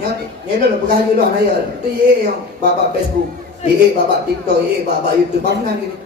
Nya dah bergayu dah raya. Tu ye yang baba Facebook, ye baba TikTok, ye baba YouTube bangunan gini.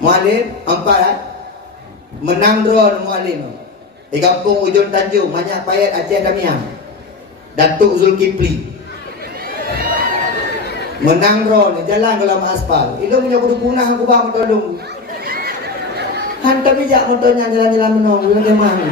Mualim empat menang drone mualim. Di kampung Ujung Tanjung, banyak payat Aceh Damiang. Datuk Zulkifli. Menang drone jalan dalam aspal. Itu punya kudu punah aku bang tolong. Hantar bijak motornya jalan-jalan menong dengan mana?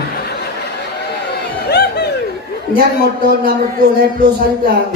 Nyan motor 60 saja.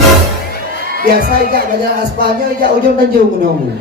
Biasa ijak jalan aspalnya ijak Ujung Tanjung menong.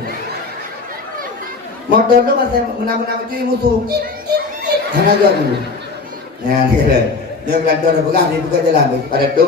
Motor tu masih menang-menang cuy musuh. Hanaga dulu. Ya, dia kelantar begah dia buka jalan. Pada tu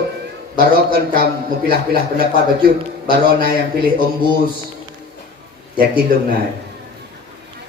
barokan kam mau pilah-pilah pendapat baju barona yang pilih ombus. Yakin dong nah.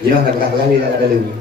Jangan nak begah dia tak ada dulu.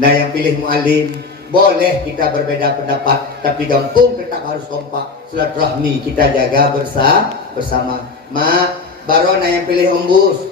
Nah yang pilih mualim boleh kita berbeda pendapat tapi kampung tetap harus kompak. Silaturahmi kita jaga bersama. Mak barona yang pilih ombus.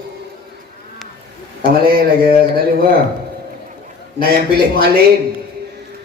Kamale lagi kadali wa. Nah yang pilih mualim.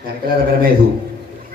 Nah kalau ramai itu.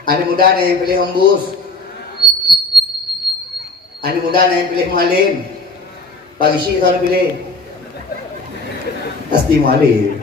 Anak muda nah yang pilih ombus. Anak muda nah yang pilih mualim. Pagi sih tahun pilih. Pasti mualim.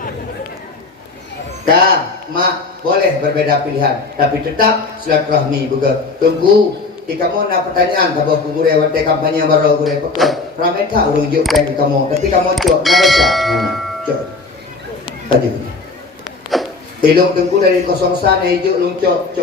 Kak, mak boleh berbeda pilihan, tapi tetap silaturahmi juga. Tunggu. Jika mau nak pertanyaan kalau guru lewat kampanye baru guru pakai ramai tak urung juk pen kamu tapi kamu cok narasa cok tadi ilung tengku dari 01 na hijau lung cok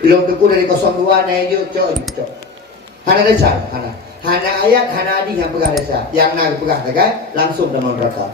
ilung tengku dari 02 na hijau cok hana dasar hana ayat hana adi yang pegah dasar yang nak pegah kan langsung dalam neraka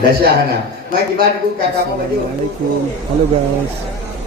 dasar hana mari kita buka kamu baju. Assalamualaikum. Halo guys,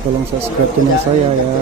tolong subscribe channel saya ya.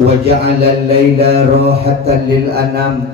وجعل الليل راحة للأنام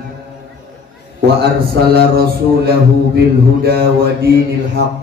وأرسل رسوله بالهدى ودين الحق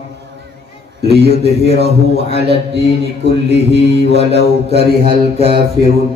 ليظهره على الدين كله ولو كره الكافرون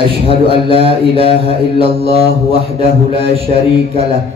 أشهد أن لا إله إلا الله وحده لا شريك له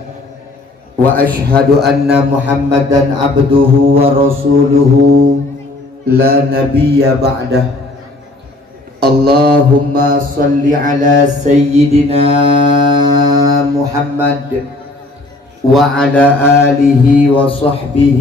وأشهد أن محمدا عبده ورسوله لا نبي بعده اللهم صل على سيدنا محمد وعلى آله وصحبه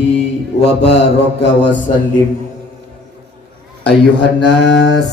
وبارك وسلم أيها الناس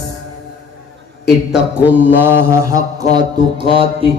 اتقوا الله حق تقاته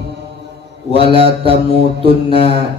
ولا تموتن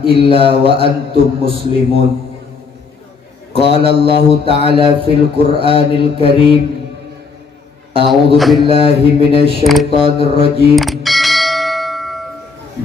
إلا وأنتم مسلمون قال الله تعالى في القرآن الكريم أعوذ بالله من الشيطان الرجيم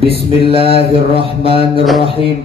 بسم الله الرحمن الرحيم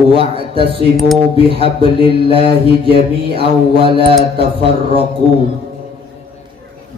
واعتصموا بحبل الله جميعا ولا تفرقوا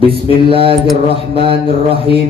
بسم الله الرحمن الرحيم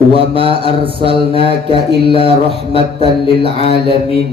وما أرسلناك إلا رحمة للعالمين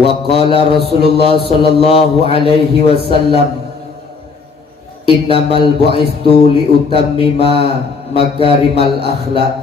وقال رسول الله صلى الله عليه وسلم innamal bu'istu liutammima makarimal akhlaq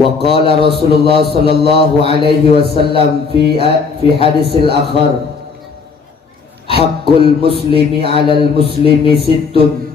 wa qala Rasulullah sallallahu alaihi wasallam fi hadisil akhar haqqul muslimi 'alal muslimi sittun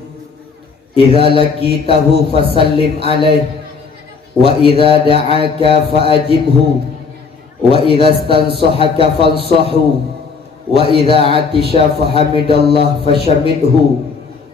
idza laqitahu fasallim alaihi wa idza da'aka fa'ajibhu wa idza istansahaka fansahu wa idza atisha fahamidallah fashamidhu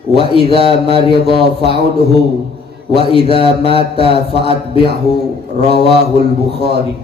wa idza marida fa'udhu wa idza mata fa'atbi'hu rawahul Bukhari.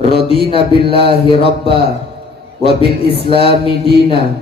Radina billahi rabba wa bil islami dina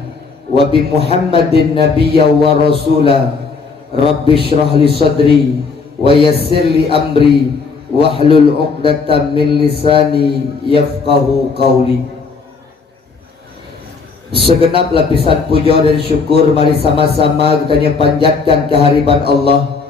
wa bi Muhammadin nabiyya wa rasula rabbi shrah li sadri wa yassir li amri wahlul 'uqdatam min lisani yafqahu qawli. Segenap lapisan puja dan syukur mari sama-sama kita panjatkan kehadiran Allah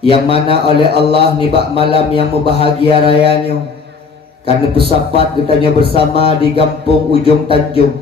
yang mana oleh Allah nibak malam yang berbahagia rayanya karena bersapat kita bersama di kampung Ujung Tanjung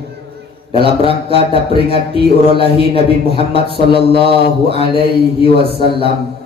dalam rangka tak peringati urulahi Nabi Muhammad sallallahu alaihi wasallam.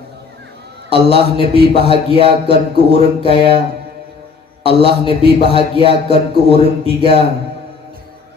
Allah Nabi bahagiakan ke urang kaya, Allah Nabi bahagiakan ke urang tiga.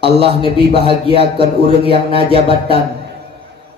Allah Nabi bahagiakan orang yang najabatan.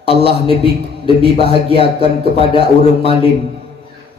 Allah Nabi bahagiakan kepada orang malim.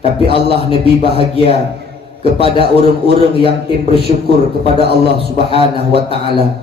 Tapi Allah Nabi bahagia kepada orang-orang yang tim bersyukur kepada Allah Subhanahu wa taala.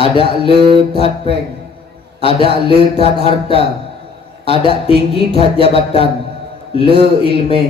Ada letat peng, ada letat harta, ada tinggi tat jabatan, le ilmu,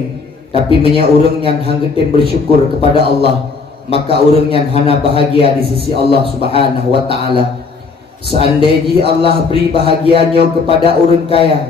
tapi menya orang yang hanggetin bersyukur kepada Allah, maka orang yang hana bahagia di sisi Allah Subhanahu wa taala. Seandainya Allah beri bahagianya kepada orang kaya,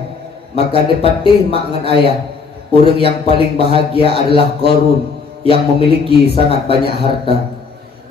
maka dapatih mak ngan ayah, orang yang paling bahagia adalah Qarun yang memiliki sangat banyak harta.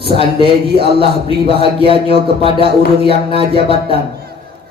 Seandainya Allah beri bahagianya kepada orang yang najabatan,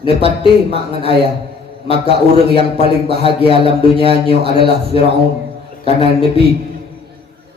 dapatih mak ngan ayah, maka orang yang paling bahagia dalam dunianya adalah Fir'aun, karena Nabi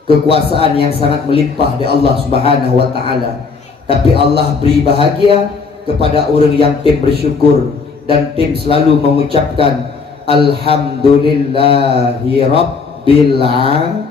kekuasaan yang sangat melimpah dari Allah Subhanahu wa taala. Tapi Allah beri bahagia kepada orang yang tim bersyukur dan tim selalu mengucapkan alhamdulillahi rabbil alamin.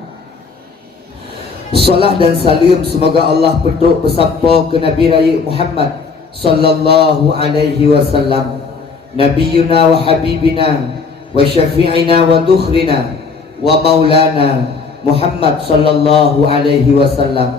Salat dan salam semoga Allah petuk pesampo ke Nabi Raya Muhammad sallallahu alaihi wasallam, nabiyuna wa habibina wa syafi'ina wa dukhrina wa maulana Muhammad sallallahu alaihi wasallam.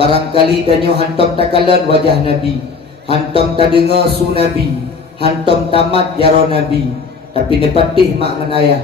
Barangkali tanyo hantom takalan wajah Nabi, hantom tadengar su Nabi, hantom tamat jaro Nabi, tapi nepatih mak menayah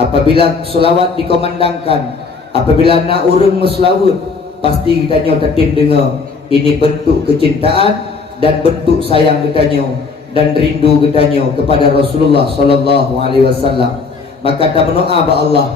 apabila selawat dikomandangkan, apabila nak urung meselawat, pasti kita nyo tatim dengar ini bentuk kecintaan dan bentuk sayang kita nyo dan rindu kita nyo kepada Rasulullah sallallahu alaihi wasallam. Maka kita berdoa ba Allah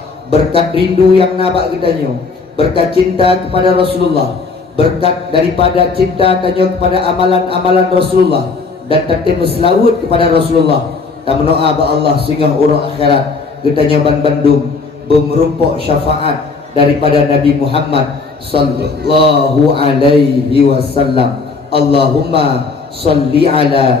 berkat rindu yang nabak kita nyo, berkat cinta kepada Rasulullah, berkat daripada cinta kita kepada amalan-amalan Rasulullah dan tatim meselawat kepada Rasulullah. Kita berdoa ba Allah sehingga urang akhirat kita nyo bandum merumpok syafaat daripada Nabi Muhammad sallallahu alaihi wasallam. Allahumma salli ala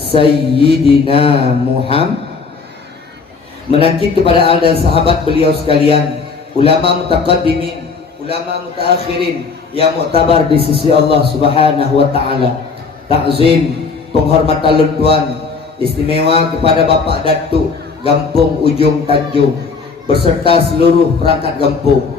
sayyidina Muhammad. Menangkit kepada al dan sahabat beliau sekalian, ulama mutaqaddimin, ulama mutaakhirin yang muktabar di sisi Allah Subhanahu wa taala. Takzim, penghormatan tuan istimewa kepada Bapak Datuk Gampung Ujung Tanjung beserta seluruh perangkat Gampung,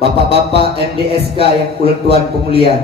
bapak-bapak MDSK yang tuan pemulia,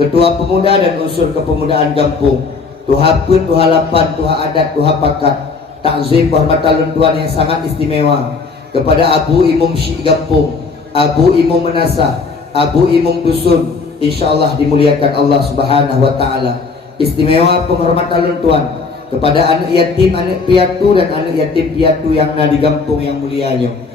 ketua pemuda dan unsur kepemudaan Gampung, tuha pun, tuha lapan, tuha adat, tuha pakat. Takzim penghormatan tuan yang sangat istimewa kepada Abu Imam Syekh Gampung, Abu Imam Menasah, Abu Imam Dusun, insyaallah dimuliakan Allah Subhanahu wa taala. Istimewa penghormatan tuan kepada anak yatim, anak piatu dan anak yatim piatu yang ada di Gampung yang mulianya.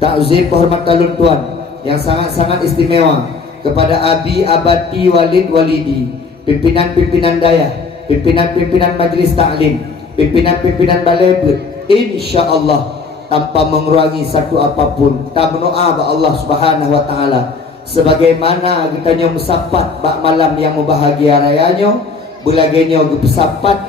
Takzim penghormatan tuan yang sangat-sangat istimewa kepada Abi Abati Walid Walidi, pimpinan-pimpinan dayah, pimpinan-pimpinan majlis taklim, pimpinan-pimpinan balai bet, insyaallah tanpa mengurangi satu apapun. Tak berdoa ba Allah Subhanahu wa taala sebagaimana kita nyo mesapat bak malam yang membahagia rayanya, bulagenya bersapat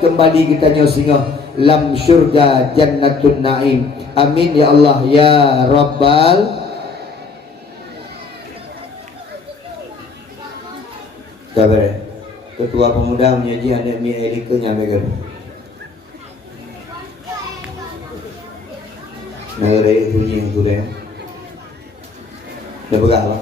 kembali kita nyo singa lam syurga jannatun naim. Amin ya Allah ya rabbal. Kabar ketua pemuda menyaji anak mi elika nyamekan negara itu yang tu deh dah berapa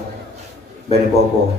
banyak popo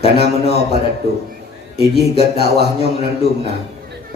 karena meno pada tu iji gat dakwahnya menandum nah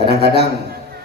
kadang-kadang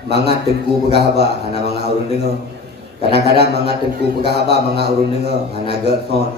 mangat tengku pegahaba ana manga urun dengar, kadang-kadang mangat tengku pegahaba manga urun dengar ana gat son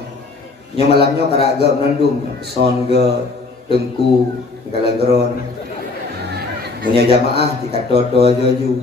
nya malamnya karaga menandum son ke tengku galagron punya jamaah tika toto joju.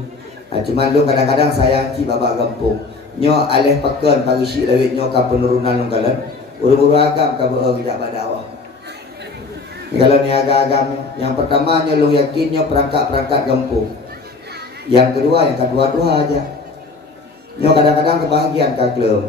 Cuman lu kadang-kadang sayang ci babak Gampung nyo alih pakeun pagi si lawit nyo ka penurunan lungkalan uru-uru agam ka beueung tidak badakwah. Kalau ni agam yang pertama nyo lu yakin nyo perangkat Gampung, yang kedua dua aja nyo kadang-kadang kebahagiaan ka klub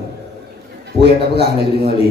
puy yang pegah negeri ngoli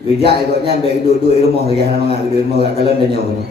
bijak ikutnya baik duduk ilmu lagi hana mangak ilmu gak kalian dan nyo.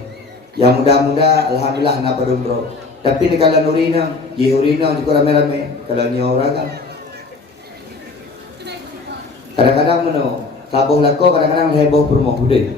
Yang muda-muda alhamdulillah na padumro. Tapi ni kala nurina, jihurina juga rame-rame. Kalau nyo orang kadang-kadang meno Sabuh lako kadang-kadang heboh permoh budaya.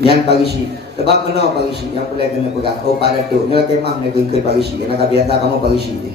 Yang pagi si, sebab mana pagi si yang boleh kena pegang. Oh pada tu, ni kemah ni gengkel pagi si. Kerana biasa kamu pagi si ni.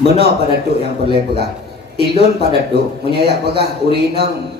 Mana pada tu yang boleh pegang. Ilun pada tu menyayak pegang urinang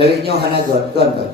lewitnya hanagot kan kan.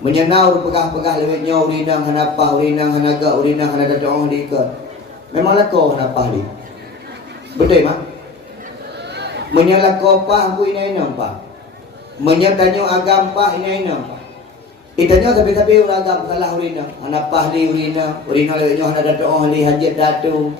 Menyenau pegang-pegang lewitnya urinang hanapah, urinang hanaga, urinang hanaga doang di ke. Memang lako hanapah di. Betul mah? Menyalako pah aku ini nampak. Menyatanyo agam pah ini nampak. Itanya tapi uragam salah urina. Anak pahli urina lewatnya ada doa ahli hajat datu.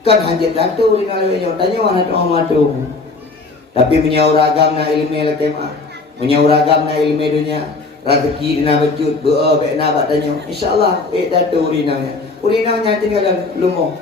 Kan hajat datu urina lewatnya tanya mana doa matu. Tapi menyauragam na ilmu lekema. Menyauragam na ilmu dunia. Rezeki dina becut bea bek na bak tanya. Insyaallah datu urinanya. Urinanya tinggal lumo.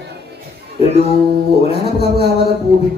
Dulu mana apa apa pubi.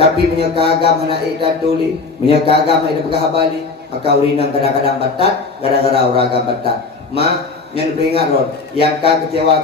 Tapi menyakagam na datu li. Menyakagam na pegah bali. Maka urinang kadang-kadang batat, gara-gara uragam batat. Mak, yang peringat ron, yang kan kecewa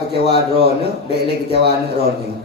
ron, beli kecewa ron.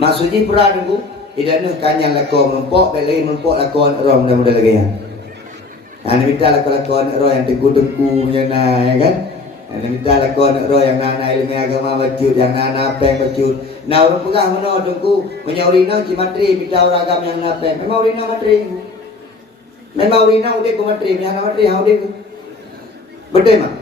Maksudnya pernah dulu, tidak nak kanyang lakon menumpuk, beli menumpuk lakon ron mudah-mudah lagi ya. Anda minta lakon ron yang tengku-tengku punya ya kan? Anda minta lakon ron yang nana ilmu agama bacut, yang nana peng bacut. Nah orang pegah mana tengku, punya urinang cimatri minta uragam yang nana peng. Memang urinang matri. Memang urina udah ke matri, yang matri yang udah ke. Betul mah?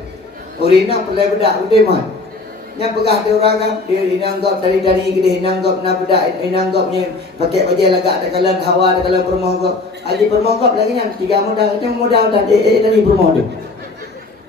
Urina pelai bedak betul mah? Yang pegah dia uragam, dia inanggap dari kita inanggap nak bedak, inanggapnya pakai baju lagak ada kalan hawa, ada kalan permohon. Aji permohon lagi yang 3 modal, macam modal dan dari permohon tu.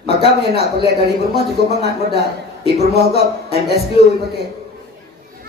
Maka punya nak pelai dari permohon cukup banget modal. Permohon MSQ pakai.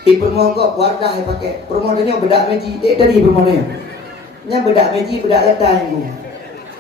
Permohon wardah pakai. Permohonnya bedak meji, dari permohonnya. Nya bedak meji bedak letai bu.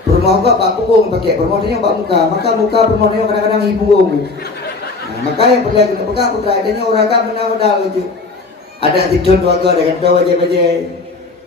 Permohon pak punggung pakai permohonnya pak muka, maka muka permohonnya kadang-kadang ibu punggung. Nah, maka yang perlu kita pegang putra adanya uragam menawdal itu. Ada tidun warga dengan tahu baje-baje.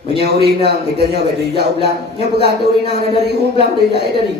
Menyaurinang kitanya bagi jauh belang. Nya pegang urinang dari ublang dia dari.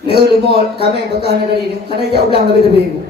Ni ulumot kami pegang dari ni karena jauh belang lebih-lebih.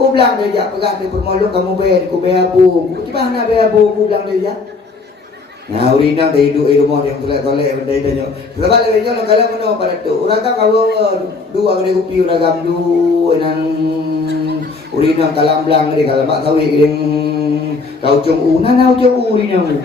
Ublang dia pegang di permohon kamu bayar ku bayar bu. Tiba nak bayar bu ublang dia. Nah, urinang dari rumah yang tolak-tolak benda itu. Sebab lebihnya kalau mana pada tu, uragam kalau dua kali kopi uragam dua nang urinang kalam belang ni kalau mak tahu yang kau cung nana cung urinang.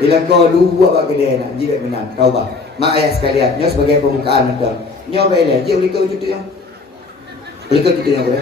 Bila kau dua bak kedai nak jilat menang, kau bah. Mak ayah sekalian, nyo sebagai pembukaan betul. Nyo bela, dia boleh kau cuti yang. Boleh kau cuti yang boleh.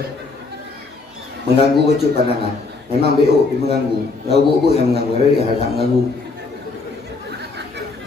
Mengganggu becut pandangan. Memang BO mengganggu. Kau bu yang mengganggu, dia harus mengganggu.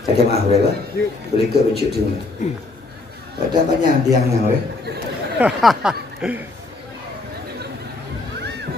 Cakap maaf boleh tak? Boleh ke bercut di mana? Ada banyak tiangnya boleh?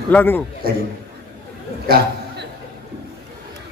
Ulang tunggu. Kaji. Kah?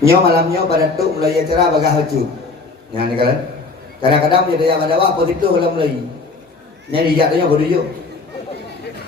Nyo malamnya pada tu mulai acara bagah haju. Yang ni kan? Kadang-kadang punya daya madawah positif kalau mulai. Yang dijatuhnya bertujuh.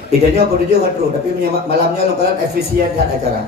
Idenya bertujuh kan terus. Tapi punya malamnya lo kalian efisien saat acara.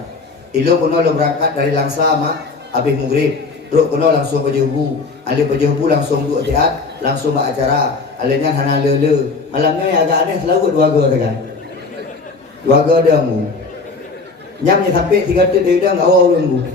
Ilo puno lo berangkat dari Langsa mak habis maghrib. Terus kena langsung baju hubu. Alih baju hubu langsung duduk tiat, langsung buat acara. Alihnya hana lele. Malamnya yang agak aneh selalu dua ga kan. Dua ga dia mu. Nyamnya sampai 3 tit dia enggak awal mu.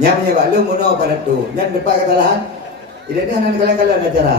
Nyamnya bak lu mono pada tu. Nyam depan kesalahan. Tidak ni hana kalian-kalian acara.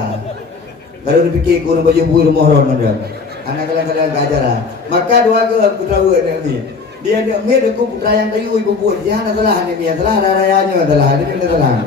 Kalau dipikir guna baju hubu rumah ron ada. Hana kalian-kalian acara. Maka dua ga putra ni. Dia aku putra yang kayu ibu buat jangan salah ni salah rayanya salah ini salah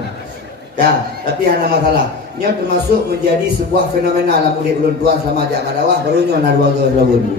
ya tapi hanya masalah nya termasuk menjadi sebuah fenomena dalam mudik ulun tuan sama ajak madawah barunya na dua ke labun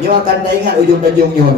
nya akan tak ingat ujung tajungnya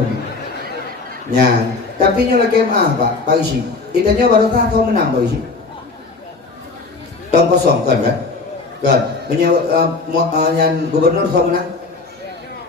nya tapi nya lagi maaf pak pagi itanya baru tak kau menang pagi tong kosong kan yang gubernur kau menang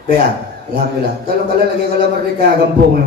PA alhamdulillah. Kalau lagi kalau merdeka kampung.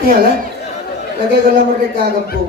Iya kan? Lagi kalau merdeka kampung.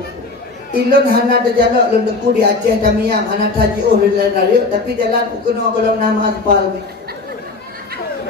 Ilun hana terjalak lun deku di Aceh Tamiang hana tajiuh dari tapi jalan kuno kalau nama aspal.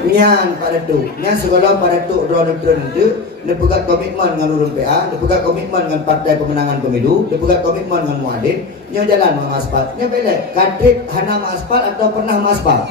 Nyan pada tu. Nyan sekolah pada tu drone tu dia pegang komitmen dengan urun PA, dia pegang komitmen dengan partai pemenangan pemilu, dia pegang komitmen dengan Muadin, nyo jalan mengaspal. Nyo bela, kadrip hana mengaspal atau pernah mengaspal?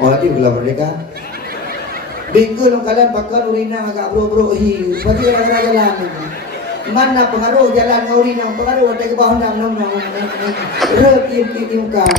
Oh, hati gula merdeka. Bingkul long kalian bakal urina agak bro-bro hi. Pati kadang-kadang jalan. Mana pengaruh jalan urina, pengaruh ada ke bawah nang. Rep kan.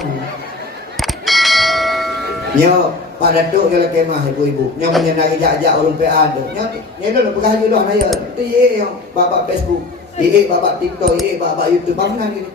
Nyo pada tu kalau kemah ibu-ibu. Nyo menyenangi jak-jak orang PA tu. Nyo dulu pegah je dah naya. Tu ye yang babak Facebook, ye babak TikTok, ye babak YouTube bangunan gini.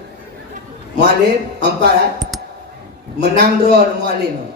Mualim empat menang draw mualim.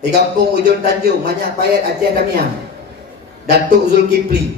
Di kampung Ujung Tanjung, Manyak Payat, Aceh Damiang. Datuk Zulkifli.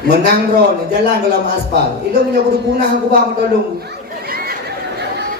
Menang draw ni jalan ke lama aspal. Itu punya punah aku bang tolong.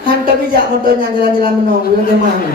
Hantar bijak motornya jalan-jalan menong bulan kemah ni.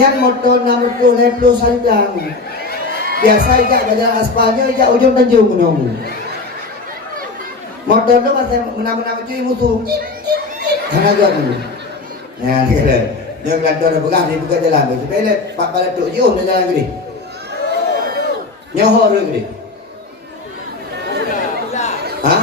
Nyat motor 60 saja. Biasa ijak jalan aspalnya ijak Ujung Tanjung menong. Motor tu masih menang-menang cuy musuh. Hanaga dulu. Ya, kira. Dia kelantar pegang dia buka jalan. Sepele pak pada tok jom dia jalan gini. Nyohor gini. Hah?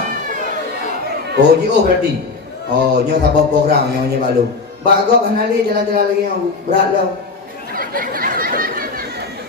Oh, jauh berarti. Oh, nyoh sabar program yang punya malu. Bagok hanali jalan-jalan lagi yang berat dah.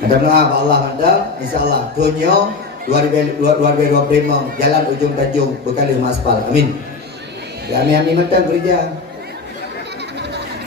Mudah-mudahan Allah mantap, insya-Allah. Tunyo 2025 jalan Ujung Tanjung bekali aspal. Amin. Ya, amin mantap gereja.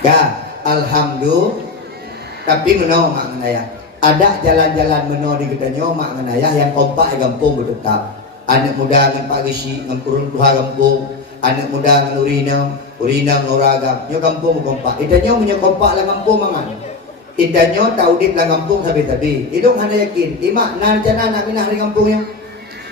Ya, alhamdulillah. Tapi meno mak ngenayah. Ada jalan-jalan meno di gedanyo mak ngenayah yang kompak di kampung bertetap. Anak muda dengan Pak Gisi, dengan kurun tuha kampung. Anak muda dengan urina ngoragam. Nyo kampung kompak. Idanyo punya kompak lah kampung mangan. Idanyo tahu dip lah kampung tabi-tabi. Idong hana yakin. Imak nan rencana nak minah di kampungnya.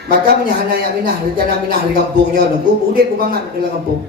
Maka punya hana yang minah rencana minah di kampungnya. Nunggu udip kumangan di kampung.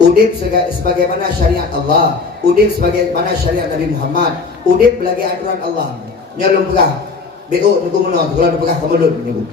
Udip sebagaimana syariat Allah, udip sebagaimana syariat Nabi Muhammad, udip belagi aturan Allah. Nyolong pegah, BO nunggu menol, kalau pegah kemelut nunggu.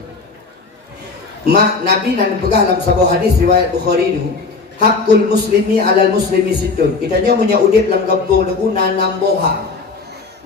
Mak Nabi nan pegah dalam sebuah hadis riwayat Bukhari itu, hakul muslimi alal muslimi situn. Kitanya punya udip dalam kampung nunggu nanam boha.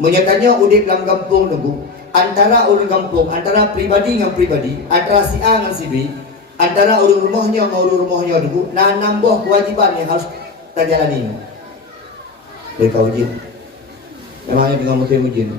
Menyatanya udip dalam kampung nunggu antara orang kampung, antara pribadi dengan pribadi, antara si A dengan si B. Antara urus rumahnya dengan urus rumahnya dulu, nambah kewajiban yang harus terjalani. Mereka ujian. Memangnya dengan musim ujian.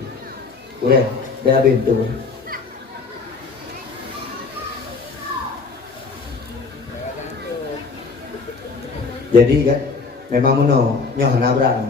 Boleh, dah habis tu. Jadi kan, memang meno nyoh nabrak.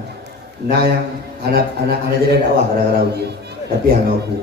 Nah yang anak jadi dakwah kadang-kadang ujian. Tapi anak aku.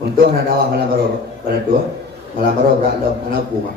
Untuk anak dakwah malam baru pada tua. Malam baru berat dah anak aku mah.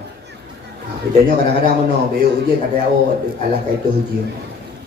Bedanya kadang-kadang meno beo ujian ada awak alah kaitu ujian.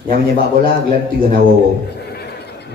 Yang menyebab bola gelanti kan awak.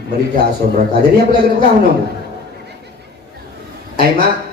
Mereka asal mereka. Jadi apa lagi nak meno? Ai mak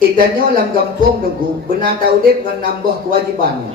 itanyo dalam kampung tunggu benar tahu dep dengan nambah kewajiban.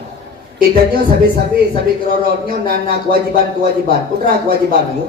Itanyo sabi kerorotnya nana kewajiban. Putra kewajiban tu.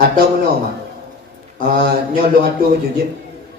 Atau meno mak. Nyolong atu jujit.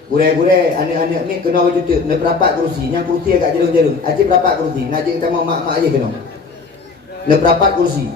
Gure-gure anak-anak ni kena berjuta, nak berapat kerusi, yang kerusi agak jalung-jalung. Acik berapat kerusi, nak kita mau mak-mak aje kena. Nak berapat kerusi.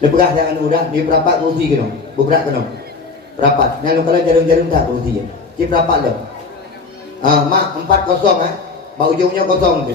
Nak pegah jangan mudah, ni berapat kerusi kena. Berat kena. Berapat. Nah kalau jalung-jalung tak kerusi je. Cik berapat dah. Mak 4-0 bau ujungnya kosong tu.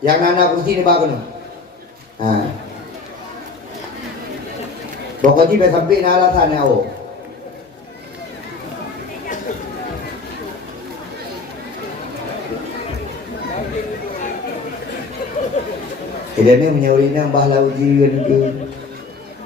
Yang anak kerusi ni bau kena. Pokoknya dah sampai nak alasan ni awak. Dia ni punya urina bahlah uji kan tu.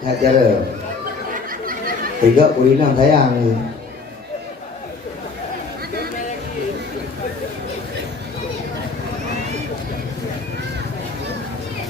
Tak cara. Tiga urina sayang ni.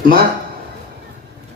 Mak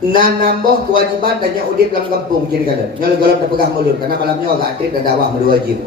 nan nambah kewajiban dan yang udip dalam kampung kiri kanan. Nyol golong terpegah mulut karena malamnya agak aktif dan dakwah berwajib.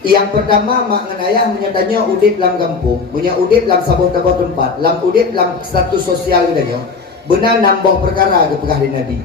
Yang pertama mak dengan ayah menyatanya udip dalam kampung, punya udip dalam sebuah tempat, dalam udip dalam status sosial dia, benar nambah perkara kepegah Nabi.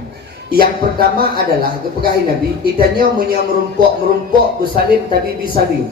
Yang pertama adalah kepegah Nabi, itanya punya merumpok bersalim tapi bisalim.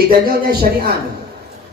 Itanya nya syariat.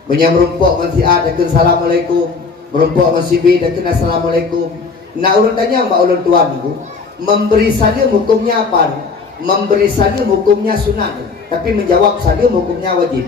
Punya merumpok mensiat dan assalamualaikum, merumpok mensibi dan assalamualaikum. Nak urut tanya mbak ulun tuan tu, memberi salim hukumnya apa? Memberi salim hukumnya sunat. Tapi menjawab salim hukumnya wajib.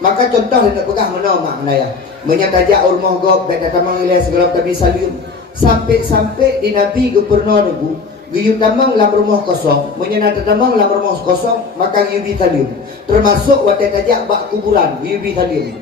Maka contoh yang nak pegah meno mak menaya. Menyataja urmoh gop dan datang mangilai segala tapi salim. Sampai di Nabi ke pernah nunggu Giyu tamang lam rumah kosong, menyenada tamang lam rumah kosong, maka giyu bitalium. Termasuk wadah tajak bak kuburan, giyu bitalium.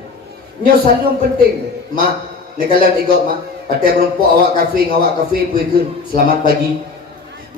Nyo salim penting, mak. Nekalan igok mak. Patai merumpok awak kafir, puikun, selamat pagi.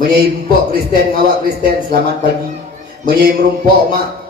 Menyai merumpok Kristen, awak Kristen, selamat pagi. Menyai merumpok mak,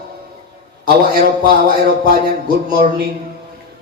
awak Eropanya, good morning.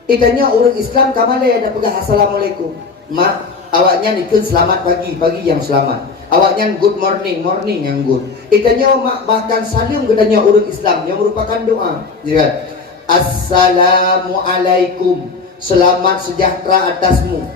Itanya orang Islam kamale ada pegah assalamualaikum. Mak, awaknya ikut selamat pagi, pagi yang selamat. Awaknya good morning, morning yang good. Itanya mak bahkan salim katanya orang Islam yang merupakan doa. Lihat, assalamualaikum, selamat sejahtera atasmu,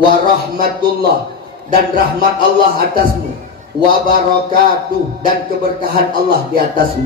warahmatullah, dan rahmat Allah atasmu, wabarakatuh, dan keberkahan Allah di atasmu.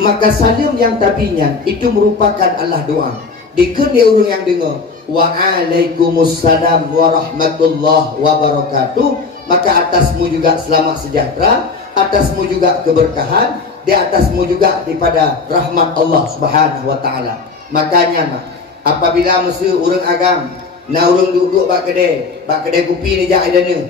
Maka salim yang tabinya itu merupakan Allah doa. Dikir dia orang yang dengar waalaikumsalam warahmatullah wabarakatuh, maka atasmu juga selamat sejahtera, atasmu juga keberkahan, di atasmu juga daripada rahmat Allah Subhanahu wa taala. Makanya apabila mesti orang agam na orang duduk bak kedai kopi ni jak adana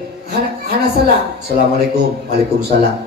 hana salam, assalamualaikum, waalaikumsalam.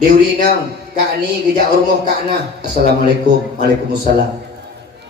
Diurinam kak ni kejak rumah kak nah, assalamualaikum, waalaikumsalam.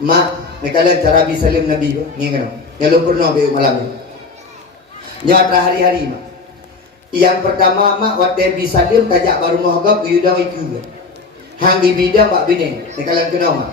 Mak nekala cara bisalim Nabi ni kan yang lu pernah be malam ni nyata hari-hari mak. Yang pertama mak waktu bisalim kajak baru mohgab yudang iku hang di bidang bak bini nekala kena mak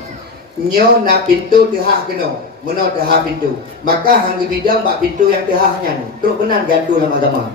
nyo na pintu tehah kena meno tehah pintu, maka hang di bidang bak pintu yang tehahnya teruk benar gandu dalam agama.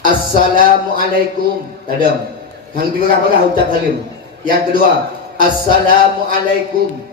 Assalamualaikum tadam hang di bagah-bagah ucap salim. Yang kedua assalamualaikum,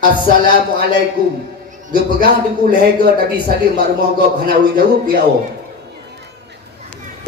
assalamualaikum gepegah deku lehega Nabi salim mak rumah gop hana ulun jawab ya Allah.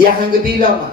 Yang hang bilang mak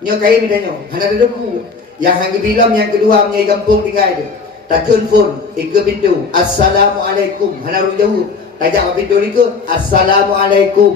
nyo kain danyo hana deku. Yang hang bilang yang kedua menyai kampung tinggal dia takun phone ike pintu assalamualaikum hana ulun jawab tajak pintu ni ke assalamualaikum.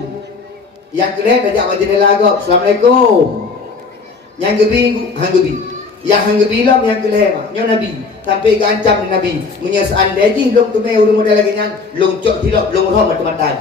Yang kedua tajak jendela gop assalamualaikum. Yang gebi hang gebi yang hang bilang yang kelema nyo Nabi sampai ke ancam Nabi menyesal leji long tu me urung model lagi nyan long cok tilok long roh mata-mata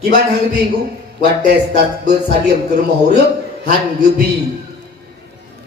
kiban hang gebi ku wates tat bersalim ke rumah urang hang gebi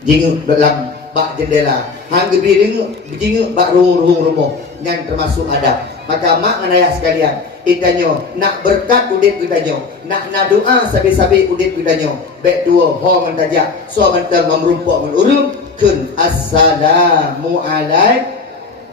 jing dalam bak jendela hang gebi jing bak ruang rumah yang termasuk adab. Maka mak ngan ayah sekalian itanyo nak berkat udit itanyo nak doa sabi-sabi udit itanyo bek dua ho ngan tajak so mentang merumpok ngan urung kun assalamu alaik.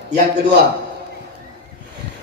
Yang kedua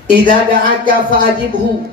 idza da'aka fa'ajibhu,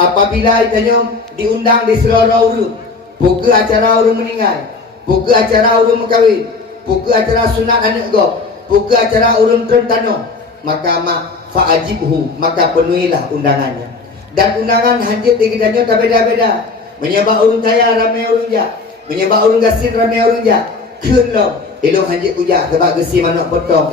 apabila itanyo diundang di selora urung buka acara urung meninggal, buka acara urung berkahwin, buka acara sunat anak gop, buka acara urung tertano, maka mak fa'ajibhu, maka penuhilah undangannya. Dan undangan hanjit di kitanya tak beda-beda. Menyebab urung kaya ramai urung jak, menyebab urung gasin ramai urung jak. Kun lo elok hanjit kujak sebab gesi manok potong,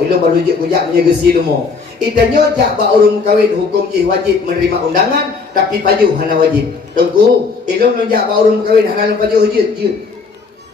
elok baru jik kujak punya gesi lumo. Itanya jak ba urung kahwin hukum ih wajib menerima undangan tapi paju hana wajib. Tunggu elok lo jak ba urung kahwin hana lo paju je.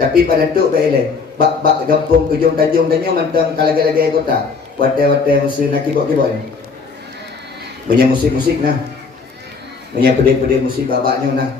Tapi pada tu ba eleh. Bak gampung kujung tanjung danyo mantang kalaga-laga kota. Watai-watai musim nak kibok-kibok ni. Punya musik-musik nah. Punya pedih-pedih musik babaknya nah.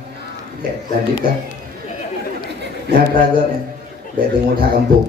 Ya, lanjutkan. Nah, teraga ni. Baik tengok dah kampung.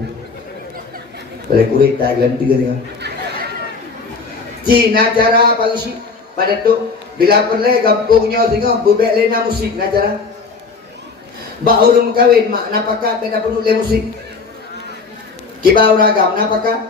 Boleh kulit tak gelanti ke tengok. Cina cara apa isi? Pada tu bila perle kampungnya tengok bubek lena musik nah cara. Bak urung kahwin mak napakah beda perlu le musik. Kibau ragam napakah?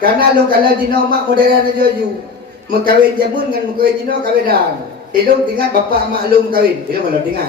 Karena lo kalau dino mak modern joju. Mengkawin jamun dengan mengkawin jino kawinan. Ilung tinggal bapak mak lum kawin. Ilung kalau tinggal.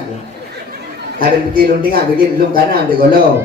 Ada fikir lum tinggal, fikir lum kanan dia golong.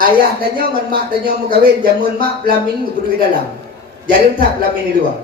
Ayah tanya dengan mak tanya mengkawin jamun mak pelamin berdua dalam. Jadi tak pelamin di luar.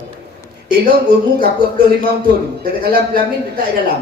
Ilung umur 45 tahun. Tapi kalau pelamin tak di dalam.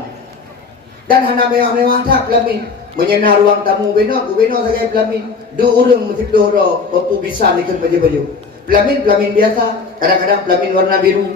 Dan hana mewah-mewah tak pelamin. Menyenah ruang tamu beno, beno sebagai pelamin. Dua orang mesti dua orang bisa nikah baju-baju. Pelamin biasa, kadang-kadang pelamin warna biru.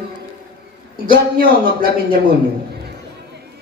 Ganyo ngam pelamin jamun.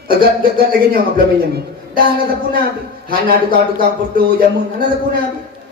Agak lagi nyo ngam pelamin jamun. Dah hana tapuna. Hana tukang-tukang foto jamun, hana tapuna.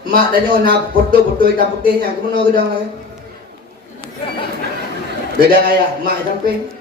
Mak dan nyo na foto hitam putihnya, kemono gedang lagi. Beda ayah, mak samping.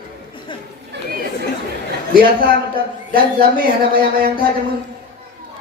Biasa macam dan selama hana bayang-bayang dah jamun.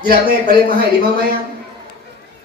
Jelame paling mahal 5 mayam.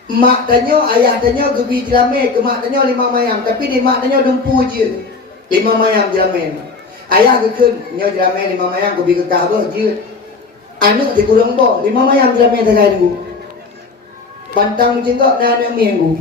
Mak tanya, ayah tanya gebi jelame ke mak tanya 5 mayam, tapi di mak tanya dumpu je. 5 mayam jelame. Ayah gekun nyo jelame 5 mayam gebi ke Kaabah je. Anak di kurang bo 5 mayam jelame tagai nunggu. Pantang menjenggok na anak minggu.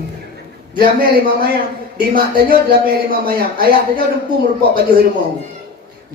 Jelame 5 mayam. Di mak tanya jelame 5 mayam. Ayah tanya dumpu merupak baju rumah.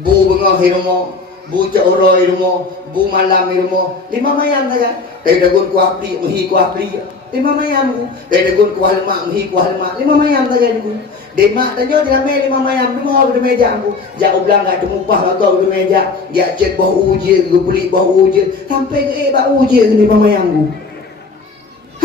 Bu bengah rumah. Bu coro rumah, bu malam rumah, 5 mayam saja. Dari dagun kuah pli, mehi kuah pli, 5 mayam ku. Dari dagun kuah lemak, mehi kuah lemak, 5 mayam saja ku. Demak tanya jelame 5 mayam, rumah di meja ku. Jak ulang gak temupah kau di meja, jak cek bau uje, ku beli bau uje, sampai ke bau uje 5 mayam ku.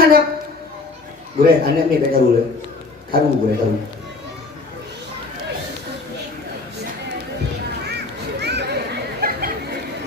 Anak, gue anak ni tak karu le, karu gue karu.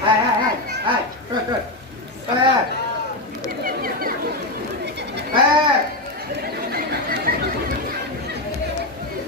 Hai, terus.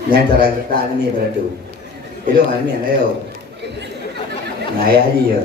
Yang cara kita ini beradu. Itu mana ni ayo. Ayah aja ya.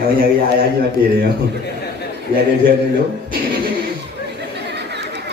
Yang ayah aja mati dia. Ya dia dulu.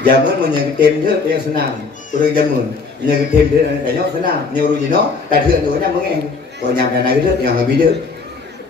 Zaman menyekitin tu yang senang. Kurang zaman. Menyekitin dia tanya senang. Nyuruh jino, tak dia tu nya mengeng. Kau nyampe nak dia yang habis dia.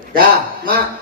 Kak, mak,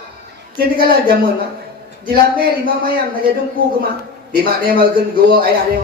sini kalau jamun mak, jelame 5 mayam saja dumpu ke mak. Di mak dia makan gua ayah dia.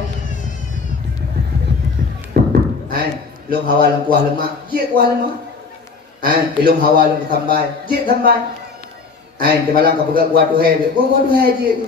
Lum hawa lum kuah lemak, je kuah lemak. Lum hawa lum sambai, je sambai. Di malam kau pegang kuah tuhai dia, kuah tuhai je.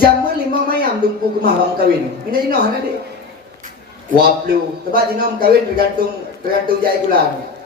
Jamun 5 mayam dumpu ke mak bang kawin. Ini jino hana dia. Waplu, tempat jino kawin tergantung jai bulan.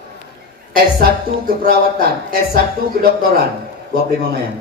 S1 keperawatan, S1 kedokteran, 25 mayam.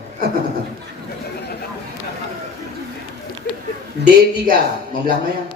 D3 15 mayam.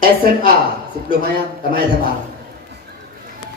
SMA 10 mayam, tamat SMA.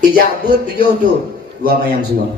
Ijabut 7 tu 2 mayam semua.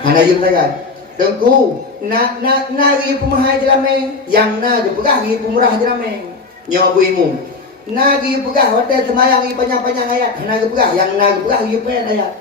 Hana yum saja. Tengku, nak ri pemahai jelame, yang na pegah ri pemurah jelame. Nyawa buimu. Na ri pegah hotel semayang ri panjang-panjang ayat, hana pegah, yang na pegah ri pen ayat.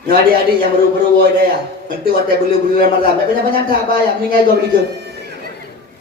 Yang adik-adik yang baru-baru woi dia, tentu ada bulu-bulu Ramadan. Banyak-banyak tak bayar, meninggal kau begitu.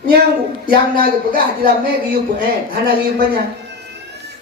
Yang nak pegah dalam meg yup hana yup banyak.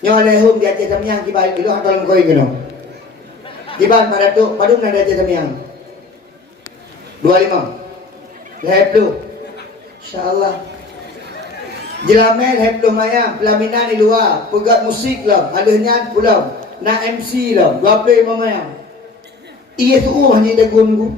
Yang lehum dia cakap yang kibai itu dalam kau ini no. Kiban pada tu, padum nak dia cakap yang 25. Lehep tu, insyaallah. Jelamel hep tu maya, pelaminan di luar, pegat musik lah, alihnya pulau, nak MC lah, 25 maya. Iya tu hanya dagun ku.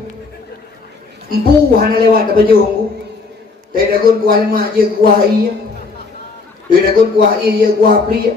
Empu hana lewat ke baju ku. Tapi dagun kuah lemak je kuah iya. Tapi dagun kuah iya je kuah pria.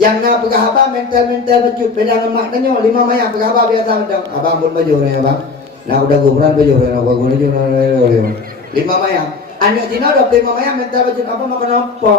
Yang nak pegah apa mental becut pedang lemak tanya 5 mayam pegah apa biasa mendang. Abang pun baju ni abang. Nak udah gumeran baju ni nak guna je 5 mayam. Anak Cina dah 5 mayam mental becut apa makan apa.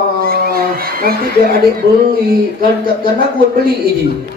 Nanti biar adik beli karena aku beli ini.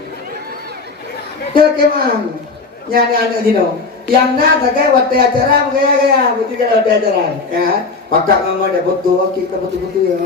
Dia kemang. Nyari anak Cina yang nak tak waktu acara gaya betul kalau ada acara ya pakak mama dah betul kita betul ya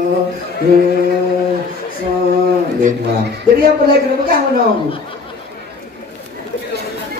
lihat jadi yang boleh kena pegang menong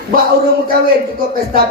bak urung kawin cukup pesta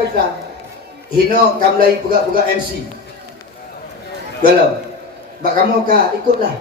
hino kamlai pegak MC kalau bak kamu kak ikutlah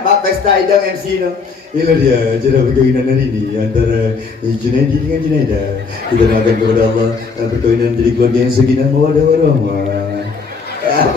bak pesta idang MC no. Inilah dia acara perkahwinan hari ini antara Junaidi dengan Junaida. Kita doakan kepada Allah perkahwinan jadi keluarga yang sakinah mawaddah warahmah.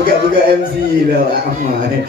Buka MC lah Ahmad.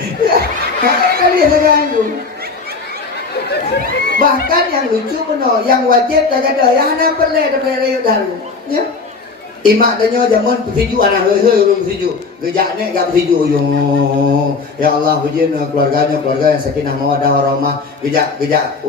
Kalian terganggu. Bahkan yang lucu benar, yang wajib tak ada, yang hana perle rayut dalu. Ya. Imak tanya zaman persiju anak urung persiju. Gejak ni gak persiju yo. Ya Allah pujian keluarga yang sakinah mawaddah warahmah. Gejak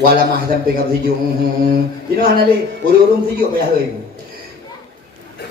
walamah sampai gak persiju. Ini hana le urung persiju payah euy.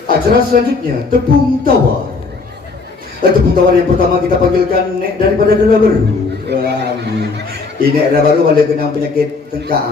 Acara selanjutnya tepung tawar. Tepung tawar yang pertama kita panggilkan nek daripada Dara Baru. Ini Dara Baru boleh kena penyakit tengkak.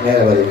Dara Baru.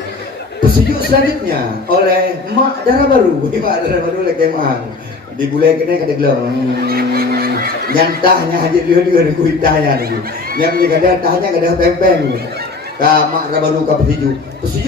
Persiju selanjutnya oleh Mak Dara Baru. Mak Dara Baru lagi emang di bulan kena kada gelam. Nyantahnya aja dia kuitahnya ni. Yang punya kada tahnya kada pempeng. Ka mak dah baru ka persiju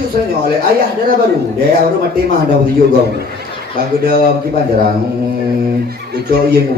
sebenarnya oleh ayah dah baru. Dia baru mati mah dah persiju kau. Bangku dah kiban jarang. Itu yang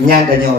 nyan tanya.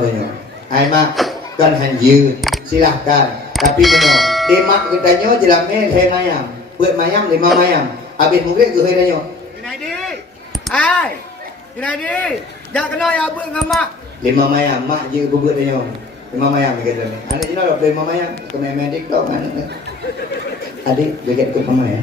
Ai mak kan hanjir silahkan. Tapi mana? Demak katanya jelamnya hai mayam. Buat mayam 5 mayam. Habis murid ke hai tanya. Junaidi. Hai. Junaidi. Jak kena ya abut dengan mak. 5 mayam mak je buat tanya. 5 mayam dia kata ni. Anak Cina dah 5 mayam. Kemain TikTok kan. Adik jaga ikut mama ya.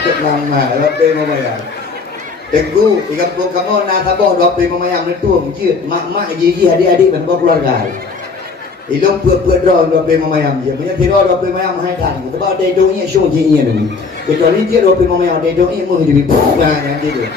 Ikut mama 5 mayam. Tengku, ikan pun kamu nak tabah 25 mayam ni tuang je. Mak-mak je adik-adik dan keluarga. Ilong buat draw 25 mayam je. Punya tiro 25 mayam hai tan. Sebab ada hidungnya syung je ni. Kecuali dia 25 mayam ada hidungnya mung dia. Nah, yang dia.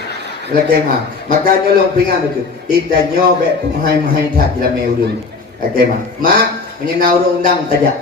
Lagi mah. Makanya long pingan betul. Kita nyobek pemahai-mahai tak dalam meudun. Lagi mah. Mak, menyenau undang saja.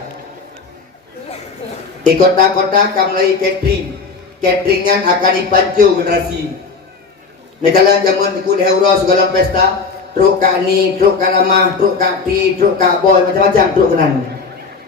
Di kota-kota kamlai catering. Cateringan akan dipancu generasi. Nekalan zaman ikut heura segala pesta. Truk kak ni, truk kak ramah, truk kak ti, truk kak boy, macam-macam truk kenan.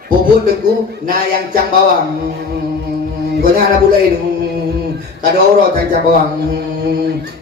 Puput deku, na yang cang bawang. Gonya ada bulai kada oro cang bawang.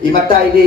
Imata ini.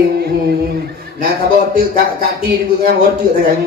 Na tabo tu kak ti deku kan wortu kan.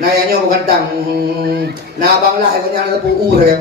Na yang nyo bukan tang. Na banglah gonya ada pu kan.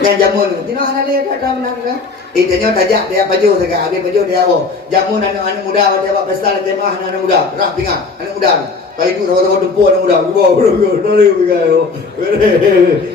Yang jamun, tino ana le ada menang. Itanya tajak dia baju segala habis baju dia awak. Jamun anak-anak muda dia buat pesta di temah anak muda. Rak pingat anak muda. Pai itu sama-sama tempuh anak muda. Nari pingat.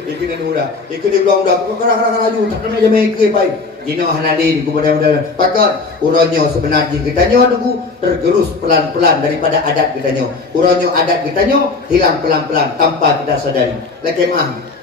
Iki anak muda. Iki dia budak muda. Kadang-kadang laju tak kena jam ke pai. Gino hanadin ku muda-muda. Pakat uronyo sebenarnya kitanya nunggu tergerus pelan-pelan daripada adat kitanya. Uronyo adat kitanya hilang pelan-pelan tanpa kita sadari. Lagi mah.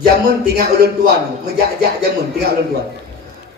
Jamun tinggal ulun tuan, mejak-jak jamun tinggal ulun tuan.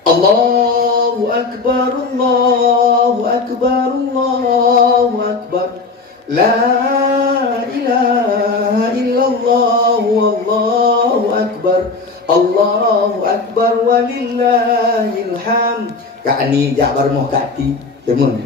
Allahu Akbar, Allahu Akbar, Allahu Akbar. La ilaha illallah, Allahu Akbar. Allahu Akbar walillahil hamd. Kak ni jak barmoh kak ti, temun.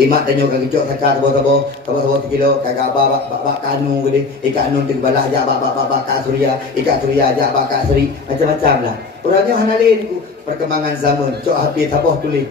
Imak tanya kak kecok kakak tabo-tabo 3 kilo kakak bak kanu gede ikat nun terbalah jak bak kak Surya ikat Surya jak bak kak Sri macam-macam lah. Orangnya hanalin ku perkembangan zaman cok habis taboh tulis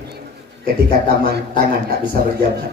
ketika tangan tak bisa berjabat,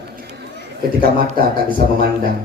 ketika mata tak bisa memandang,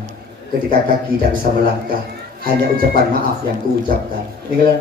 ketika kaki tak bisa melangkah, hanya ucapan maaf yang ku ucapkan. Ini kan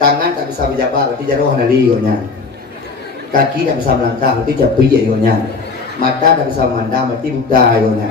tangan tak bisa berjabat berarti jaroh hanalin. Kaki tak bisa melangkah berarti japi ya. Mata tak bisa memandang berarti buta yonya.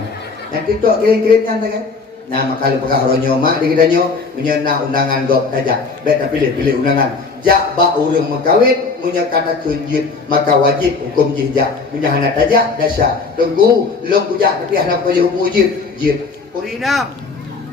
Yang itu kirim-kirimnya kan. Nah maka lu pekah ronyo mak dikitanyo menyena undangan gop tajak. Bet pilih undangan. Jak ba urang mengkawin munya kata kunjit maka wajib hukum jihjak. Munya hana tajak dasar. Tunggu long kujak tapi hana ko hukum jit. Urina.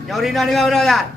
Yang urina dengan orang.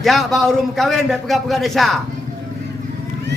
Jak ba urang mengkawin bet pegak-pegak dasar.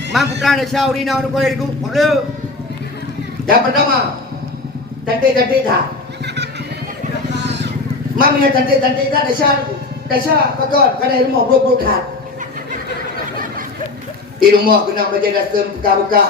Mang putra desa urina orang kolej ku. Boleh. Yang pertama, cantik dah. Maminya cantik dah desa pakon kada rumah bro kat. Di rumah kena baca dasar buka-buka.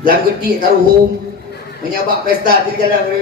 Dalam gede karuhum menyabak pesta di jalan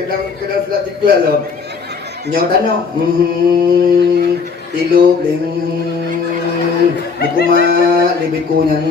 kena sulat ikhlas lah. Nyau tanah. Tilu bling bukuma lebih kunyan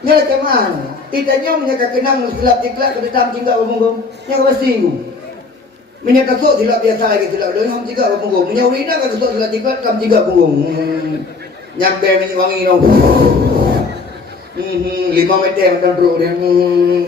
nyala keman tidaknya menyaka kenang silap diklat ke dalam jingga bermunggung yang pasti itu menyaka sok silap biasa lagi silap dalam jingga bermunggung menyawina kan sok silap diklat dalam jingga bermunggung nyampe wangi dong 5 meter macam truk dia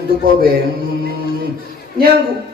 tupo ben nyang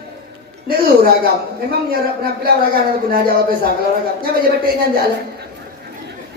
ragam memang menyerap penampilan ragam ataupun aja apa besar kalau ragam nya baca batiknya jalan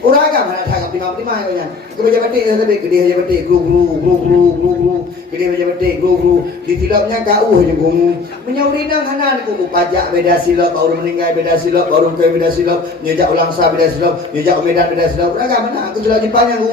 uragam mana thagam 55 nya ke baca batik sampai gede aja batik gru gede baca batik gru di tilapnya kau aja gum menyaurinang hanan ku pajak beda silap baru meninggal beda silap baru ke beda silap nyejak ulang sah beda silap nyejak medan beda silap uragam mana aku sudah dipanjang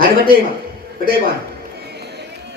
ada batik mah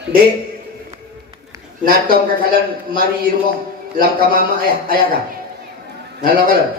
dek natom kakalan mari rumah lam kamama ayah kan nalang kalan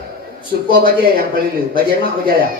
supo baja yang paling lu baja mak baja ya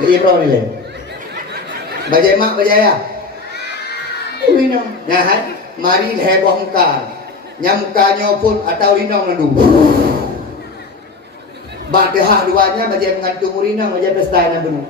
baja pro ni le baja mak baja ya Urinong. Nah, mari heboh muka. Nya mukanya pun atau rinong nandu. Badahah duanya macam menggantung urinong macam pesta yang benar.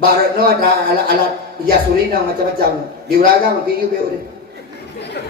Baratno ada alat-alat hias urinong macam-macam. Diuraga mungkin you be.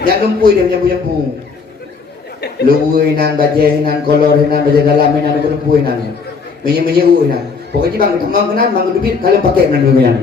Yang lumpui dia nyampu-nyampu. Luwinan, bajehinan, kolorinan, baje dalaminan, lumpuinan. Menye-menyeruinan. Pokoknya bang tamang kenan, bang dubit kalian pakai nan dumian.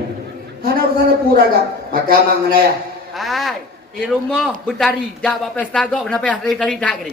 Hana urusan puraga. Maka mang manaya. Hai, di rumah betari, dak buat pesta gok kenapa ya tadi dak gini.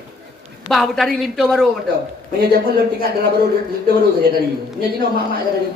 Bah betari linto baru betul. Menye jamu lu tingkat dalam baru linto baru saja tadi. Menye jino mak-mak tadi.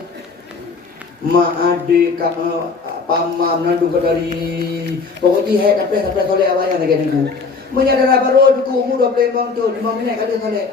Mak adik kamu pamam nandu dari pokoknya head sampai soleh awalnya lagi niku. Menyadara baru duku umur 20 tahun tu 5 minit kali soleh.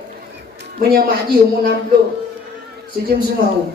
Menyamaji umur 60. Sejam setengah.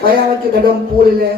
Payah waktu dah dompul le.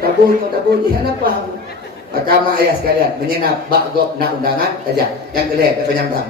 Tabuh dia nak faham. Agama ayah sekalian menyenap bakgop nak undangan saja. Yang kelih tak penyambang.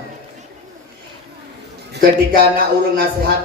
Ketika nak urung nasihat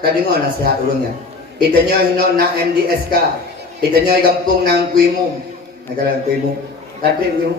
tadi ngau nasihat urungnya. Itanya hino nak MDSK. Itanya gampung nang kuimu. Nak kuimu. Katik kuimu.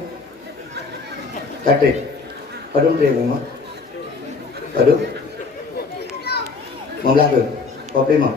Katik. Padum tre kuimu. Padum. Mamlah tu. Problema.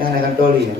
Yang nak toli.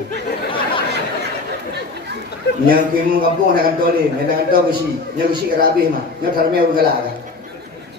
Yang kuimu kampung nak toli, nak toli besi. Yang besi kerabih mah. Yang tarme ugalak.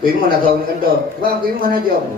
Kuimu nak tahu nak toli. Bang kuimu mana jawab.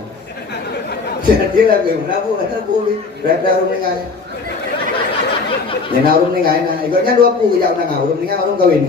Dia lah kuimu nak boleh. Berada rumah ni. Yang rumah ni na. Ikutnya 20 ke jauh nang rumah ni orang kawin.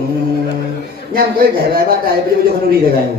Nyam kau gaya baik dah. Baju kanuri dah kau.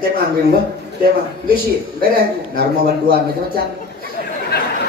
Tema kuimu. Tema. Gesi. Berada. Norma bantuan macam-macam.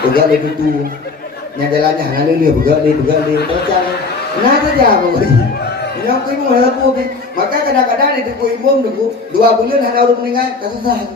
Bukan dia tutu. Yang jalannya hana lele bukan dia macam. Nah saja pokoknya. Yang kuimu malah pun. Maka kadang-kadang itu kuimu nunggu 2 bulan hana orang meninggal kesusahan.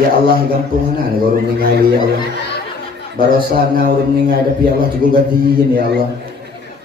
Ya Allah gampang hana orang meninggal ya Allah. Barosana orang meninggal tapi Allah juga gantiin ya Allah.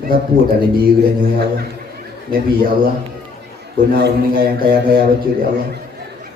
Maka pun ada Nabi ya Allah. Nabi ya Allah. Benar orang meninggal yang kaya-kaya betul ya Allah.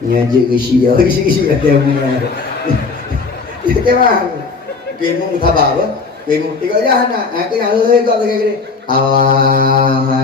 Nyajik gisi ya. Gisi kata meninggal. Kemana? Kemu sabar apa? Kemu tiga jahan nak. Kena kau gini. Allah.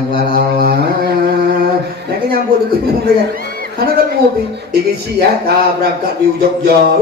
Nak nyambut kemu dengan. Anak tak mobil. Ingin siap dah berangkat di Jogja.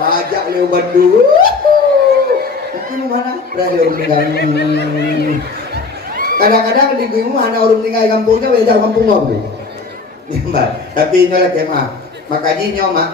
Ajak leu Bandung. Kemu mana? Berada orang tinggal. Kadang-kadang di kemu anak orang tinggal kampungnya jauh kampung apa? Nampak. Tapi nyolah kemah. Makanya nyomak.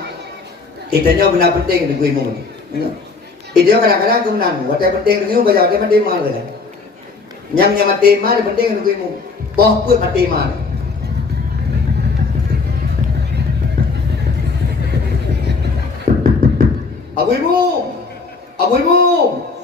Itanya benar penting di kemu ni. Itu kadang-kadang kemenan. Waktu penting dengan baca waktu mati mana kan? Nyam mati mana penting dengan kuimu. Boh pun mati mana? Abu ibu,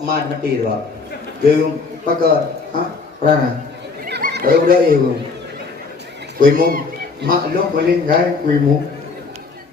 man mati tu. Kuimu pakai, Perana. Baru dah ibu. Kuimu maklum paling kan kuimu.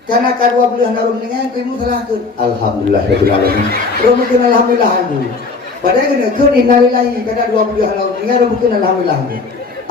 Karena kedua belah narum dengan kuimu salah tu. Alhamdulillah rabbil alamin. Rumukun alhamdulillah dulu. Padahal kena kun innalillahi kada dua belah narum dengan rumukun alhamdulillah.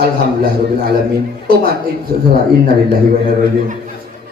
Alhamdulillah rabbil alamin. Umat itu salah innalillahi wa inna ilaihi rajiun.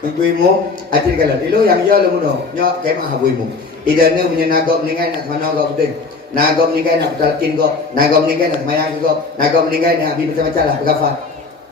Kuimu acil kala dilo yang ya lemuno. Nyok kemah habuimu. Idane punya nagop dengan nak mana gop betul. Nagop dengan nak talakin gop. Nagop dengan nak mayang gop. Nagop dengan nak habis macam-macam lah bergafat.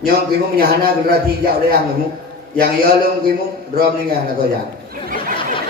Nyok kuimu punya hana generasi jauh dia kamu. Yang ya lem kimu drum ni kan nak kau jangan.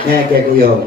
Ni kayak kuyong.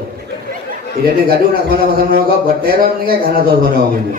Tidak ada gaduh nak mana-mana kau buat teror ni kan nak kau mana ini.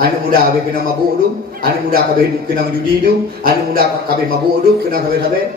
Anu muda kabeh kena mabuk tu, anu muda kabeh kena judi tu, anu muda kabeh mabuk tu, kena kabeh.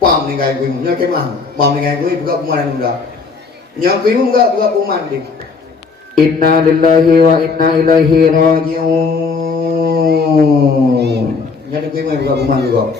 Pam ni kayak kuimu, nyak kemah. Pam ni kayak kuimu buka pemuan muda. Nyak kuimu buka pemuan ni. Inna lillahi wa inna ilaihi rajiun. Nyak kuimu buka pemuan juga.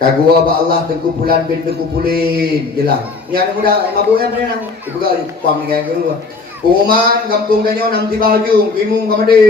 Kagua ba Allah terkumpulan bin terkumpulin jelang. Yang muda mabuk yang mana nang ibu kau pam dengan kau. Pengumuman kampung kanyo nam tiba hujung kimung kamade.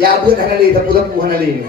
Ya abut hanali tepu-tepu hanali.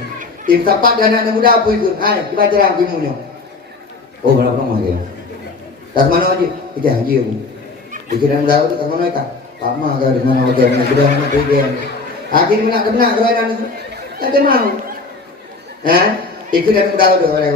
Im sapat dan anak muda apa ikut. Hai kita jarang kimungnya. Oh berapa lama ya? Kat mana aja? Kita haji aku. Dikira muda tu kat mana ka? Pak mah ka di mana aja nak sudah nak pergi. Akhir mana benar kalau ada. Tak mau. Ikut dan muda tu, boleh.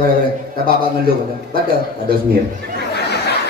Tak apa ngelung, betul, ada semir.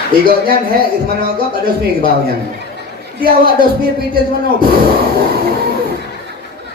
Ikutnya hek itu mana kau, ada semir ke bawahnya. Dia awak ada semir pintu itu mana?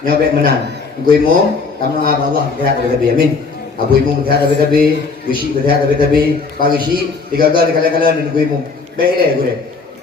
nyobek menan. Gue mau tamno Allah berkat tabi amin. Abu ibu berkat tabi, Gusi berkat tabi, pagi si digagal kala-kala gue mau. Baik deh gue.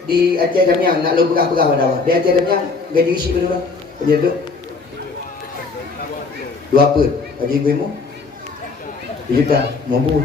Di Aceh Damiang nak lu pegah-pegah pada awak. Di Aceh Damiang gaji isi berapa? Kerja tu. 2 apa? Gaji gue mau 2 juta, mampu.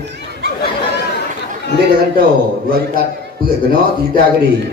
Dia jangan tahu 2 juta perut kena 3 juta ke dia.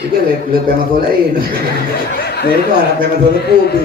Itu lebih masuk lain. Nah itu anak yang masuk lepuh tu.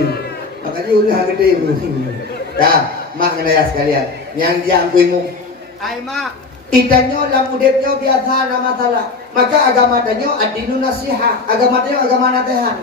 Makanya udah gede. Dah, mak kena ya sekalian. Yang dia angkuimu. Ai mak. Itanyo dalam udepnya biasa ada masalah. Maka agama tanyo adinu nasihat. Agama tanyo agama nasihat.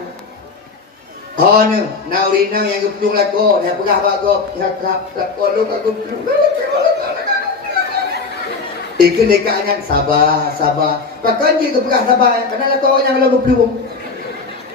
Oh ni, naurina yang gepung lako, dia pegah bago, ya kak, lako lu aku gepung. Ikan dekatnya sabar. Bahkan jika pegah sabar, karena lako yang lu gepung.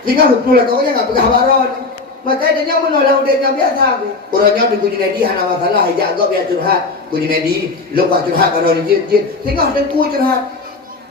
Jika gepung lako yang enggak pegah baron. Maka dia menolak udepnya biasa. Orangnya di kunci nadi hana masalah, hijak agak biar curhat. Kunci nadi, lupa curhat kalau dia tengah dengku curhat.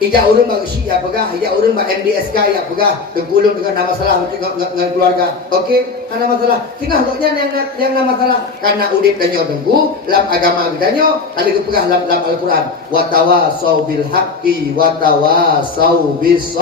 Ijak urang bagi si ya pegah, ijak urang bagi MDSK ya pegah, dengkulung dengan nama masalah dengan keluarga. Okey, karena masalah. Tinggal koknya yang nama masalah. Karena udip danyo dengku, dalam agama danyo, kali pegah dalam Al-Quran. Wa tawasau bil haqqi wa tawasau bis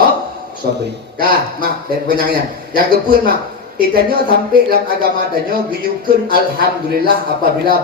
sabri. Kah, mak dan penyangnya. Yang kepun mak, itanyo sampai dalam agama danyo guyukun alhamdulillah apabila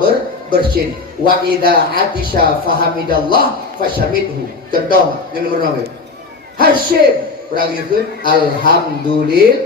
bersin. Wa idza atisha fahamidallah fasyamidhu. Contoh yang nomor 6. Hasyim berangyeun alhamdulillah.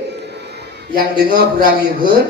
Yang dengar berangyeun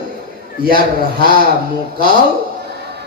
yarhamukal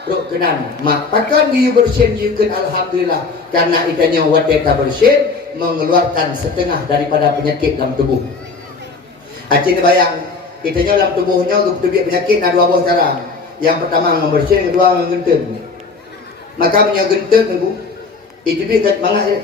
rukenan. Maka dia bersin yukeun alhamdulillah karena itanya wadeta bersin mengeluarkan setengah daripada penyakit dalam tubuh. Acing bayang itanya dalam tubuhnya penyakit ada 2 buah cara. Yang pertama membersih, yang kedua menggenten. Maka punya genten ibu, itu dia kat mangak dia.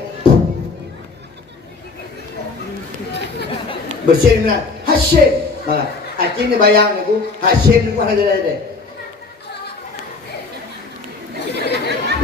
Bersih mana? Hasyim. Maka acing ni bayang ibu, hasyim ni mana ada.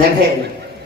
Yang hek.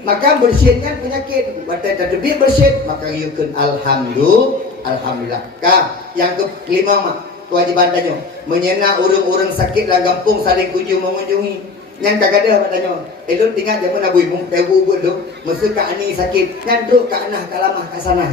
Maka bersihkan penyakit. Badan terdebit bersih, maka yukun alhamdulillah. Kah yang kelima mak. Kewajiban tanya menyenak orang-orang sakit lah kampung saling mengunjungi. Yang tak ada katanya. Elok tinggal zaman abu ibu tebu tu masa kak ni sakit. Yang duduk kak nah kalamah kat sana.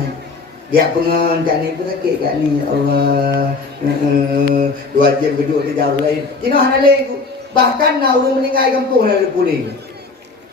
Dia pengen kak ni pun sakit kak ni. Allah. 2 jam duduk di jauh lain. Kena hana lain. Bahkan nak orang meninggal kampung dah puling.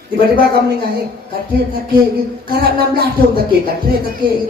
Tiba-tiba kamu meninggal. Katil sakit. Karat 16 tahun sakit. Katil sakit.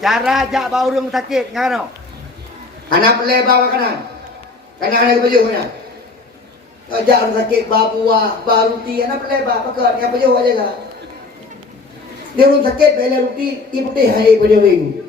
Cara ajak bawa orang sakit ngano? Anak pelai bawa kanan. Kanan anak baju mana? Ajak orang sakit babuah, baruti, anak pelai bawa pakai yang baju aja kan. Dia orang sakit bela ruti, ibu teh hai baju ring.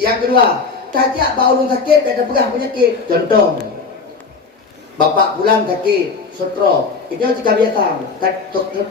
Yang kedua, tajak bawa orang sakit ada pegah penyakit. Contoh, bapak pulang sakit, stroke. Itu jika biasa,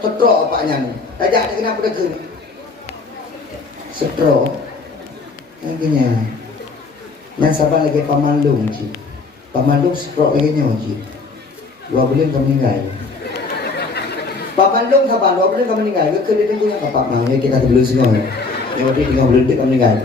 stroke apanya ni? Tajak dia kena pedekun. Stroke. Akhirnya. Yang sabar lagi pamandung ji. Pamandung stroke lagi nyawa ji. 2 bulan kamu meninggal. Pamandung sabar 2 bulan kamu meninggal. Ke dia tunggu yang bapak mau ya kita dulu semua. Yang waktu 3 bulan kamu meninggal.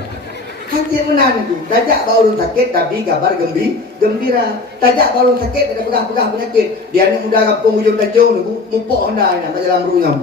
Hati menan itu. Tajak bawa orang sakit tapi kabar gembira. Tajak bawa orang sakit ada pegah-pegah penyakit. Dia ni muda kampung ujung Tanjung tu mupok hendak nak macam dalam runyam.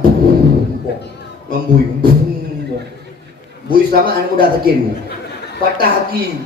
Membui. Bui selama anak muda sakit. Patah hati.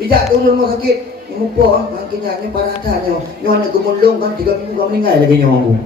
Ijak turun rumah sakit, mumpuk makinnya ni paratanya. Nyo nak gemulung kan 3 minggu kau meninggal lagi nyo.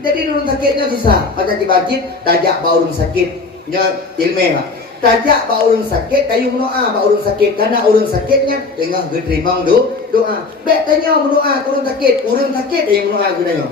Jadi rumah sakitnya susah. Maka dibajit tajak bawa orang sakit. Nyo ilmu mak. Tajak bawa orang sakit kayu mendoa bawa orang sakit karena orang sakitnya tengah diterima doa. Baik tanya mendoa orang sakit yang mendoa gunanya.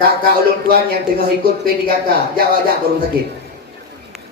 Kakak ulun tuan yang tengah ikut P3K, jawab orang sakit.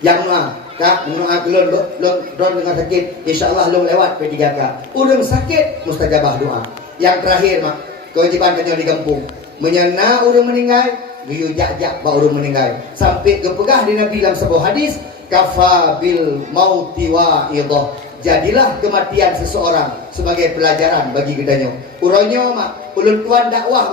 Yang mendoa Kak, mendoa kelon dengan sakit, insyaAllah long lewat P3K. Urang sakit, mustajabah doa. Yang terakhir mak, kewajiban kanya di kampung. Menyana urang meninggal, giyu jak-jak ba urang meninggal. Sampai kepegah di Nabi dalam sebuah hadis, kafa bil mauti wa idah. Jadilah kematian seseorang sebagai pelajaran bagi gedanya. Urangnya mak, ulun tuan dakwah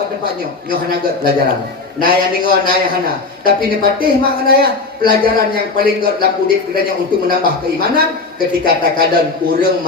pada tempatnya, nyo hanaga pelajaran. Naya dengar naya hana. Tapi ni patih mak naya pelajaran yang paling god dalam udip gedanya untuk menambah keimanan ketika takadan urang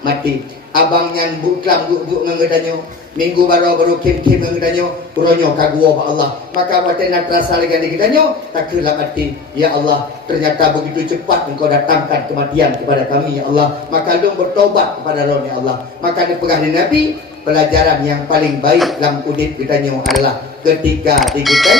mati. Abang nyan buklam buk-buk ngedanya. Minggu baru kim-kim dengan kita uronyo kagua Allah. Maka watena terasa lagi kita tak kira mati. Ya Allah, ternyata begitu cepat engkau datangkan kematian kepada kami ya Allah. Maka lu bertobat kepada roh ya Allah. Maka dipegah di Nabi, pelajaran yang paling baik dalam udit kita adalah ketika kita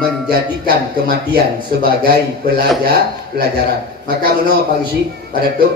menjadikan kematian sebagai pelajaran. Maka menurut Pak Isi pada tu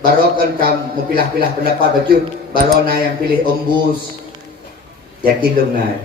barokan kamu pilah-pilah pendapat baju barona yang pilih ombus yakin dong nah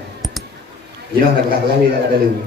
nak kali tak ada lu.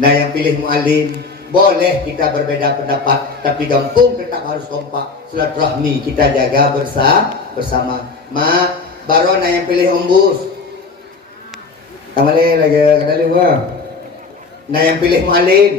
Nah yang pilih mualim boleh kita berbeda pendapat tapi kampung tetap harus kompak, silaturahmi kita jaga bersama. Mak barona yang pilih ombus kamale lagi kada lu. Nah yang pilih mualim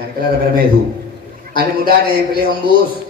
nah kalau ada medu anak muda nah yang pilih ombus,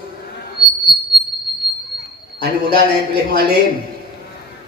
anak muda nah yang pilih mualim.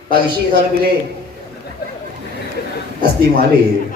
Pagi sih kalau pilih pasti mualim.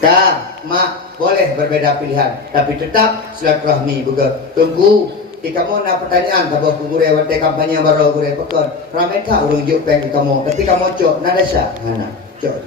Kak, mak boleh berbeda pilihan tapi tetap silaturahmi juga. Tunggu kamu nak pertanyaan kalau gure wate kampanye baru gure pekon ramai tak urung juk peng kamu tapi kamu cok nada syak mana cok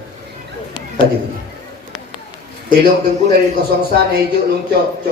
tadi ilung tengku dari 01 na hijau lung cok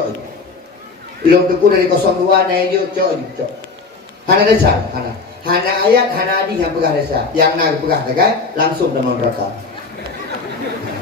ilung tengku dari 02 na hijau cok hana dasar hana ayat hana hadis yang pegah dasar yang nak pegah kan langsung dalam neraka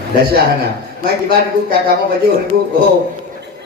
dasar hana mak gimana ku kakak mau baju ku oh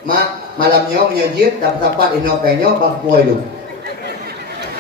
mak malamnya menyajid tempat inopenyo bang puai lu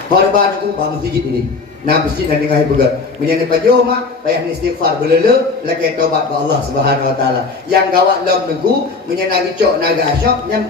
korban ku bang masjid ini nah masjid nanti ngai pegah menyani baju mak bayar istighfar belele lagi tobat ke Allah Subhanahu wa taala yang gawat lom negu menyenagi cok naga asyok yang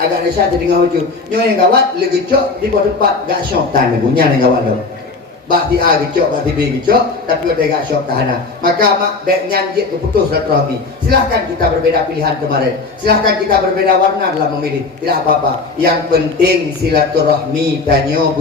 agak resah jadi ngau ju nyo yang gawat lagi cok di bawah tempat gak asyok tan negu nya yang gawat lom bak di A gecok bak di B gecok tapi ada gak asyok tahana maka mak dek nyanjit keputus silaturahmi. Silahkan kita berbeda pilihan kemarin, silahkan kita berbeda warna dalam memilih, tidak apa-apa, yang penting silaturahmi tanyo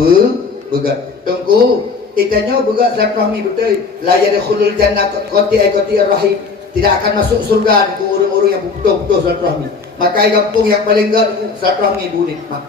begat tunggu ikannya juga silaturahmi betul la yadkhulul jannah qati rahim, tidak akan masuk surga itu orang-orang yang betul-betul silaturahmi. Maka kampung yang paling enggak silaturahmi budit mak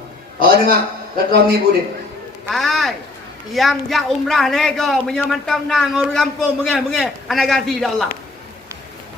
silaturahmi budit ai yang jak umrah lega menyamantang nang orang kampung mengeh anak ganti dah Allah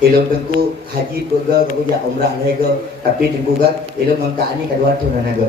ilmu tengku haji pega kau jak umrah lega tapi dibuka ilmu mangka ni kedua tu naga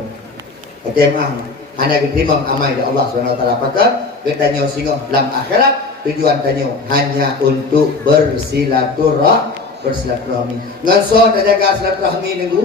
kemah anak diterima amai dari Allah SWT. Apakah kita singo dalam akhirat tujuan tanya hanya untuk bersilaturahmi. Nganso jaga silaturahmi nunggu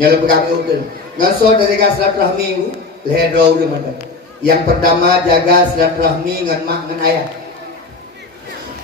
nyala pegang betul. Nganso jaga silaturahmi nunggu leher udah mana. Yang pertama jaga silaturahmi dengan mak dengan ayah.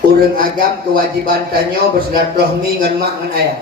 Urang agam kewajiban tanya bersilaturahmi dengan mak dengan ayah.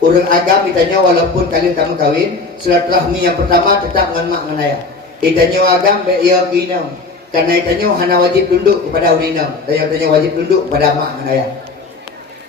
Urang agam ditanya walaupun kalian kamu kawin silaturahmi yang pertama tetap dengan mak dengan ayah. Itanya agam be ia kinam karena itanya hana wajib tunduk kepada urinam tanya wajib tunduk kepada mak dan ayah.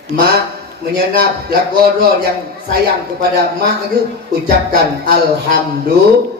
Mak menyenap lakodor yang sayang kepada mak itu ucapkan alhamdulillah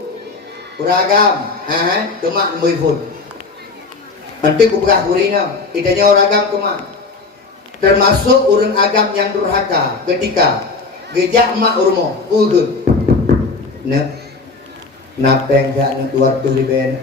uragam tu mak muifun nanti ku pegah urinam itanya uragam ke mak termasuk urang agam yang durhaka ketika gejak mak urmo napeng gak nak tuar tu riben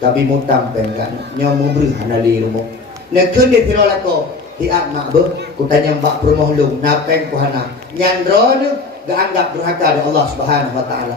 tapi mutang peng gak nyomo beri hanali rumo nekun dia tiro lako hiat mak be ku tanya mbak rumah lung napeng ku hana nyandro ne gak anggap durhaka dari Allah Subhanahu wa taala.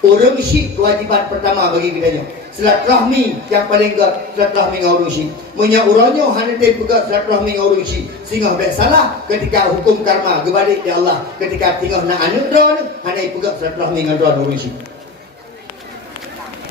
Urang isi kewajiban pertama bagi kita silaturahmi yang paling gak silaturahmi ngau urang isi munya uranyo hana te pegak silaturahmi ngau urang isi sehingga dak salah ketika hukum karma gebalik di Allah ketika tinggal nak anu dron hana pegak silaturahmi ngau urang isi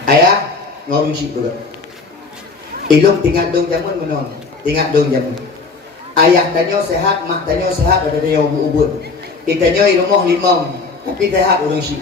ayah ngorong si juga ilung tinggal dong jamun menon tinggal dong jamun ayah tanyo sehat mak tanyo sehat ada dia ubud itanya ilmu limang tapi sehat urung si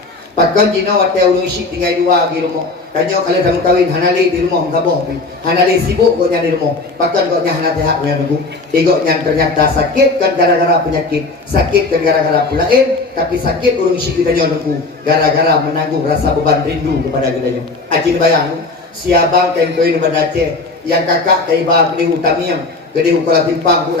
pakon jino wate urung si tinggal dua di rumah tanyo kalian kamu kawin hanali di rumah kaboh hanali sibuk kok nya di rumah pakon kok nya hana sehat nya nunggu igok nya ternyata sakit kan gara-gara penyakit sakit kan gara-gara pulain tapi sakit urung si kita nunggu gara-gara menanggung rasa beban rindu kepada kita acin bayang siabang kain koin pada Aceh yang kakak kai bang di utamiang gede ukala timpang bu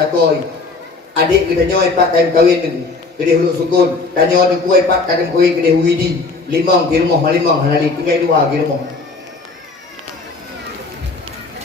lakoi adik kita nyoy pak kain kawin ni gede hulu sukun tanyo de kuai pak kadang koin gede widi limang di rumah malimang hanali tinggal dua di rumah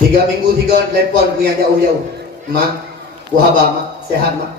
3 minggu 3 telepon ku yang jauh-jauh. Mak, ku haba mak, sehat mak.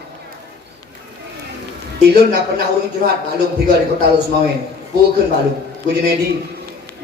Ilun nak pernah urung curhat maklum 3 di kota Lu Semawen. Ku keun maklum. Ku Junaidi.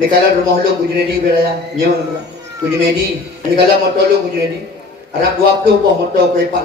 Ni kala rumah lu ku Junaidi beraya. Nyo. Ku Junaidi. Ni kala motor lu ku Junaidi. Arab 20 buah motor ku ipat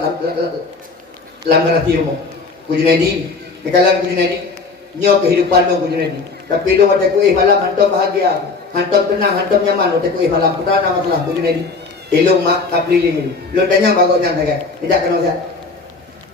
lambat rumah. Ku Junaidi. Ni kala ku Junaidi. Nyo kehidupan lu ku Junaidi. Tapi lu kata ku malam hantam bahagia. Hantam tenang, hantam nyaman. Kata ku malam putana masalah ku Junaidi. Ilung mak kapliling itu. Lu tanya bagok nyang saja. Tidak kena saya.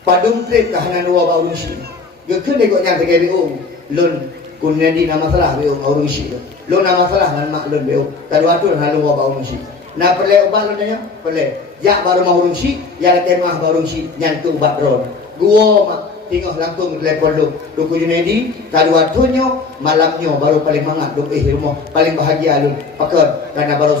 Padung trip kahanan dua bau rusi. Yo kun dekok nyang saja BO. Lun kun Junaidi nama salah BO bau rusi tu. Lu nama salah man mak lun BO. Tadi waktu halu bau rusi. Na perle ubat lu tanya? Perle. Ya baru mau rusi, ya kemah baru rusi nyantu ubat ron. Gua mak tinggal langsung telepon lu. Lu ku Junaidi, tadi waktunya malamnya baru paling mangat lu rumah paling bahagia lu. Pakon karena baru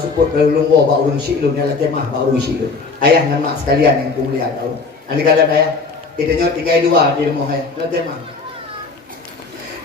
support lu gua bau rusi lu nyala kemah bau rusi lu. Ayah dan mak sekalian yang ku mulia tahu. Ani kala ayah kita nyo tinggal 2 di rumah ayah. Lu temah.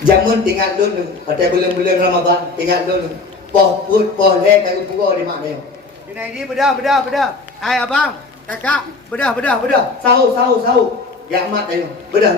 Jamun tinggal dulu, pada bulan-bulan Ramadan tinggal dulu. Poh put poh le kayu pura di mak dia. Junaidi bedah. Hai abang, kakak, bedah. Sahur. Ya mak tanya, bedah.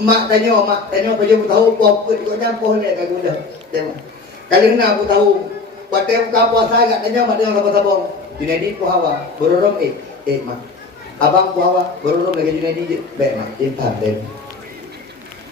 Mak tanya baju aku tahu poh put kau nyam poh le kayu bedah. Tengok. Kalau kena aku tahu, pada buka puasa agak tanya mak dia apa sabong. Junaidi poh hawa, berorong mak. Abang poh hawa, berorong lagi Junaidi baik mak, impan deh.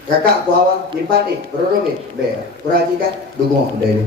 Kakak ku hawa impan berorong kurang jika dugong dari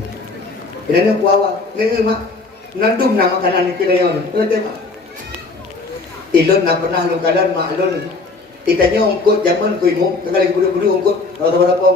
ini ku hawa ni mak nandum nama makanan kita yang tu mak ilun nak pernah lu kadan mak ilun itanya ungkut zaman ku imum sekali budu-budu ungkut atau apa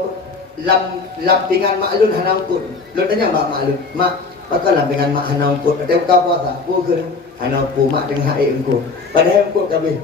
lampingan mak ilun hana ungkut lu tanya mak ilun mak pakai lampingan mak hana ungkut ada buka puasa ku ke hana pu mak dengan hai ungkut padahal ungkut kabeh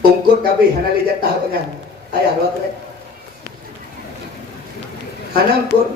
ungkut kabeh hana le jatah dengan ayah doa tu. Hana ungkut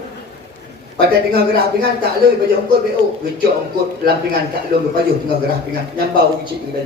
pada tengah gerah pingan tak le baju ungkut BO, gecok ungkut lampingan tak le baju tengah gerah pingan nyambau kecil gitu.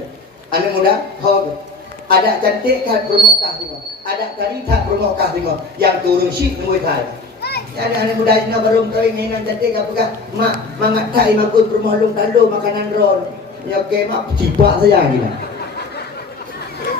Anak muda, ho. Ada cantik kan permukah tengok. Ada tadi tak permukah tengok. Yang turun syik nemui thai. Ada anak muda ini baru kawin nginan cantik apakah mak mangat thai makun permoh lung talo makanan ron. Nyoke mak cipak saja gila.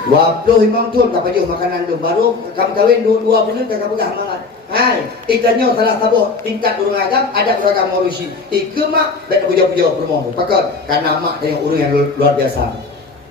25 tahun kau baju makanan tu baru kamu kahwin 2 bulan kau pegang mangat. Hai, ikannya salah satu tingkat urang agam ada beragam manusia. Ika mak dak puja-puja rumah tu. Pakon karena mak tengok urang yang luar biasa.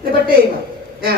Ni penting mak. Ya.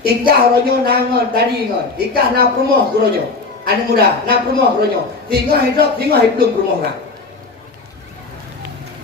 Ikah ronyo nangon tadi ngon. Ikah na rumah ronyo. Anak muda na rumah ronyo. Tinggal hidup rumah orang.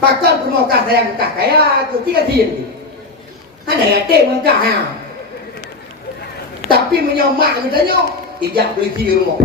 Pakon rumah kah sayang kah kaya tu 3 tahun. Ana ya teh mangkah ha. Tapi menyomak katanya ijak polisi rumah.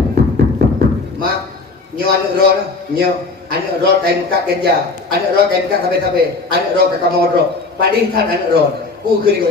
Mak, nyo anak roh nyo anak roh kain kat kerja, anak roh kain kat sampai anak roh kat kamar roh. Padih tan anak roh. Ku ke ni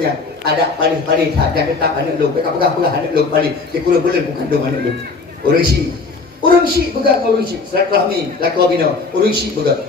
ada padih tak dan tetap anak lu. Pegang anak lu padih. Di pulau bulan bukan dong anak lu. Orang si pegang orang si. Silaturahmi laku bina. Orang si pegang.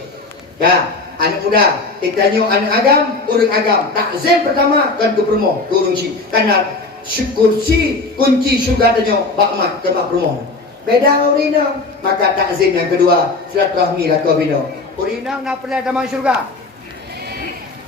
Ya, anak muda, kita nyo anak agam, orang agam. Takzim pertama kan ke rumah, ke orang si. Karena kursi kunci syurga tanya bakmat ke mak rumah. Beda urinang, maka takzim yang kedua silaturahmi laku bina. Urinang nak pelai taman syurga.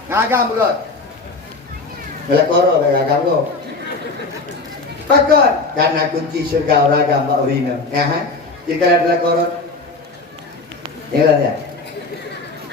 Ngagam begot. Kalau koro ngagam ko. Pakot karena kunci syurga orang agam bak urinang. Ya ha? Jika ada koro. Ya lah ya.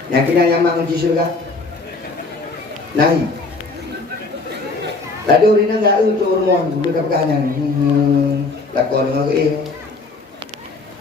Yang kena nyamak kunci syurga. Nahi. Tadi urina enggak untuk hormon, bukan pegahnya. Lakon dengan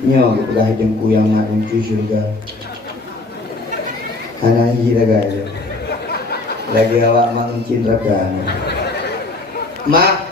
nyo pegah jengku yang nak kunci syurga. Karena hiji guys. Lagi awak mengunci neraka. Mak,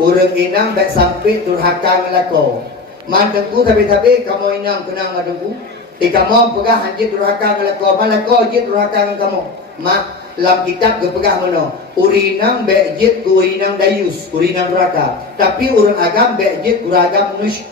urang inang baik sampai durhaka ngelako. Mandengku tapi kamu inang kenang mandengku. Kamu pegah anjir durhaka ngelako. Malako anjir durhaka dengan kamu. Mak, dalam kitab ke pegah mana? Urinang bejit urinang dayus, urinang neraka. Tapi urang agam bejit uragam nush.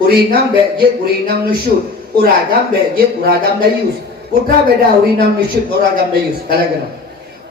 Urinang bejit urinang nusyut. Uragam bejit uragam dayus. Putra beda urinang nusyut uragam dayus. Kalau kena.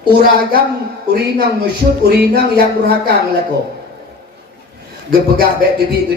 Uragam urinang nusyut urinang yang durhaka ngelako. Gepegah bek debi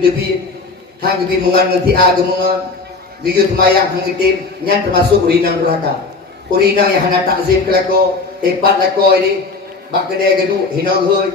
hang debi mungan ngerti agemungan. Giyut mayang hang itim nyan termasuk urinang durhaka. Urina yang hana takzim ke lako, epat lako ini, bak kedai geduk, hina gehoi.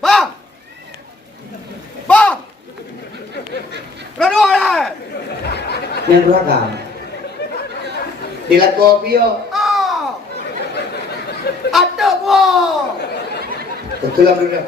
Bang! Bang! Renung lah! Yang beragam. Di lako pio. Ah! Ada buah! Kelam dulu.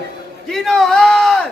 Gino, hai!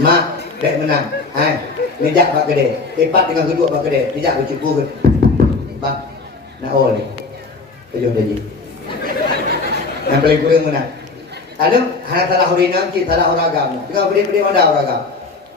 Mak, dek menang. Hai, nejak bak kedai. Epat dengan geduk bak kedai. Nejak bercipu ke. Bang, nak oleh. Kejauh dah je. Yang paling kurang menang. Ada hana talah urina, kita talah orang agama. Tengah beri-beri mana orang agama.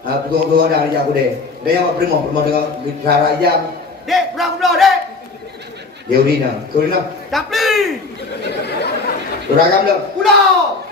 Pegang-pegang dah nejak kedai. Dia yang buat permoh dengan cara jam. Dek, pulang ke belah, dek! Dia urina. Urina. Capli! Orang agama dah. Pulang!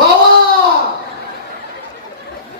Bawa!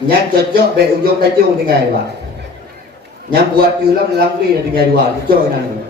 Yang cocok baik ujung kacung tinggal dua. Yang buat diulang dalam beli dah tinggal dua. Cocok nanti.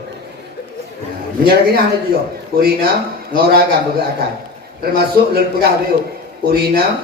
Menyalahkannya hanya tujuh. Urina ngoragam bergerakkan. Termasuk lun pegah biu. Urina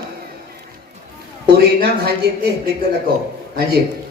hanjit berikut lako. Hanjit.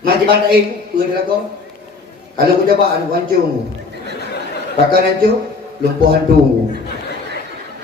Macam mana urut lako? Kalau aku coba anu hancung. Pakai hancung lumpuh hantu.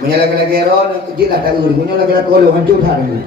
Menyalahkan lagi ron kejit lah tak urut. Menyalahkan lako lu hancur tak ni.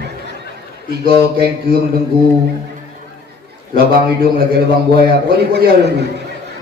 Tiga kengkir mendengku. Lubang hidung lagi lubang buaya. Pokoknya kau dia lagi.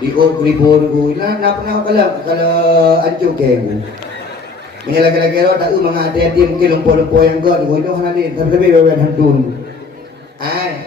Diok ribu dulu. Nak pernah kalau hancur kengku. Menyalahkan lagi ron tak urut hati-hati mungkin lumpuh-lumpuh yang kau di hidung nanti. Tapi lebih beban hantu.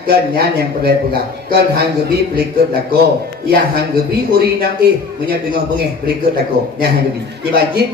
Kan nyan yang perlu pegang. Kan hang gebi berikut lako. Yang hang gebi urinang menyat tengah bengeh berikut lako. Yang hang gebi. Dibajit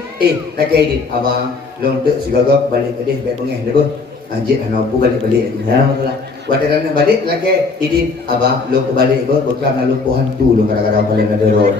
tak edit. Abang lontek segagap balik ke dia baik bengeh dah. Anjit hang aku balik-balik. Dah masalah. Waktu nak balik lagi edit. Abang lu kebalik ke bukan lalu pohan tu lu kadang-kadang balik ada road.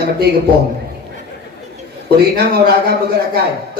Yang penting gepong. Urinang oragam bergerakai.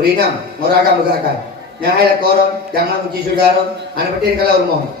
Urinang oragam bergerakai. Yang hai koron jangan uji surga ron. Anak penting kalau rumah.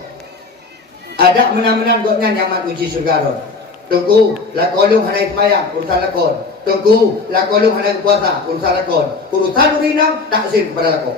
Ada menang-menang goknya nyaman uji surga ron. Tunggu lakolung hanai semayang urusan lakon. Tunggu lakolung hanai puasa urusan lakon. Urusan urinang takzim kepada lakon.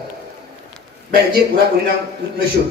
Bejit kurang urinang nusyuk.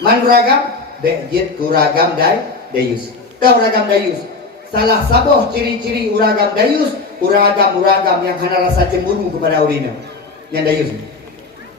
Man uragam bejit kuragam dayus. Tahu uragam dayus. Salah saboh ciri-ciri uragam dayus, uragam yang hana rasa cemburu kepada urinang. Yang dayus.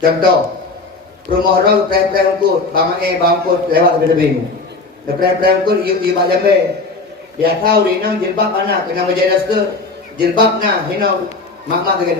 Contoh, rumah orang pre-pre ungkut, bangkut lewat lebih-lebih. Pre-pre ungkut, iu bak jambe. Dia tahu rinang jilbab mana, kena menjadi skirt. Jilbab na, hino, mak-mak dengan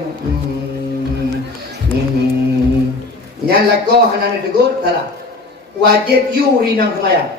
Yang lako hana tegur, salah. Wajib iu rinang semayang.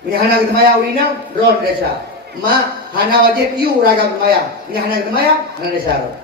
Ini hana semayang rinang, ron desa. Mak, hana wajib iu ragam semayang. Ini hana semayang, hana desa ron.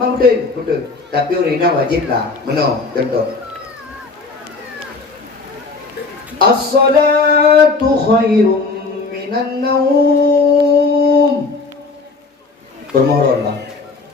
Mak betul. Tapi urina wajib lah. Mana? Contoh. As-salatu khairum minan naum. Permohonan bang.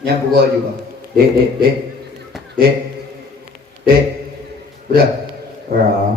Yang pukul juga. Dek. Udah. Udah.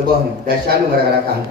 Tebah ni. Dah selalu ngarak-ngarakan.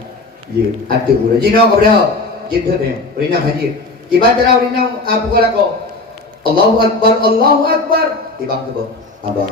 Ya. Ada udah. Jino kau dah. Jino ni. Urina haji. Gimana urina pukul aku? Allahu Akbar. Ibang tu Abang.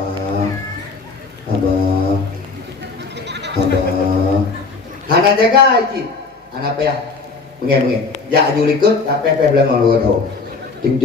Hana jaga haji. Hana apa ya? Mengeng. Jak julikut, apa belum malu tahu. Ting.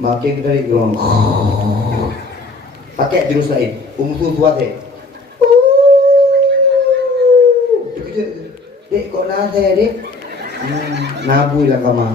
Makin kita diorang. Pakai jurus lain. Umusu tuat Dek kok nase dek? Nabui lah kama.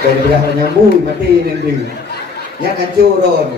Kalau dia nyambui mati nanti. Yang kancuron.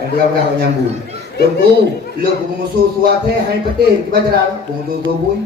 Yang dia nyambui. Tunggu, lu musuh suat hai petir kita jalan. Musuh tubui.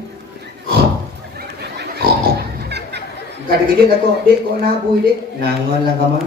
Kadang-kadang kata dek kok nabui dek? Nangon lah kama.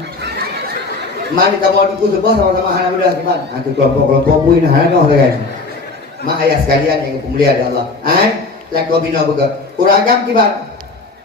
Mari kamu adukku sebuah sama-sama hana mudah gimana? Antu kelompok-kelompok bui nah hana guys. Mak ayah sekalian yang pemulia ada Allah. Lako bina bega. Uragam kiban.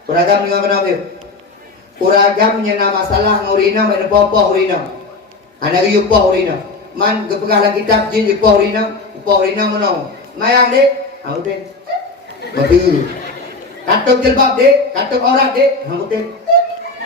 Uragam dengan mana dia? Uragam nyana masalah ngurina mana popo urina. Anak yu poh urina. Man kepegah lagi kitab jin poh urina mana? Mayang dek. Aku dek. Betul. Katuk jilbab dek, katuk aurat dek. Aku dek.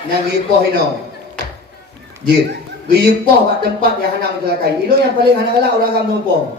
Yang yu poh urina. Jin. Yu poh kat tempat yang hana mencelakai. Itu yang paling hana galak uragam poh.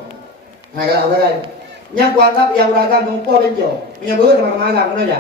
Hai kalau orang yang kuanggap yang beragam numpuk benjo, punya beut sama kemagang mana aja.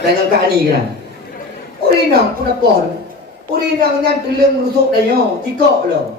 Dengan kani kan. Urinang pun pohon. Urinang yang telung rusuk dayo, cikok lo.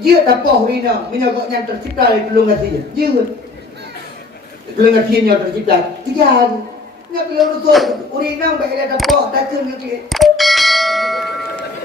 Dia tak poh urinang, menyogok yang tercipta dari telung kasih. Dia telung kasih yang tercipta. Tiga. Yang telung rusuk, urinang bagi dia tak poh, tak kena kasih.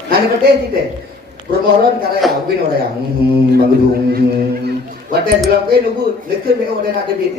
Ada betul kita. Permohonan karya, ubin orang yang mengedung. Wadah bilang ke nunggu, lekun mereka orang nak debit.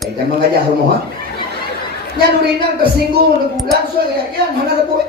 Kita mengajak rumah. Yang urinang tersinggung, nunggu langsung ya, mana tepuk.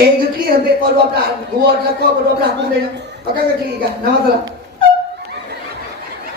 Kekli sampai pukul 12, gua dah kau pukul 12 pun dia. Pakai kekli kah? Nama salah.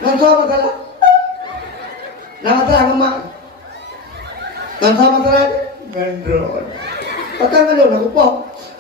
Nama masalah. Nama salah memang. Nama masalah. Mendron. Pakai mendron aku pok.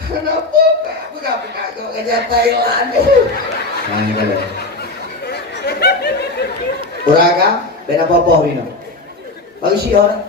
Kenapa? Apa kau kerja Thailand? Nah, kalau. Uraga, benda apa ni no? Bagi si orang.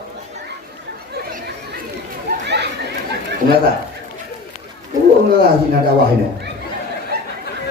Kenapa? Enggak sih nada wah ini.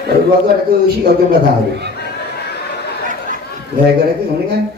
Baru dua kali ke si kau jumlah tahu. Gara-gara itu mendingan.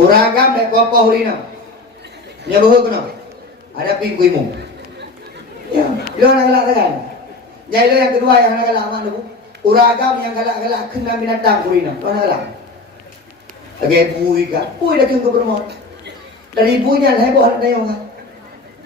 Uragam dan apa hurina. Nya bohong kena. Ada pinggu imu. Ya, lo nak galak kan? Jadi yang kedua yang nak galak mana tu? Uragam yang galak-galak kena binatang hurina. Lo nak galak. Lagi bui kan? Bui dah kena bermot. Dari buinya heboh ada yang kan?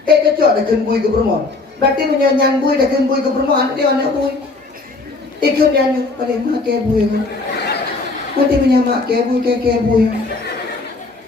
Kecok dah kena bui ke perempuan. Berarti menyanyian bui dah kena bui ke perempuan. Dia anak bui. Ikut dia ni paling mak ke bui. Berarti menyamak ke bui ke bui.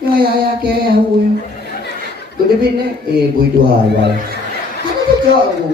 Ya ke bui. Tu dia ni bui dua bal. Ada kecok aku.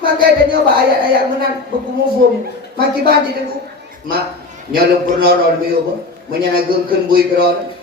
Makai dia nyoba ayat-ayat menan berkumufum. Maki bandi tu. Mak nyolong purnoron dia apa? Menyanagungkan bui keron.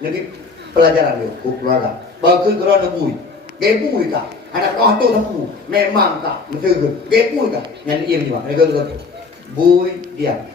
Nanti pelajaran dia. Keluarga. Bagus keron bui. Gebui kah? Anak kau tu tahu. Memang kah? Betul. Gebui kah? Yang dia ni mak. Mereka tu. Bui dia.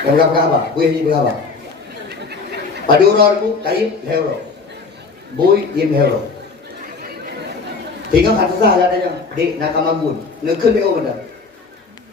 Kau apa? Bui ni apa? Paduron ku kayu hero. Bui im hero. Tinggal kata sahaja aja. Dek nak kamagun. Nekun dia orang.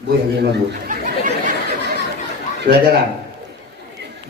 Bui yang magun. Pelajaran.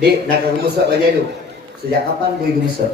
Dek nak kemusak aja tu. Sejak kapan bui gemesak?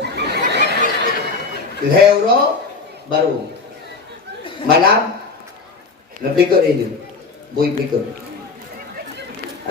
Hero baru. Malam lebih ikut dia. Bui ikut.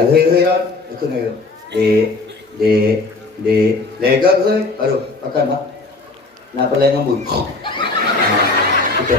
Hero ikut hero. De lega ke baru makan mak. Nak pelai ngambui. Kita.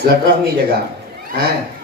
Silaturahmi jaga.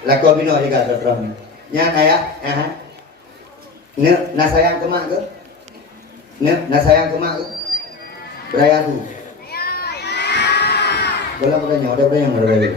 Lakau bina jaga silaturahmi. Nyan ayah, ne nak sayang ke mak ke? Ne nak sayang ke mak ke? Beraya tu. Belum bertanya, ada yang beraya.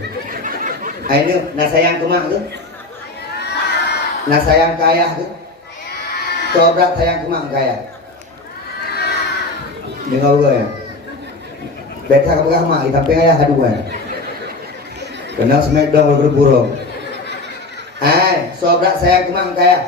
Ne nak sayang ke mak ke? Nak sayang ke ayah ke? Coba sayang ke mak ke ayah. Dengar juga ya. Beta ke berah mak, tapi ayah aduan. Kena smackdown berburung. Sobrak sayang ke mak ke ayah.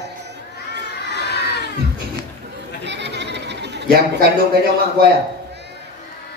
Yang kandung kanya mak kuaya,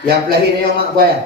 yang pelahir kanya mak kuaya,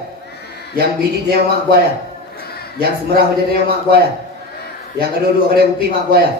yang biji kanya mak kuaya, yang semerah kanya mak kuaya, yang kedua-dua kena upi mak kuaya.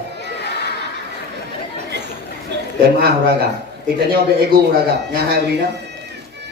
Dan maaf uraga, kita nyawa ego uraga, nyahai urina,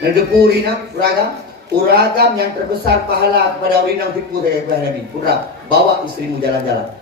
nedepu urina uraga, uragam yang terbesar pahala kepada urina tipu dari Nabi. Ura, bawa istrimu jalan-jalan.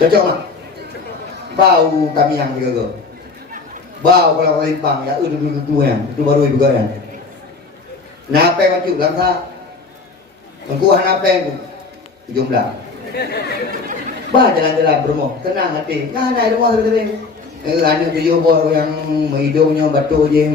Cocok mak? Bau kami yang jaga. Bau kalau limpang ya, dulu yang itu baru ibu gaya. Napa yang maju langkah? Engkau napa yang jumlah? Bah jalan-jalan bermo, tenang hati. Nah naik rumah sebetulnya. Anak tu boy yang hidungnya batuk je,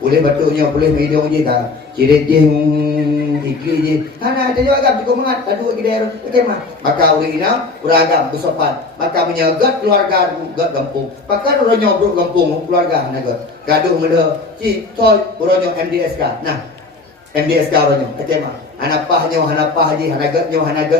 boleh batuknya, boleh hidung je kah? Cirit je, ikli je. Anak ada juga agam cukup mengat, aduh kita harus kemah. Maka urina, uragam bersopan. Maka menyagat keluarga gat kampung. Pakai orang nyobruk kampung keluarga naga. Gaduh mula, cik toy orang MDSK. Nah, MDSK orangnya kemah. Hanapahnya haji, hanagat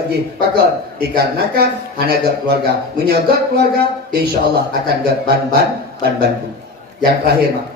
je. Pakai dikarenakan hanagat keluarga, menyagat keluarga, insya Allah akan gat ban-ban tu. Yang terakhir mak,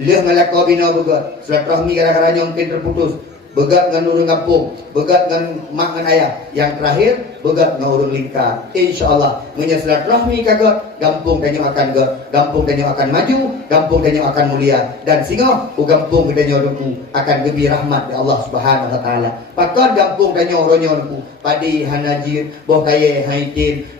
Leh ngalako bina begat. Silaturahmi gara-gara mungkin terputus. Begat dengan urang kampung, begat dengan mak dengan ayah. Yang terakhir, begat dengan urang lingkar. InsyaAllah, silaturahmi kagot, gampung danyo akan got, gampung danyo akan maju, gampung danyo akan mulia. Dan singo, gampung danyo duku akan gebi rahmat dari Allah Subhanahu Wa Taala. Pakon gampung danyo ronyo duku, padi hanajir, boh kaya haitin,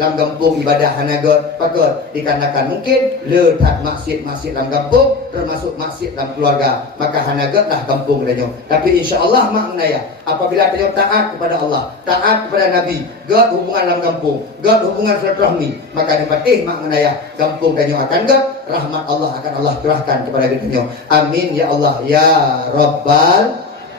lam gampung ibadah hanagot, pakon dikarenakan mungkin letak masjid-masjid dalam kampung, termasuk masjid dalam keluarga. Maka hanagot lah kampung danyo. Tapi insyaAllah makna ya, apabila kita taat kepada Allah, taat kepada Nabi, God hubungan dalam kampung, God hubungan silaturahmi, maka dapat makna ya, kampung danyo akan God, rahmat Allah akan Allah curahkan kepada kita. Amin ya Allah ya Rabbal.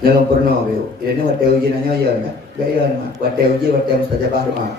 Dalam pernah beliau, ini waktu uji nanya ya kan, gaya mah, waktu uji mustajabah doa,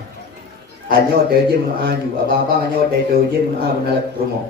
hanya waktu uji mendoa juga, abang-abang hanya waktu uji mendoa benar rumah,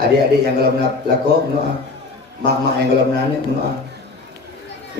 adik-adik yang kalau melakok mendoa. Mak-mak yang kalau menanik mendoa.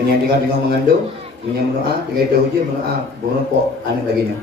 Ini yang tinggal mengandung, ini yang mendoa, tinggal itu uji mendoa, bunuh pok anak laginya.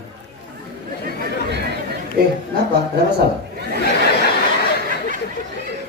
Kenapa? Ada masalah?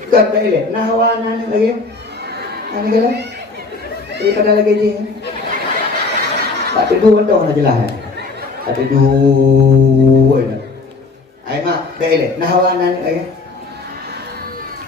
Bukan tak elok. Nah hawa anak lagi. Anak kala. Pada lagi je. Tak ada dua benda nak jelas. Ada dua benda. Ai mak, tak elok. Nah hawa anak lagi.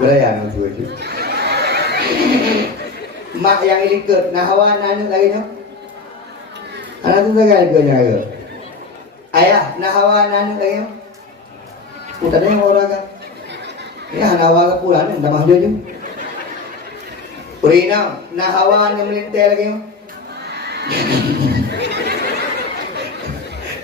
Boleh ya nak cuba. Mak yang ikut nahawan anak lagi nya. Anak tu saja ikutnya ke. Ayah nahawan anak lagi nya. Utara yang orang kan. Ya nahawan pulang ni dah mahal je. Urina nahawan yang melintai lagi nya.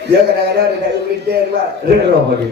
Dia kadang-kadang ada nak melintai juga. Roh lagi.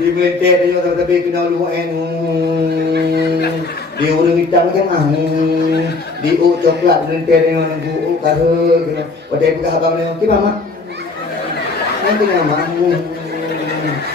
Di melintai dia tapi kena luan. Di urang hitam kan di coklat melintir dengan bu kara kena wadai buka abang ni okey mama nanti mama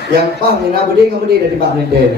yang pah ni nak berdiri kamu dari bak melintir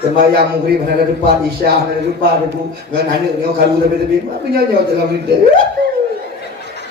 sembahyang maghrib ada depan isya ada depan tu dengan anak ni kalau tapi apa nyanyi dalam melintir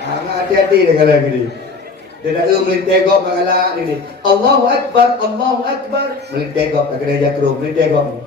hati-hati dengan lagi dia nak melintir gop bakalah ni Allahu akbar melintir gop tak kena jakro melintir gop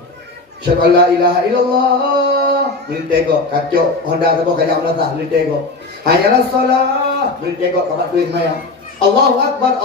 Syakal la ilaha illallah. Boleh tengok kacok Honda apa kayak melata boleh tengok. Hanyalah solat boleh tengok kapat tuin maya. Allahu akbar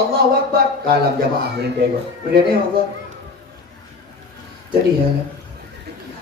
kalam jamaah boleh tengok. Boleh ni Allah. Jadi ya.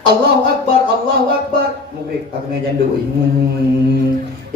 Allahu akbar. Mungkin pakai jandu.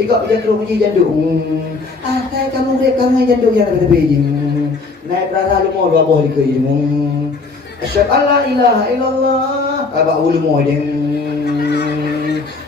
Ikut jandu puji jandu. Saya kamu rek kamu jandu yang ada tepi. Naik berada lumur dua boh dikei. Asyhadu an la ilaha illallah. Abah ulama yang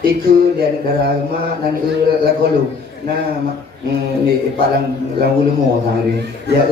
ikut dia negara mak dan lakolu. Nah ni palang ulama sang dia. Ya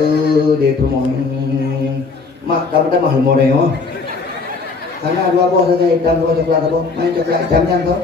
dia promo. Mak kamu dah mahal more yo. Karena dua bos saja hitam dua coklat apa? Main coklat hitamnya tu.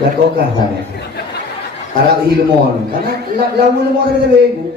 Lakokah sana. Para ilmu. Karena lagu ilmu ada bego.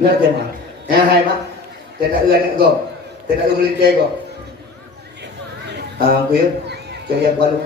Ngerti mak? Hai mak. Tidak nak go. Tidak boleh tengok. Aku ya, saya balu.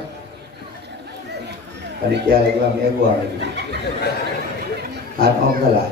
Adik dia lagi kami gua lagi. Apa salah?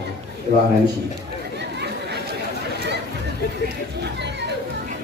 Ruang nasi.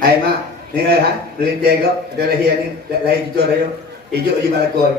Ai mak, ni ha? Boleh tengok. Ada lagi ni, lagi cucu dia. Ijuk je malakoi.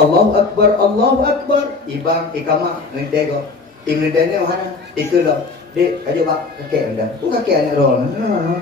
Allahu akbar. Ibang ikamah ni tengok. Ibn Daniel mana? Ikulah. Dek, aja bak kakek anda. Tu kakek anak roh.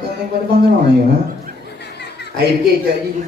Kakek pada bangga roh ni. Air ke je.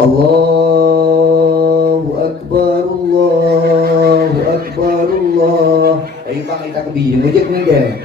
Allahu akbar. Ayo bang kita kebi. Mujik ni dia.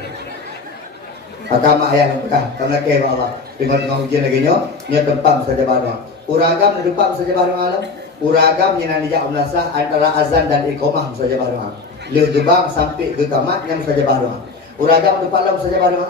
Agama ayah kah? Kamu ke Allah. Dengan ujian lagi nya tempat saja baru. Uragam tempat saja baru alam. Uragam yang nanti jawab antara azan dan iqamah saja baru. Le gebang sampai ke kamat yang saja baru. Uragam tempat lam saja baru.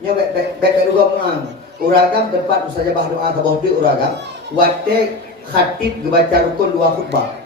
Nya baik uragam. Uragam tempat saja baru atau bodoh uragam. Wate khatib baca rukun dua khutbah.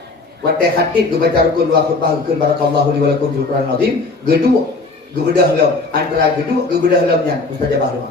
Wate khatib baca rukun dua khutbah rukun barakallahu li wa lakum fil Qur'an azim. Gedua gebedah lam antara gedua gebedah lamnya saja baru.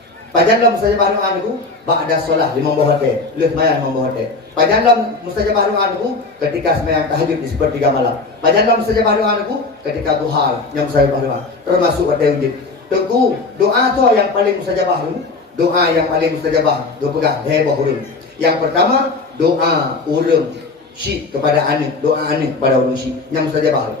Pajanlah mustajabah doa niku ba'da solat 5 hotel, leus sembahyang 5 hotel. Pajanlah mustajabah doa niku ketika sembahyang tahajud di sepertiga malam. Pajanlah mustajabah doa niku ketika duha yang mustajabah doa. Termasuk hotel wujud. Tengku doa tu yang paling mustajabah tu, doa yang paling mustajabah, dua pegang heboh urang. Yang pertama doa urang syik kepada anak, doa anak kepada urang syik yang mustajabah.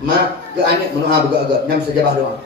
Mak ke anak mendoa agak-agak yang mustajabah doa.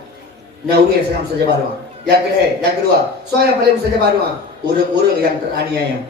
Nyauri yang sangat mustajabah doa. Yang kedua, soal yang paling mustajabah doa, orang-orang yang teraniaya,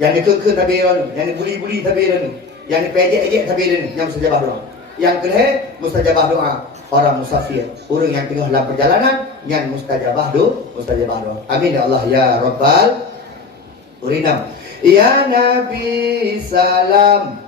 yang dikeke tabiran, yang dibuli-buli tabiran, yang dipejek-ejek tabiran, yang mustajabah doa. Yang kedua, mustajabah doa orang musafir, orang yang tengah dalam perjalanan, yang mustajabah doa. Amin ya Allah ya Rabbal Urinam. Ya Nabi salam.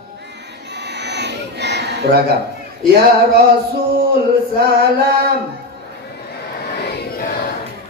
Beragam. Ya Rasul salam.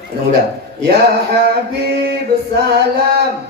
Anak muda. Ya Habib salam.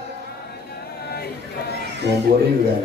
Nombor ini juga.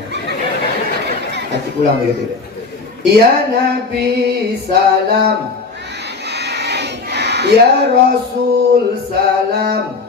Nanti pulang begitu. Ya Nabi salam. Ya Rasul salam.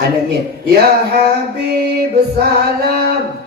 Anak mit. Ya Habib salam.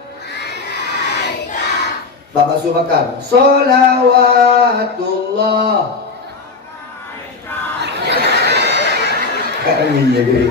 Bapak Subakar. Salawatullah. Amin ya diri.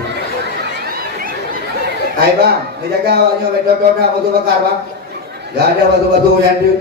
Hai bang, dijaga awaknya betul-betul batu bakar bang. Gak ada batu-batu yang di.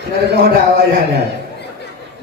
Tidak ada noda awaknya.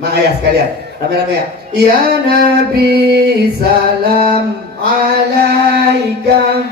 Mak ayah sekalian, rame-rame ya. Ya Nabi salam alaika.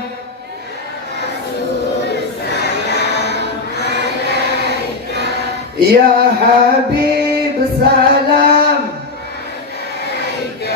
Ya Habib salam.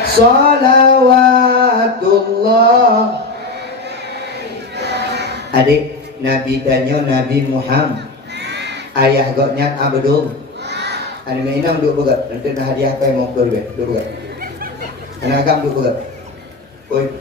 Salawatullah. Adik, Nabi tanya Nabi Muhammad. Ayah gotnya Abdul. Anak mainam duduk begat. Nanti nak hadiah apa yang mau keluar duduk begat. Anak agam duduk begat. Oi.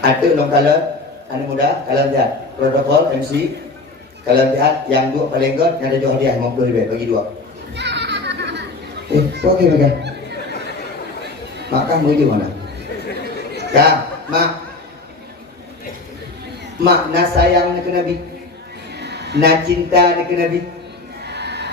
Ada nong kalau anak muda, kalau lihat protokol MC, kalau lihat yang dua paling god, yang ada jual hadiah mau keluar bagi dua. Okey bagai. Mak kamu di mana? Ya, mak. Mak nak sayang nak Nabi. Nak cinta nak Nabi.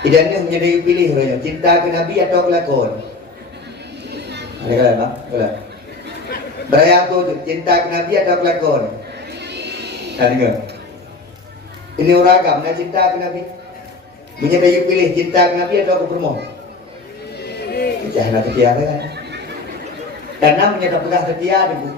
Tidak ni hanya dia pilih saja. Cinta ke Nabi atau kelakon. Ada kalau mak, kalau. Beraya aku tu cinta ke Nabi atau kelakon. Ada ke? Ini uragam nak cinta ke Nabi. Punya dia pilih cinta ke Nabi atau ke permoh. Jangan setia kan. Dan namanya tak pegang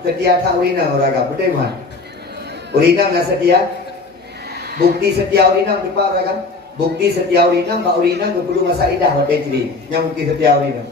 setia tak urina orang betul kan? Urina nggak setia. Bukti setia urina di pak orang. Bukti setia urina, mbak urina perlu masa indah waktu ciri. Yang bukti setia urina.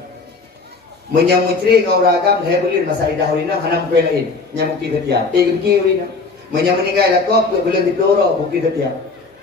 Menyamucri ngau ragam saya belum masa indah urina hanam kue lain. Yang bukti setia. Tinggi urina. Menyamuningkai lakop belum ditoro bukti setia.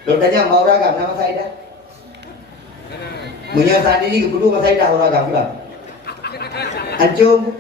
Lalu tanya mau ragam nama saya indah. Saat ini kedua masa indah orang agam bilang Ancung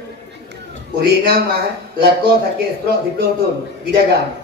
urina mah lako sakit stroke di pelutun gidagang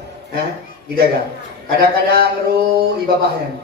gidagang kadang-kadang ngeru ibabahnya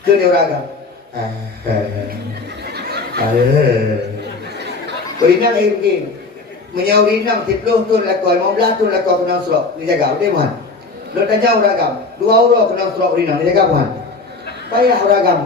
ke dia orang agam urina kayak begini urina di pelutun lako 15 tun lako kena stroke dijaga udah man lo tanya orang agam 2 euro kena stroke urina dijaga man payah uragam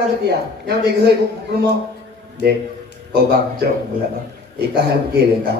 nak setia yang dia gehoi rumah dek kau bang cok pula bang ikah yang pikir ikah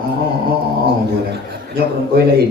guna nyok rungkoi lain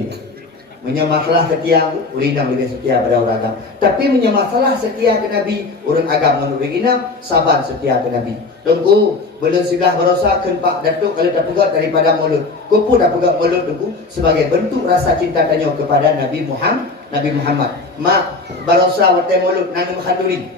masalah setia urina lebih setia pada uragam tapi masalah setia ke Nabi orang agam menurut begina sabar setia ke Nabi tunggu belum sudah berosakan Pak Datuk kalau tak pegat daripada mulut ku pun dah pegat mulut tunggu sebagai bentuk rasa cinta tanya kepada Nabi Muhammad mak barosa wate mulut nanu khanduri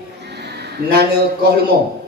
nanu kohlumo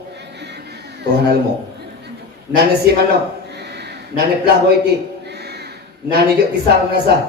kohanalmo nanu simano nanu pelah boiti nanu juk pisang nasa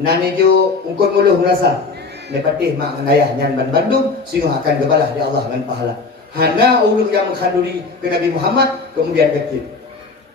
nanu juk ungkut muluh nasa nepatih mak ayah nyan Bandung sehingga akan gebalah di Allah dengan pahala hana ulung yang mengkhanduri ke Nabi Muhammad kemudian kecil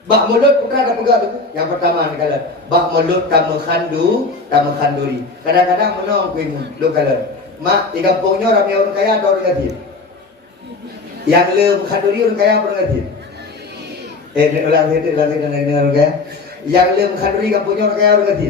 bak mulut bukan ada pegang tu yang pertama ni kalau bak mulut tak mengkhanduri kadang-kadang menong kuimu lu kalau mak di kampungnya orang yang kaya atau orang kaya Yang lem kanduri orang kaya apa ngerti? Ulang orang kaya. Yang lem kanduri kampungnya orang kaya orang ngerti?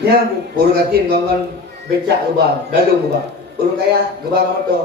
Yang orang ngerti ngomong becak ke bang, dalam ke bang. Orang kaya ke bang motor.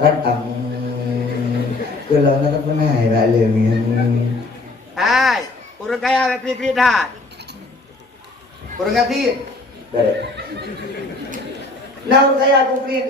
Rantang. Kalau nak pernah ya lem ni. Hai, orang kaya klik-klik dah. Orang ngerti? Baik. Nah orang kaya aku klik.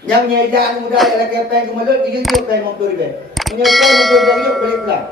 Yang nyejaan muda ialah kepeng kemulut dia juga peng motor ribe. Menyebab motor dia juga balik pulang.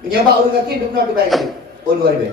Menyebab orang ngerti duk nak dibayar itu. On 2 ribe.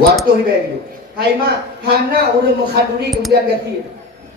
Waktu ribe itu. Hai mak, hana orang menghadiri kemudian ganti.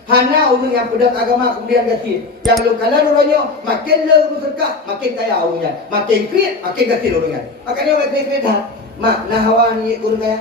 Hana orang yang pedang agama kemudian ganti. Yang lu kalah orangnya makin lu bersedekah, makin kaya orangnya. Makin kredit, makin ganti orangnya. Makanya orang kredit dah. Mak, nah hawa ni orang kaya.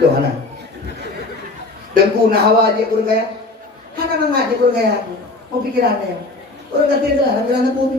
Loh hana. Dengku nah hawa je orang kaya. Hana mangat je orang kaya. Mau pikirannya. Orang ganti dah, pikiran apa ni?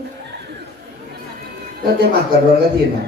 Nanti mah kalau orang ganti mah.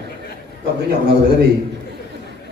Kau punya orang lebih.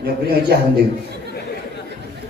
Yang punya ijah hendak.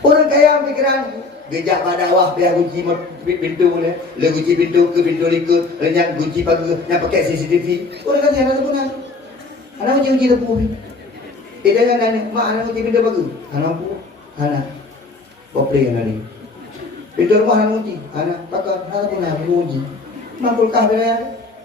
Orang kaya pikiran gejak pada awak biar kunci pintu ni, le kunci pintu ke pintu lika, lenyap kunci pagi yang pakai CCTV. Orang kata anak tu pun anak kunci lembu ni. Dia jangan nanya, mak anak kunci pintu pagi. Anak pun, anak boplay anak ni. Pintu rumah anak kunci, anak pakai anak pun anak kunci. Mak kulkah dia,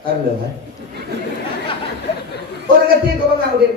karla kan. Orang kata kau bangga dia.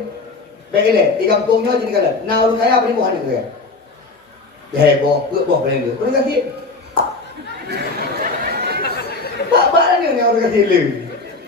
Baiklah, di kampungnya jadi kalau, nah orang kaya apa ni bukan dia kaya. Heboh, boh paling tu. Orang kata, pak ni orang kata le.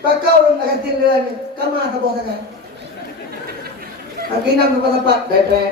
Pakau orang kata le ni, kamar apa boh sangat. Akhirnya tempat-tempat, tren.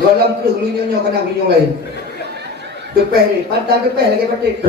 Dalam kerus lunyonyo kena lunyong lain. Depeh ni, pantang depeh lagi patik.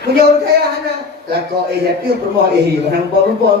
Punya orang kaya hana, lakau tu permoh orang perempuan.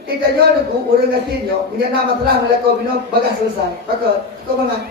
Kita nyonya tu orang ngasihnya punya nama telah melakau bina bagas selesai. Maka kau mana?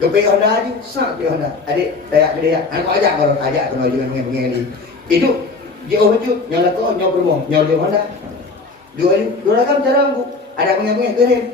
Kau pergi Honda aja, sak pergi Honda. Adik, saya aku ajak orang ajak kena juga mengenai ni. Itu dia orang tu yang lakau nyok rumah, nyok dia Honda. Dua rakam cara aku ada mengenai keren.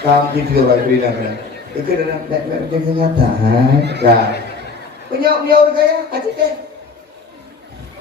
Kamu itu orang bina kan? Itu dah nyata. Kan? Punya orang kaya, adik deh.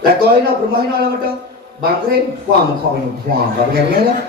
Lakau ini rumah ini orang tu. Bangkren, puang kau ni puang, bagaimana lah?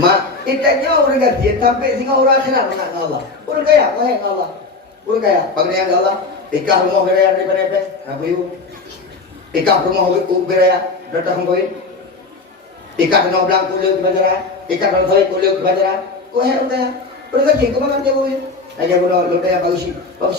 Mak, itanya orang ganti, sampai singa orang akhirat mengat Allah. Orang kaya, kau yang Allah. Orang kaya, bagaimana Allah? Ikah rumah beraya daripada apa? Apa itu? Ikah rumah beraya, datang kau ini. Ikah nak belang kulit ke bazaar, ikah nak saya kulit ke bazaar. Kau yang orang kaya, orang ganti, kau makan dia kau ini. Aja kau nak lupa yang bagus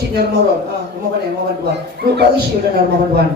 ni rumah orang. Rumah mana? Rumah bantuan. Rumah bagus ni orang rumah bantuan.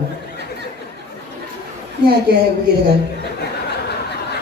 Ni aja begitu kan.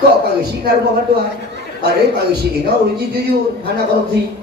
Kok pagi nak rumah bantuan? Ada pagi ini orang jujur, hana korupsi.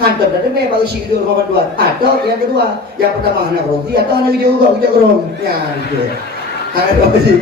Hantar dari mana pagi itu rumah bantuan? Atau yang kedua, yang pertama hana korupsi, atau hana juga korupsi. Ya itu. Hana korupsi.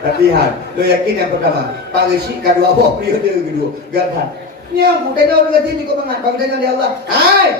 Latihan. Lo yakin yang pertama? Pagi kedua apa? Periode kedua. Gagal. Ni aku tanya orang kata ni kau bangat. Bagi dengan dia Allah. Hai,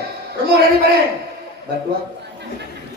rumah dari mana? Bantuan.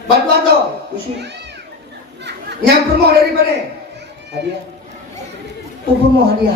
Bantuan tu. Usi. Yang rumah dari mana? Hadiah. Rumah hadiah.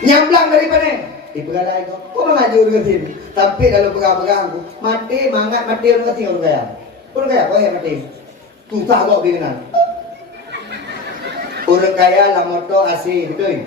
Yang belang dari mana? Dipegalai kau. Kau mengaji orang kata ni. Tapi dalam pegang-pegang aku, mati mangat mati orang kata orang kaya. Orang kaya kau yang mati. Susah kau bingung. Orang kaya lam motor AC betul.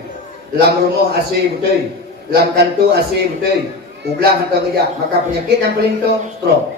Lam rumah AC betul. Lam kantor AC betul. Ublang hantar kerja. Maka penyakit yang paling tu stroke.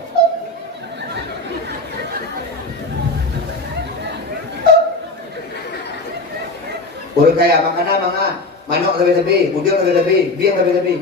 Orang kaya makanan mangat, manok lebih-lebih, budang lebih-lebih, biang lebih-lebih.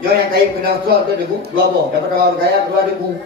Nyo yang kaya kena stroke tu debu dua boh, dapat orang kaya keluar debu.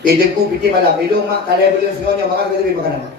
Debu piti malam, hidung mak kalian beli semuanya makan lebih makanan.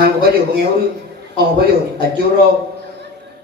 Hang baju penghulu, baju ajuro,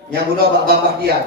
yang bunuh bambah dia,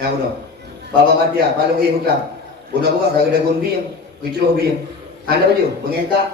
yang bunuh bambah dia, paling hutang. Bunuh buka kagak ada gunbiang, kicau biang. Anda baju pengengkak,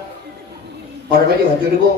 orang baju hancur debu.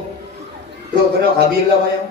Terus kena kabil lah mayang.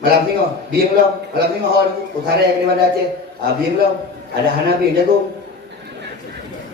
Malam tengok, biang long. Malam tengok hon, utara yang di mana Aceh. Biang long. Ada hanabi jagung.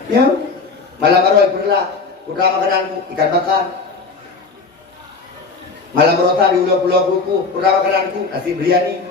Ya. Malam baru perlah. Putra makanan ikan bakar. Malam rota di pulau-pulau buku. Putra makananku nasi biryani.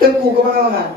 Tengku ke mana-mana.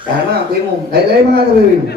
Karena kuimu, lain-lain makan kuimu.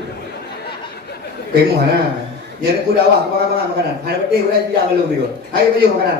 Kuimu mana? Yang aku dakwah makan makanan. Hanya betul udah tidak belum itu. Ayo baju makanan.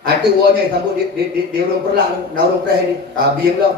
Ada uangnya sambut di urung perlah, na urung perah ini. Biam lah.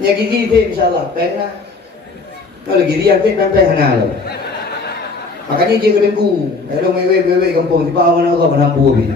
Nya gigi deh insyaallah. Pernah. Kalau gigi dia pempek hana lah. Makanya dia kedengku. Kalau mewe kampung di bawah mana kau menampu ni.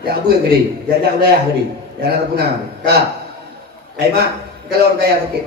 Ya abu yang gede, jajak wilayah gede. Jangan ada punang. Kak. Hai mak, kalau orang kaya sakit.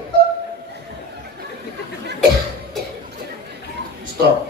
Stop.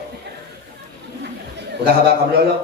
Udah habaq kamu dulu.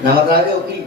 Nama terakhir oke.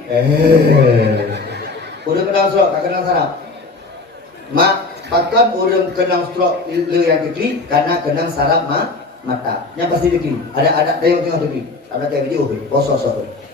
Udah kenal stroke, tak kenal sarap. Mak, pakan orang kenal stroke le yang kecil karena kenal sarap mata. Yang pasti dikit. Ada yang tengok dikit. Ada kayak video, posos.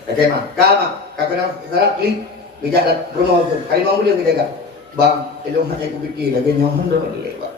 Oke mak, kak kenal sarap klik. Bijak dah rumah tu. Kali mau boleh kita gak? Bang, elong nak aku fikir lagi nyaman dah boleh bang.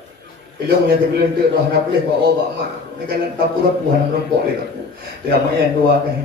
Elong yang terbilang tu dah nak boleh bawa bak mak. Ni kalau tapu-tapuhan merempok leh aku. Dia main dua kan.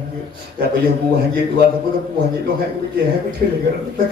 Dia payah buah je dua tapu-tapuhan je. Elong aku fikir lagi kan.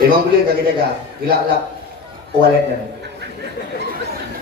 Elong boleh kaki jaga. Gelap-gelap waletnya.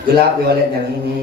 Gelap di waletnya ini.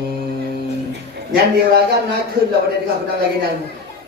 Yang dia raga nakขึ้น pada tengah pedang lagi nan.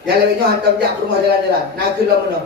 Yang lebihnya hantar jak rumah jalan-jalan. Nak ke mana?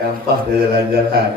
Gampang jalan-jalan.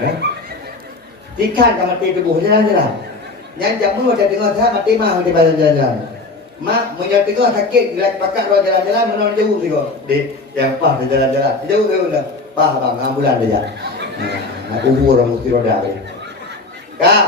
Ikan kan mati tubuh jalan-jalan. Yang jamu ada tengah saya mati mah di jalan-jalan. Mak punya tengah sakit bila pakat ruang jalan-jalan mana jauh juga. Yang pah di jalan-jalan. Jauh ke mana? Pah bang ambulan dia. Nak kubur orang mesti roda. Kak,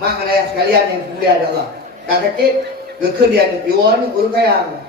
mak ayah sekalian yang mulia ada Allah. Kak sakit, kemudian iwan urus kayang.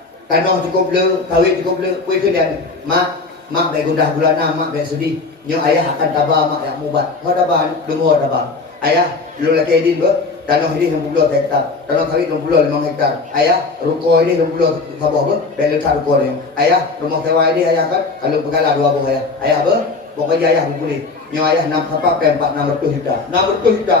Tanah cukup le, kawin cukup le, kuih kemudian. Mak baik gundah bulanan, mak baik sedih. Nyo ayah akan tabah mak yang mubat. Kau tabah, dengar tabah. Ayah, lu laki edin ber. Tanah ini 60 hektar. Tanah kawin 65 hektar. Ayah, ruko ini 60 sabah ber. Baik letak ruko ni. Ayah, rumah sewa ini ayah kan. Kalau pegala 2 buah ayah. Ayah ber. Pokoknya ayah boleh. Nyo ayah 6 apa pen 600 hektar. 600 hektar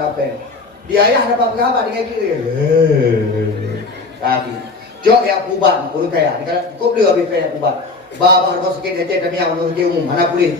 apa? Dia ayah dapat berapa dengan kira? Tapi jok yang kuban, urut kaya. Kalau cukup dia habis kaya kuban. Bapa harus sikit aja demi yang harus umum, mana boleh.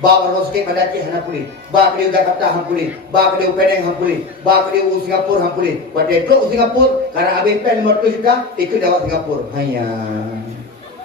Bapa harus sikit pada cih, mana boleh. Bapa dia Jakarta, ham boleh. Bapa dia Penang, ham boleh. Bapa dia Singapura, ham boleh. Pada itu Singapura, karena habis pen 500 juta, ikut jawab Singapura. Hanya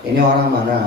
ini orang mana?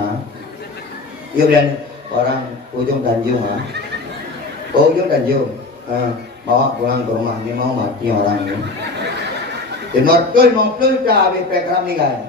Ia bilang orang ujung Tanjung ah. Ujung Tanjung. Bawa pulang ke rumah ni mau mati orang ni. Dengar mau dah habis pekram ni kan.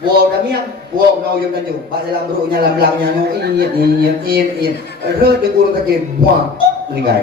Buat kami yang buat kau yang tanjung. Pak dalam beruknya lam-lamnya no in. Re de guru kaki buang meninggal.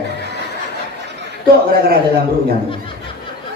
Tok gara-gara dalam beruknya.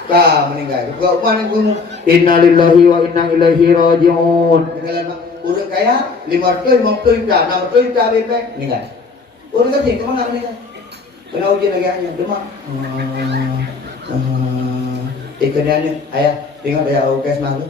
Ka meninggal. Kau mana guru? Innalillahi wa inna ilaihi rajiun. Meninggal urut kaya 550 juta, 600 juta habis pek meninggal. Urut kaki ke mana meninggal? Kena ujian lagi hanya demam. Ikannya ayah tengok dia ukes mah tu.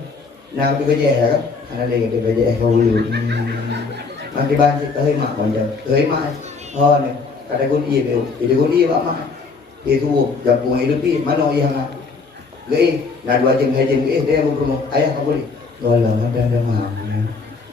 Nak pergi kerja ya kan? Anak lagi pergi kerja kau dulu. Nanti banci terima macam. Terima. Oh ni. Kata gun iya tu. Itu gun iya pak mak. Itu jampung hidup ni mana iya nak. Gei, nak 2 jam 3 jam dia rumah. Ayah kau boleh. Golong ada mah.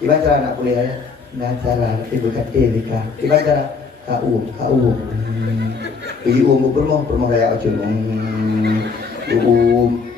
Ibarat cara nak boleh ayah. Nak cara ibu kata dika. Ibarat cara kau. Ibu rumah saya acun.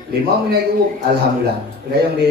Lima minyak alhamdulillah. Ada yang di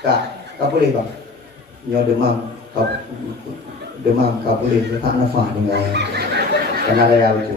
kak boleh bang. Nyo demam kak boleh tak nafas dengan karena ada itu.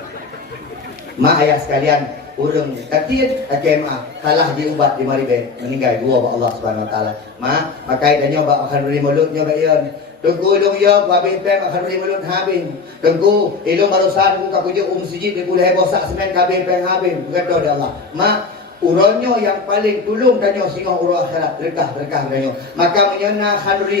Mak ayah sekalian, urang katin KMA kalah diubat di Maribe meninggal dua Allah Subhanahu Wa Taala. Mak pakai dan nyoba akan beri mulut nyoba ion. Tunggu ilong yo habis pem akan beri mulut habis. Tunggu ilong barusan ku kapuji sujud di boleh bosak semen kabeh pem habis. Kata dia Allah. Mak uronyo yang paling tulung danyo singo urang akhirat berkah danyo. Maka menyena khanduri,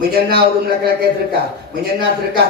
menyena urang laki-laki sedekah, menyena sedekah,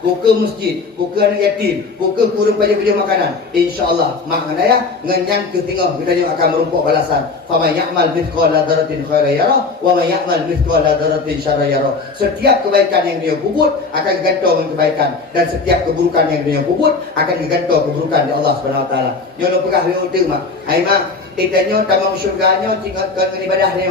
buka masjid, buka anak yatim, buka kurung paja-paja makanan. Insya-Allah mak ngana ya ngenyan ke tengok kita akan merumpuk balasan. Faman ya'mal mithqala dzarratin khairan yarah wa man ya'mal mithqala dzarratin syarran yarah. Setiap kebaikan yang dia buat akan digantung dengan kebaikan dan setiap keburukan yang dia buat akan digantung keburukan di Allah Subhanahu Wa Taala. Nyono pegah dia utama. Mak, kita nyo tamang syurga nyo tinggalkan ibadah ni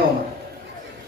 om.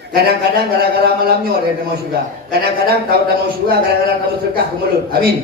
Kadang-kadang gara-gara malamnya dia tamu syurga. Kadang-kadang tamu syurga gara-gara tamu sedekah ke mulut. Amin.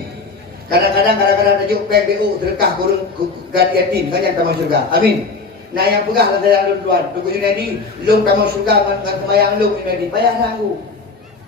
Kadang-kadang gara-gara tajuk PBU sedekah kurung ganti yatim kan yang tamu syurga. Amin. Nah yang pegah lah saya tuan. Tunggu Junedi, lung tamu syurga dengan kemayang lung Junedi. Payah sanggu.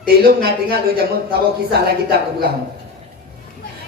Lung nak tinggal lu jamu tahu kisah lagi kitab pegah.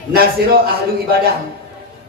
Nasiro ahli ibadah.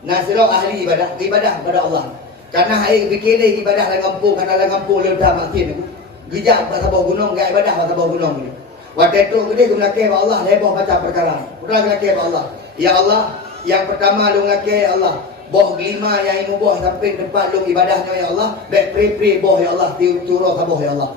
Nasiro ahli ibadah kepada Allah. Karena hai fikir ibadah dalam kampung, karena dalam kampung lu dah makin. Gijak pasal bawah gunung, gak ibadah pasal bawah gunung ni. Waktu itu gede guna ke Allah, heboh baca perkara. Udah guna ke Allah. Ya Allah, yang pertama lu ngake Allah. Boh lima yang imu boh sampai tempat lu ibadahnya ya Allah. Baik pri boh ya Allah, turun ke boh ya Allah.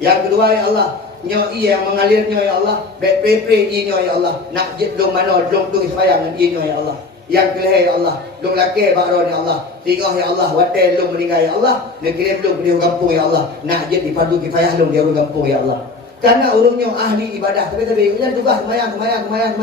Yang kedua ya Allah, nyoi yang mengalirnya ya Allah. Baik pri inyo ya Allah. Nak jet lu mana, lu tu sembahyang inyo ya Allah. Yang kelih ya Allah, lu laki bakron ya Allah. Tinggal ya Allah, watel lu meninggal ya Allah. Negeri lu di kampung ya Allah. Nak jet di fardu kifayah lu di kampung ya Allah. Karena urungnya ahli ibadah, tapi yang juga semayang tapi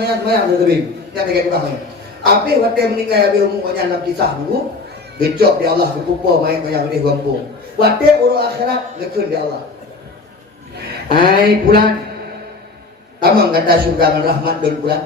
yang tegak juga. Apa watel meninggal ya umumnya nak kisah dulu. Gecok di Allah berkumpul main yang di kampung. Watel urung akhirat lekun di Allah. Ai pulang. Tamang kata surga dengan rahmat dan pulang.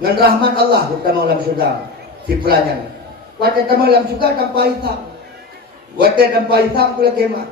Dengan rahmat Allah kita mau dalam syurga simpulannya. Waktu kita mau dalam syurga tanpa hisab. Waktu tanpa hisab pula kemah.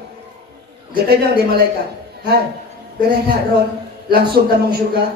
Katanya dia malaikat. Hai, beres tak Ron? Langsung tamang syurga.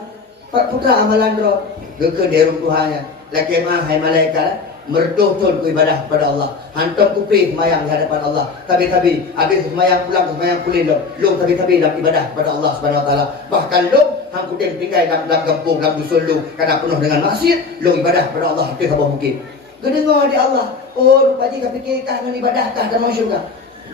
Pak putra amalan Ron. Geke dia Tuhannya. Laki mah hai malaikat. Mertuh-tuh ibadah kepada Allah. Hantam kupri semayang di hadapan Allah. Tapi habis semayang pulang semayang pulih long tapi dalam ibadah kepada Allah Subhanahu Wa Taala. Bahkan long hang kuting tinggal dalam kampung dalam dusun long karena penuh dengan maksiat, long ibadah kepada Allah itu apa mungkin. Kedengar di Allah. Oh rupanya kau fikir kah dengan ibadah kah dalam syurga.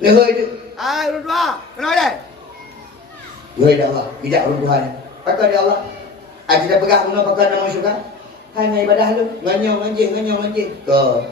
Lehoi itu. Urut dua. Kenapa dia? Lehoi di Allah. Bijak urut Tuhan. Pakai di Allah. Aji dah pegang guna pakai dalam syurga. Hanya ibadah lu, nganyong anjing. Ke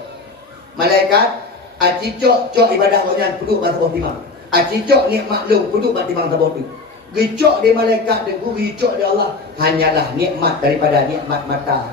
malaikat, aci cok ibadah orang duduk pada bawah timang. Aci cok nikmat lu duduk pada timang pada bawah tu. Gicok di malaikat dan gicok di Allah hanyalah nikmat daripada nikmat mata.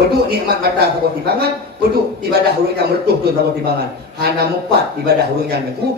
Beduk nikmat mata pada timbangan, beduk ibadah orang yang mertuh tu pada timbangan. Hana mupat ibadah orang yang itu,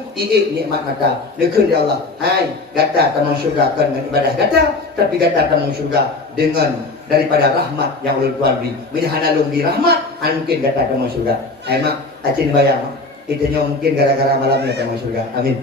nikmat mata. Nekun di Allah. Hai, gata tamang syurga kan dengan ibadah gata, tapi gata tamang syurga dengan daripada rahmat yang oleh Tuhan beri. Menyahana lumbi rahmat, mungkin kata tamang syurga. Hai mak, acin bayang. Itunya mungkin gara-gara malamnya tamang syurga. Amin.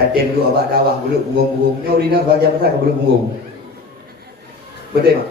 Tadi dulu abak dawah, bulu punggung. Nyorina bahagian besar ke bulu punggung. Betul mak?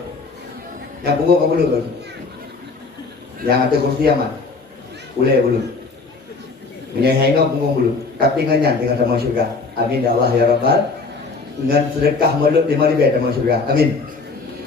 Yang punggung ke bulu kan? Yang ada kursi amat. Ulai bulu. Menyahana punggung bulu. Tapi nganyan dengan tamang syurga. Amin ya Allah ya Rabbal. Dengan sedekah mulut di mana tamang syurga. Amin.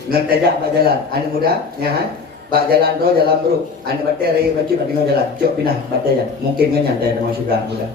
Dengan tajak bak jalan, anak muda, ya kan? Bak jalan tu jalan beruk, anak batai raya baca bak tengah jalan, cok pindah batai jalan, mungkin kenyang dari nama syurga muda.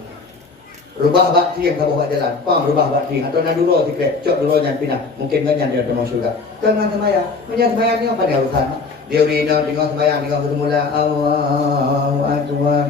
Rubah bak tiang ke bawah jalan, pang rubah bak tiang atau nak duro sikit, cok duro jangan pindah, mungkin kenyang dari nama syurga. Kenapa semaya? Menyat semaya ni apa dia urusan? Dia urina tengok semaya, tengok semula Allahu Akbar,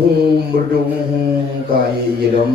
bum berdung kai yedom,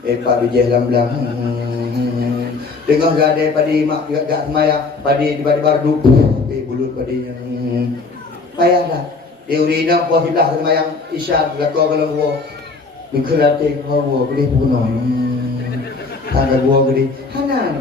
pak bijih lam. Tengah gadai padi mak gak semaya padi di bardu bulut padi payah dah dia urina posilah semayang isya gakau kalau gua bikerate gua gede puno tangga gua gede hana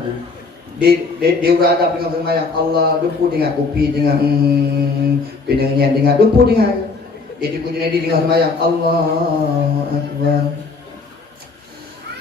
dia uraga dengan semayang Allah dumpu dengan kopi dengan pinangnya dengan dumpu dengan itu kunjungnya dengan semayang Allah Akbar.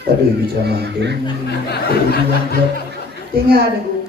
Aduh bicara makin tinggal aku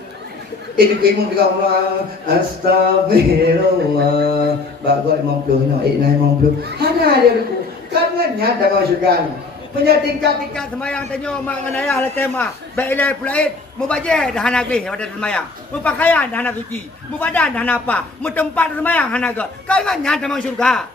itu kemung juga Allah astagfirullah bagai 50 no 50 hana dia aku kangennya dah masukkan punya tingkat semayang tanya mak dengan ayah lah tema baik ilai pulait mu bajet dah hana gih pada semayang mu pakaian dah hana suci mu badan dah hana apa mu tempat semayang hana ke kangennya dah masuk surga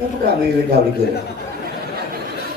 yang pertama yang jauh juga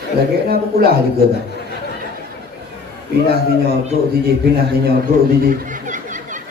lagi nak pula juga kan. Pindah tinyo, duk tiji, pindah tinyo, duk tiji.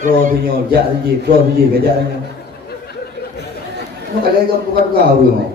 Pro tinyo, jak tiji, gajak tinyo. Mau kalau kau bukan kau tu mau.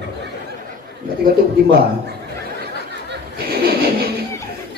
Nanti kau tu timbang.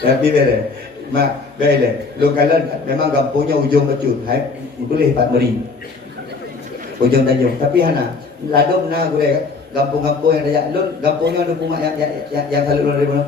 Tapi bere, mak bere. Lokalan memang kampungnya ujung kecut, hai boleh Pak Meri. Ujung Tanjung. Tapi hana, ladom na gure. Kampung-kampung yang ada lun, kampungnya ada rumah yang selalu dari mana?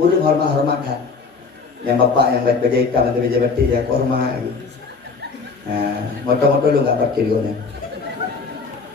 Ulun hormat kan. Yang bapak yang baju hitam atau baju batik ya hormat. Motor-motor lu nggak parkir kau ni.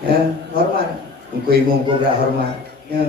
Ya, hormat. Engkau ibu engkau berak hormat. Ya,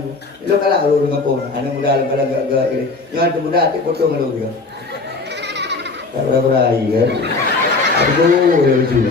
lu kalah lu dengan pun. Anak muda lu kalah gak ini. Yang muda hati potong lu juga. Tak berai kan. Aduh, lucu.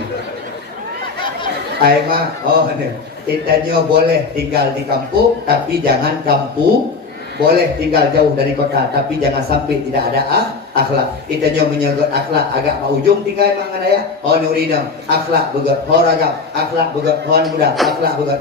Aima, oh ni. Kita boleh tinggal di kampung, tapi jangan kampung. Boleh tinggal jauh dari kota, tapi jangan sampai tidak ada akhlak. Kita menyegot akhlak agak mau ujung tinggal mangan ya. Oh nurina, akhlak begat, horagam, akhlak begat, hon muda, akhlak begat.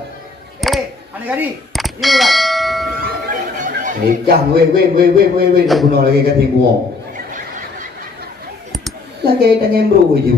Anak gadis, ni ulah. Nikah, weh, dah bunuh lagi kat ibu. Lagi tangan bro je,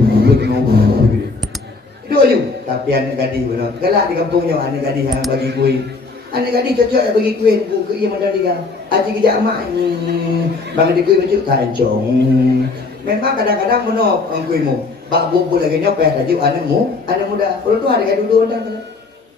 itu aja. Tapi anak gadis benar. Galak di kampungnya anak gadis yang bagi kuih. Anak gadis cocok ya bagi kuih buku ia modal dia. Aji kerja mak bang di kuih baju kancong. Memang kadang-kadang menop kuihmu. Bak bubul lagi nyopeh tajuk anakmu, anak muda. Kalau tu ada duduk dah.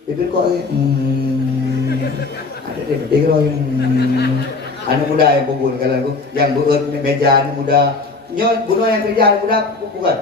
Bibir kok ada dia kalau anak muda yang bubul kalau aku yang buat meja anak muda. Nyo bunuh yang kerja anak muda bukan.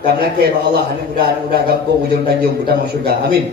Kami laki Allah anak muda kampung ujung tanjung kita mau syurga. Amin.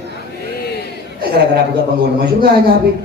Kadang-kadang buka panggung masuk surga ke habis.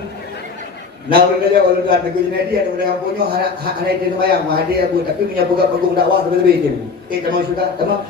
Nah orang dia kalau tuan negeri dia ada muda kampungnya anak itu bayang mah dia bu tapi punya buka panggung dakwah lebih itu. Kita mau syurga tamam.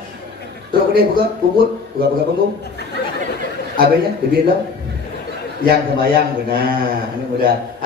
Terus dia buka panggung. Habisnya dibilang yang sembahyang benar anak muda.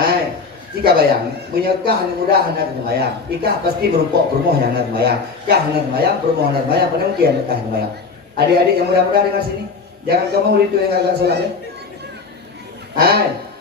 Jika bayang menyekah anak muda anak sembahyang. Ikah pasti berupa rumah yang anak sembahyang. Kah anak sembahyang, rumah anak sembahyang, pada mungkin anak sembahyang. Adik-adik yang muda-muda dengar sini. Jangan kau mau itu yang agak salah ya.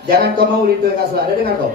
Jangan kau mau itu yang agak salah. Ada dengar kau?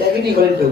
Kayak gini kalau itu.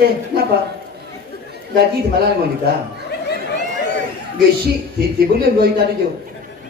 Kenapa? Gaji di malam mau nikah. Gaji di bulan 2 juta tu.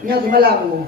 Nya di malam.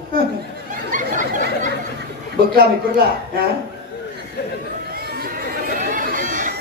Bekami perlah,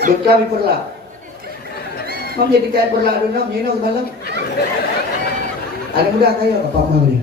Bekami perlah. Mau jadi kayak perlah dulu, nyino semalam. Anak muda kayo apa mau ni?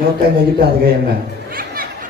Nyokan gaji juta kayak mana?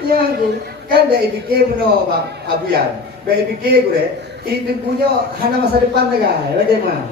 Ya aku kan dah fikir meno abuyan. Dah fikir aku deh. Itu punya hana masa depan negara. Bagaimana?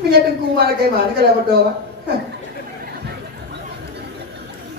Punya tengku mana kayak mana kalau betul?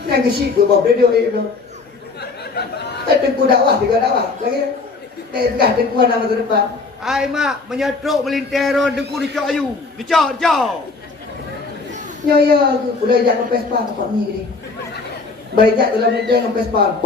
Yang kesik tu bawa radio itu. Tengku dakwah juga dakwah lagi. Dah tengku hana masa depan. Ai mak menyetruk melinteron tengku dicok ayu. Dicok. Ya, aku boleh ajak ke Vespa tempat ni ni. Baik dalam ni dengan Vespa.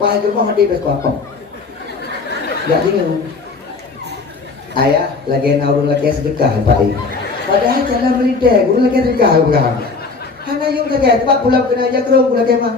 Wah, ke rumah mati Vespa. Tak bingung. Ayah, lagi naurun lagi sedekah Pak. Padahal jalan melinteh, guru lagi sedekah bukan. Hana yung lagi tempat pulang kena ajak kerong pula kemah.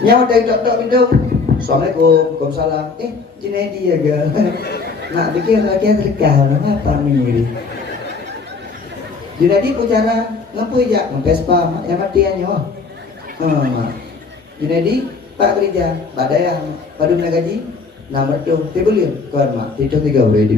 Nyawa dari tok pintu. Assalamualaikum, Waalaikumsalam. Junaidi ya ga. Nak pikir lagi sedekah apa ni? Junaidi pucara ngapu ya, Vespa yang matiannya. Junaidi Pak kerja, badai padu gaji, nomor tu, tebulin, kawan mak, itu 3 wedi.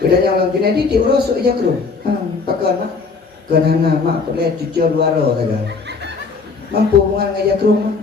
Bedanya orang Junaidi diurus aja kru, pakai mak, kerana mak boleh cuci luar saja. Mampu hubungan ngajak kru mak.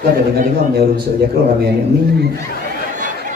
Kan ada dengar menjauh saja kru ramai ni.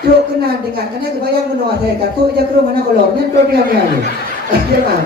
Kru kena dengar, karena kebayang menolak saya kata, aja kru mana kolornya, kru dia ni. Jangan.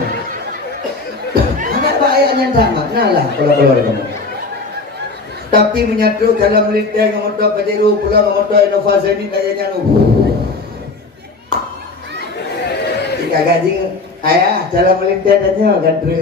Anak baik yang sama, nalah kalau kamu. Tapi menyatu dalam melintang dengan motor Pajero pulang dengan motor Innova Zenith kayaknya nu. Jika gaji ayah dalam melintang aja gadre.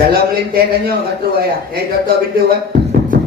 Dalam melintang aja gadre ayah. Contoh pintu kan.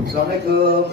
Assalamualaikum.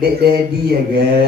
Dek daddy ya ga.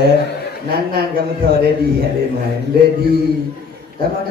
Nanan kamu tahu daddy ada main daddy. Teman.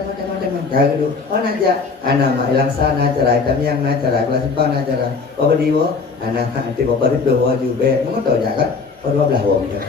Kagak oh naja, anak mak ilang sana cara kami yang nacara kelas 4 nacara. Bapak diwo, anak nanti bapak itu wajib be, mau tahu jangan? Pada belah wong je.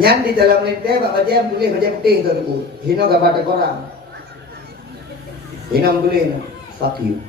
Nyan di dalam lente bapak jam tulis baca putih tu aku. Hino gambar orang. Hino tulis, fuck you.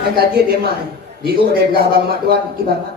Kaji dia mak, diu dia belah bang mak tuan, kibang mak.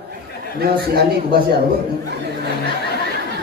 Nyo si Ani ku bahasa apa?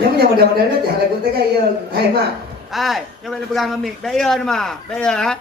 Yang mudah-mudahan aja lagu tegai ya, hai mak. Hai, coba lu pegang mic. Bayar nama. Bayar ha.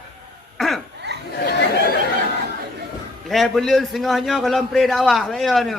Le belum setengahnya kalau pre dakwah bayar ni.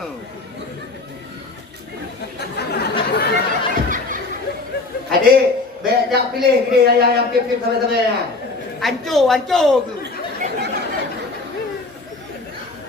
Adik, baik jak pilih gede yang pip-pip sampai-sampai ya. Hancur tu.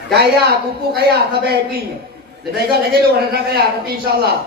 Kaya, kupu kaya sampai duitnya. Lebih baik lagi lu ada kaya tapi insya-Allah.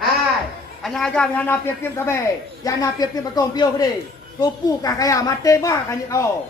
Hai, anak agam yang nak pip-pip sampai. Yang nak pip-pip bekong piu gede. Kupu kah kaya mati mah kan kau.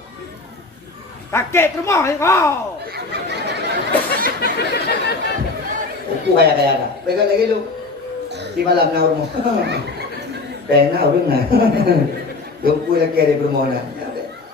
Sakit rumah kau. Kupu kaya dah. Baik lagi lu. Di malam na rumah. Pena orang na. Kupu lagi ada bermona.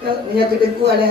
Nya tu tengku ada.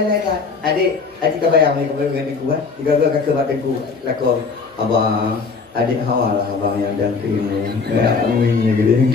Adik kabayang ni kabayang tengku kan. Tiga kakak tengku lakon. Abang, adik hawa lah abang yang dampingi. Ya, aminnya gede.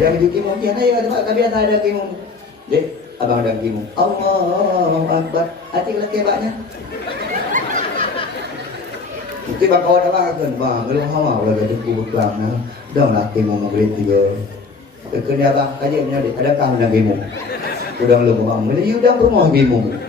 Yang juga mungkin ada tempat kami ada kimu. Dek, abang ada kimu. Allahu Akbar. Adik lagi banyak. Itu bang kawan abang kan, bang. Belum hawa lagi tengku berkelang. Dah lah kimu maghrib tiga. Kena abang kajiannya dek. Adakah ada kimu? Udang lu bang. Melayu udang rumah kimu.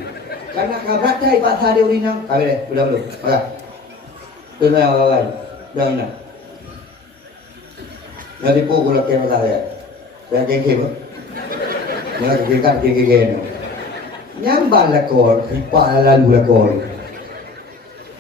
Karena kabrat dah pasal dia urinang. Kami deh, udang lu. Maka. Tu nak awal. Dah nak. Nanti pukul lagi masalah ya. Saya kengkem. Nak kengkan kengkem. Nyambal lakor, ipa lalu lakor.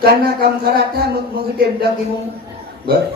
Karena kamu karata mengirim dagimu. Ber.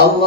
Allahu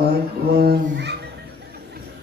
Akbar.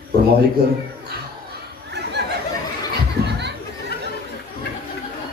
Permohon.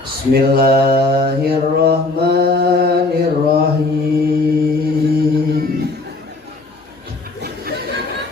Bismillahirrahmanirrahim.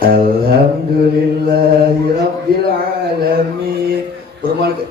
Alhamdulillahirabbil alamin. Permohon.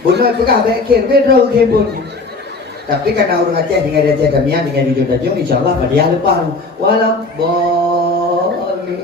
Bunyi pegah baik ken, bedro ken pun. Tapi karena orang Aceh dengan Aceh kamian dengan di Jogja, insyaallah pada lepas. Walau boleh.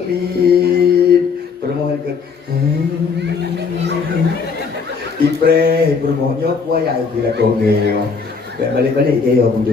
Permohon ke. Ipre permohonnya puaya bila kongeo. Balik-balik kayo pun tu.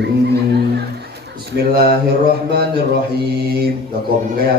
Bismillahirrahmanirrahim. Lakau bergaya.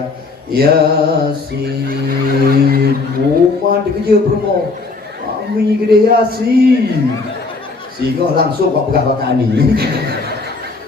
Yasin. Rumah dia permohon. Kami gede Yasin. Sehingga langsung kau pegang pakai ni.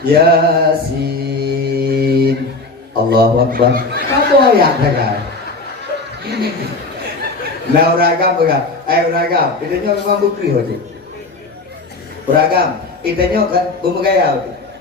Yasin. Allahu Akbar. Apa ayat kan? Nah uragam pegang. Uragam. Itanya memang bukri hoji. Uragam. Itanya kan bergaya.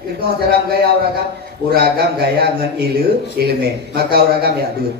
Itu cara gaya uragam. Uragam gaya dengan ilmu. Maka uragam ya betul.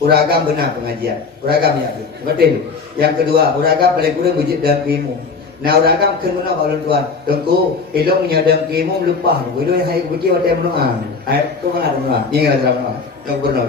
Uragam benar pengajian. Uragam ya betul. Betul. Yang kedua, uragam paling kurang wujud dalam ilmu. Nah uragam kena balon tuan. Tengku ilmu menyadang ilmu lupa. Ilmu yang hai bukti waktu menua. Hai tu mana menua? Ni ada menua. Yang benar.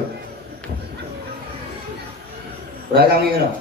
Uragam ni mana?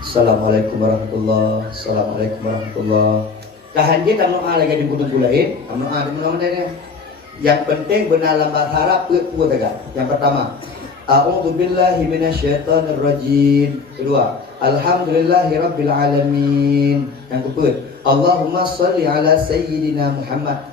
Assalamualaikum warahmatullahi. Assalamualaikum warahmatullahi. Tahan je tak menua lagi di buku lain. Menua di mana? Yang penting benar dalam bahasa Arab put tegak. Yang pertama, a'udzubillahi minasyaitonir rajim. Kedua, alhamdulillahirabbil alamin. Yang keempat, Allahumma shalli ala sayyidina Muhammad.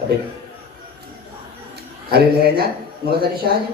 Kali lainnya, mula tadi syahnya.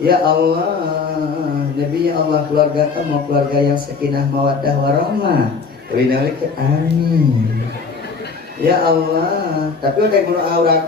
Ya Allah, Nabi ya Allah, keluarga kamu keluarga yang sakinah mawaddah warahmah. Amin. Ya Allah, tapi ada yang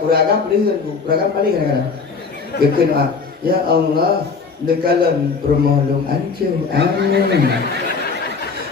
uragam paling kadang-kadang. Dia doa, ya Allah, dekalan permohon ancur, amin.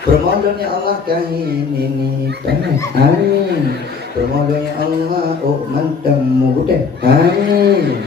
Permohon ya Allah kahin ini tanah, amin. Permohon ya Allah, oh mantap mudah, amin.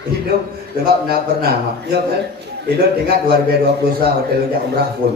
Hidup sebab nak pernah, ya kan? Hidup tinggal 2021 hotel jak umrah full.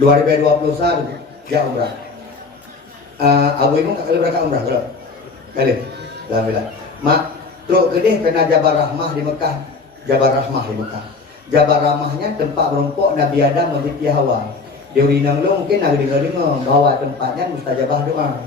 2021 jak umrah. Abu Imam tak kali berangkat umrah kalau kali alhamdulillah mak truk kedih kena Jabal Rahmah di Mekah. Jabal Rahmah di Mekah. Jabal Rahmahnya tempat merumpuk Nabi Adam dan Siti Hawa. Dia urinang lu mungkin nak dengar bahawa tempatnya mustajabah doa.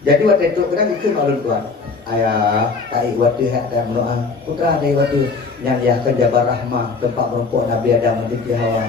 Jadi waktu itu kena ikut maklum tuan. Ayah tak waktu hak dan doa. Putra dari waktu yang dia ke Jabal Rahmah tempat merumpuk Nabi Adam dan Siti Hawa.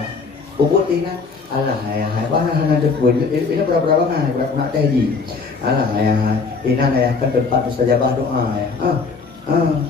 Ubud tinggal Allah ya, mana ada pun ini berapa bangan, berapa nak haji. Alah ayah, inan ayah kan tempat mustajabah doa ya.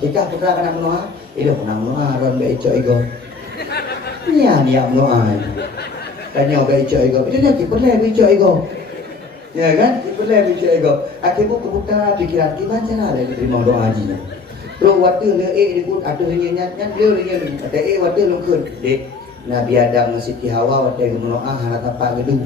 Ika putra kena doa, itu kena doa ron be ico ego. Nia dia doa. Tanya be ico ego, itu dia kiperle be ico ego. Ya kan, kiperle be ico ego. Akibu kebuka pikiran gimana cara ada terima doa haji. Lo waktu le dikut ada nyanyi dia nyanyi. Kata waktu lo kun, dek Nabi Adam Siti Hawa waktu doa hana tapak gedung.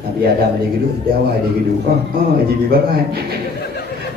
Nabi Adam dia gedung, Siti Hawa dia gedung. Jadi banget.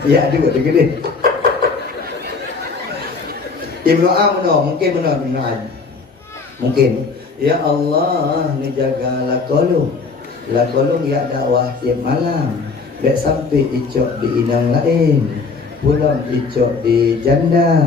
Ya juga dia gede. Ibnu Amno mungkin benar Ibnu mungkin. Ya Allah, ni jaga lakolung ya dakwah tiap malam. Dek sampai icok di inang lain, pulang icok di janda,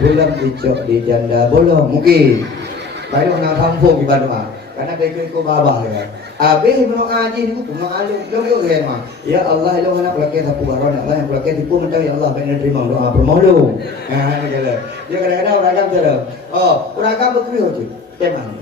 pulang icok di janda bolong mungkin. Baru nak kampung di Bandung. Karena dia ikut babah ya. Habis berdoa haji ni berdoa lu mah. Ya Allah lu nak pelakir aku baron Allah yang pelakir tipu minta ya Allah benar terima doa permolu. Ni kala. Dia kadang-kadang uragam cara. Uragam berkriu tu. Memang.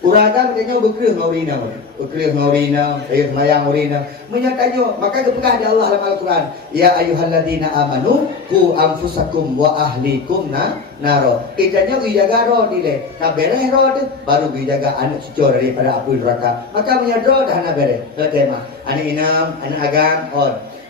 Uragam dia berkriu ngaurina. Berkriu ngaurina, mayang ngaurina. Menyatanya maka kepegah di Allah dalam Al-Quran. Ya ayyuhalladzina amanu qu anfusakum wa ahlikum naro. Itanya dijaga roh dile. Kabere roh baru dijaga anak cucu daripada api neraka. Maka menyadro dah nak bere. Tema. Anak inam, anak agam,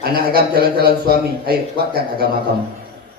anak agam calon-calon suami. Ayo kuatkan agama kamu.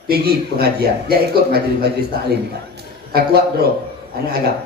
Pergi pengajian. Ya ikut majlis-majlis taklim kita. Kuat bro, anak agam.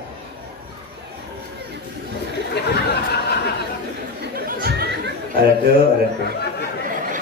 Ada tu.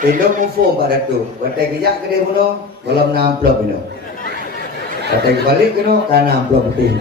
Indom mufum pada tu. Batai kejak ke dia puno, belum namplop ini. Batai balik kena kan amplop putih.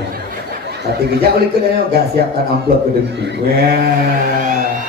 Tapi kejak balik kena gak siapkan amplop ke dengki. Wah,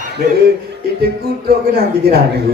itu kudo kena pikiran aku.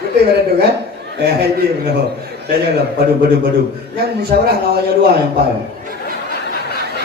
Betul pada tu kan? Ini benar. Tanya lah, padu. Yang musyawarah nawanya dua yang paling.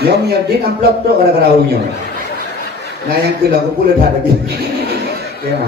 Yang menyedin amplop tu kadang-kadang arunya. Nah yang kedua aku pula dah lagi. Ya.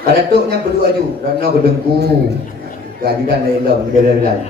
Pada tuknya berdua ju, rana berdengku. Keadilan lain negara-negara.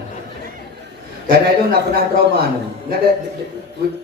Karena itu nak pernah trauma ni. Nak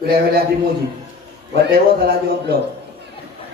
wilayah di muji. Whatever salah jawab blok.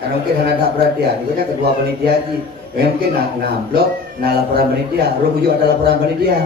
Karena mungkin hanya tak perhatian. Juga kedua panitia haji. Mungkin nak blok, nak laporan panitia. Rujuk ada laporan panitia.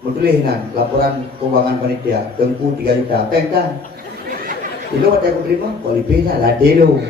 Betul nan laporan keuangan panitia. Tengku 3 juta. Pengkan. Itu waktu aku terima, kualifikasi lah dulu.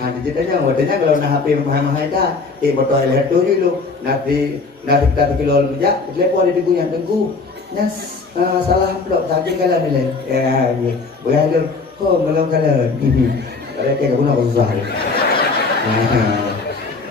Ceritanya, waktunya kalau nak HP mahal-mahal dah, botol air tu dulu. Nanti kita kilo lebih, telepon di yang tengku. Nas salah amplop, tapi kalau nilai. Ya, boleh lu. Belum kalau. Kalau kayak kamu nak susah.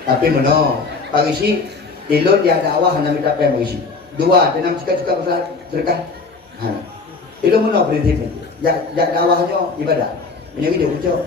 Tapi mana? Pagi si, ilot dia dakwah hanya minta apa pagi si. 2, tenang suka-suka besar terkah. Itu mana prinsipnya? Jak dakwahnya ibadah. Punya hidup ucap.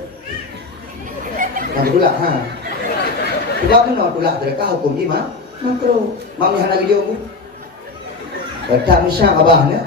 Yang tulak Sebab mana tulak terkah hukum imam makro. Mam yang lagi jauh. Tak misal abahnya.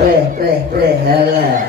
Pre halah.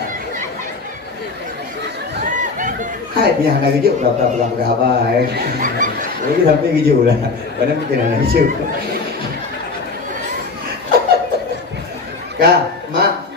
Hai yang lagi jauh berapa pulang ke abah. Lagi sampai hijau lah. Padahal mungkin anak hijau. Kak, mak.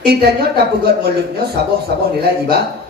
Itanya tak pegat mulutnya saboh nilai ibadah.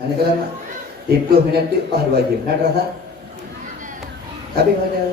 Ane kalau mak 30 minit tu pah wajib. Nak rasa? Tapi mana?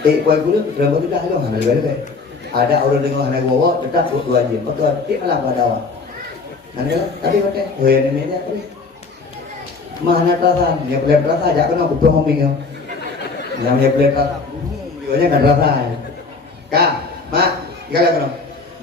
Kuai gula rambut tu dah long hamil balik. Ada orang dengar anak bawa tetap wajib. Betul. Tik malam pada awak. Ane tapi mana? Yang ini dia tapi. Mana rasa? Dia boleh rasa ajak kena butuh homing. Yang dia boleh rasa. Dia kan rasa. Kak, mak, kalau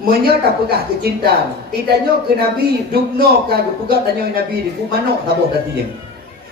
menyata pegah kecintaan. Itanya ke Nabi dubno ka pegah tanya Nabi di manok taboh tatinya.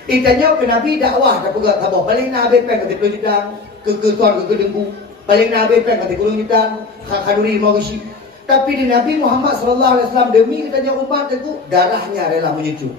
Itanya ke Nabi dakwah ka pegah taboh. Paling Nabi peng ke 10 juta ke tuan ke dengku. Paling Nabi peng ke 10 juta kaduri mau isi. Tapi di Nabi Muhammad sallallahu alaihi wasallam demi katanya umat itu darahnya rela menyucu.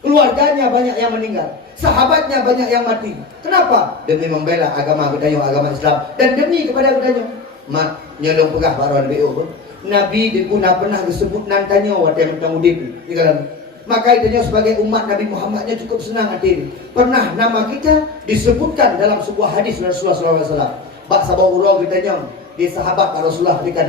Keluarganya banyak yang meninggal. Sahabatnya banyak yang mati. Kenapa? Demi membela agama katanya agama Islam dan demi kepada katanya mak nyolong pegah baron BO pun. Nabi diguna pernah disebut nantanya waktu yang tentang udip di dalam. Maka itanya sebagai umat Nabi Muhammadnya cukup senang hati. Pernah nama kita disebutkan dalam sebuah hadis Rasulullah SAW. Bak sabah urang kitanya di sahabat Rasulullah ketika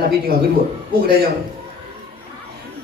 Nabi tinggal kedua. Katanya,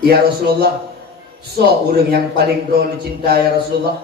ya Rasulullah, So orang yang paling drone dicintai ya Rasulullah.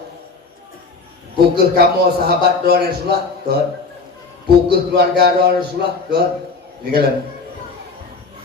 Pukul kamu sahabat drone Rasulullah kan. Pukul keluarga drone Rasulullah kan. Ini kalian.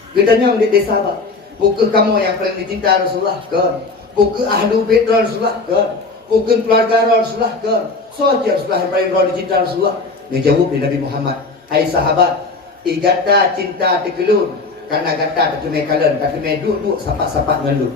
Kita nyong di sahabat. Pukul kamu yang paling dicintai Rasulullah kan. Pukul ahlu bait Rasulullah kan. Pukul keluarga Rasulullah kan. So Rasulullah yang paling drone dicintai Rasulullah. Dia jawab di Nabi Muhammad. Hai sahabat, igata cinta tekelun. Karena kata terkemai kalian, terkemai duduk sapak-sapak ngelun.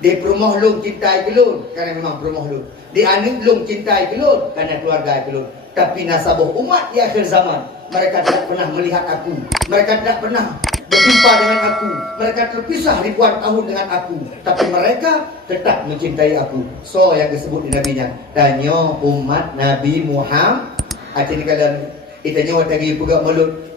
Di perumah lung cintai kelun, karena memang perumah lung. Di anik lung cintai kelun, karena keluarga kelun. Tapi nasabah umat di akhir zaman, mereka tidak pernah melihat aku. Mereka tidak pernah berjumpa dengan aku. Mereka terpisah ribuan tahun dengan aku. Tapi mereka tetap mencintai aku. So yang disebut di nabinya, tanya umat Nabi Muhammad. Aceh ni kalian. Itanya waktu lagi pegak mulut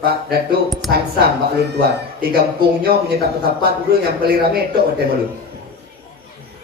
Pak Datuk Sangsang Pak Lun Tuan. Di kampungnya punya tempat urang yang paling ramai tok waktu mulut.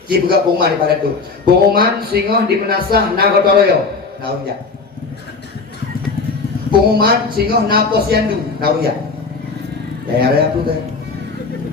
Ji pegak pengumuman di Pak Datuk. Pengumuman singoh di Menasah Nagotoroyo. Naun ya. Pengumuman singoh na Posyandu. Naun ya. Daerah apa tu?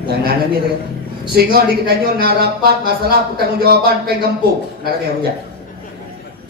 Yang nana ni tu. Singoh di Ketanyo na rapat masalah pertanggungjawaban penggempung. Naun ya.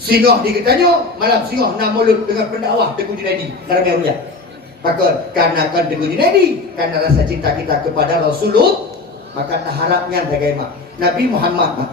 Singoh di Ketanyo, malam singoh nak mulut dengan pendakwah Tengku Junaidi. Karena ya. Maka karena kan Tengku Junaidi, karena rasa cinta kita kepada Rasulullah, maka tak harapnya bagaimana. Nabi Muhammad,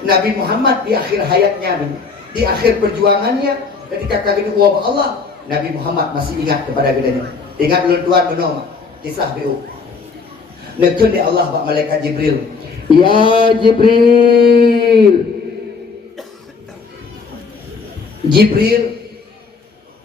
Nabi Muhammad di akhir hayatnya, di akhir perjuangannya, ketika kagak uang Allah, Nabi Muhammad masih ingat kepada gedanya. Ingat belum tuan menong kisah BO. Nekun di Allah Pak Malaikat Jibril. Ya Jibril. Jibril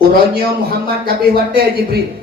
uranya Muhammad kabeh wate Jibril.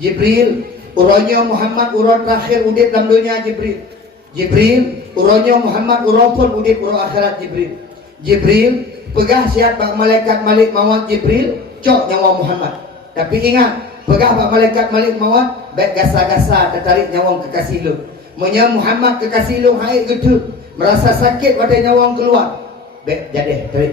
Jibril uranya Muhammad urang terakhir udip dalam dunia Jibril. Jibril uranya Muhammad urang pun udip urang akhirat Jibril. Jibril pegah siap bak malaikat Malik Maut Jibril cok nyawa Muhammad. Tapi ingat pegah bak malaikat Malik Maut baik gasa-gasa tertarik nyawa kekasih lu. Menya Muhammad kekasih lu hai gedut merasa sakit pada nyawa keluar. Baik jadi tarik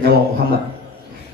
nyawa Muhammad.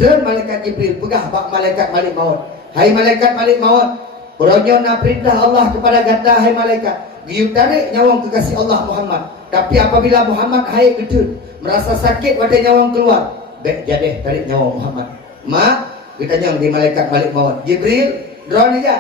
Dan malaikat Jibril pegah bak malaikat Malik Maut. Hai malaikat Malik Maut, urangnya nak perintah Allah kepada gata hai malaikat. Giu tarik nyawang kekasih Allah Muhammad. Tapi apabila Muhammad hai gedut merasa sakit pada nyawang keluar, baik jadi tarik nyawa Muhammad. Mak, kita nyong di malaikat Malik Maut. Jibril, drone aja.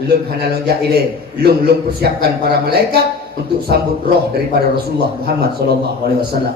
Lung hana lonjak ile. Lung persiapkan para malaikat untuk sambut roh daripada Rasulullah Muhammad sallallahu alaihi wasallam.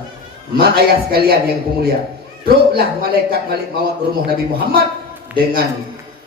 Mak ayah sekalian yang pemulia, truklah malaikat Malik Maut rumah Nabi Muhammad dengan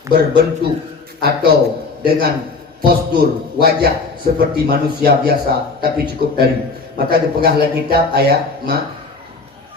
berbentuk atau dengan postur wajah seperti manusia biasa tapi cukup dari. Maka dipegahlah kitab ayat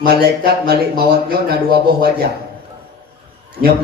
malaikat Malik Mautnya na dua buah wajah. Nyop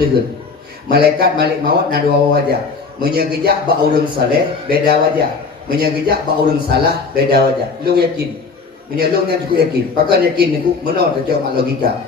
malaikat Malik Maut na dua buah wajah. Menyegejak ba urang saleh beda wajah. Menyegejak ba urang salah beda wajah. Lu yakin? Menyalung yang cukup yakin. Pakai yakin niku menor terjawab logika.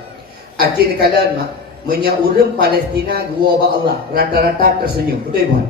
Acin kalian mak menyaurang Palestina gua ba Allah rata-rata tersenyum. Betul bukan?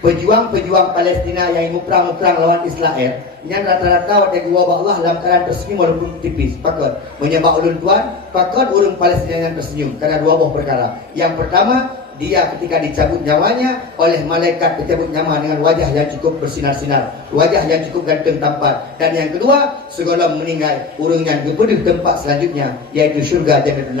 Pejuang-pejuang Palestina yang muprang-muprang lawan Israel, yang rata-rata waktu gua ba Allah dalam keadaan tersenyum walaupun tipis. Pakai menyembah ulun tuan, pakai urang Palestina yang tersenyum karena dua buah perkara. Yang pertama, dia ketika dicabut nyawanya oleh malaikat dicabut nyawa dengan wajah yang cukup bersinar-sinar, wajah yang cukup ganteng tampan. Dan yang kedua, segala meninggal urangnya kepada tempat selanjutnya yaitu syurga Jannatul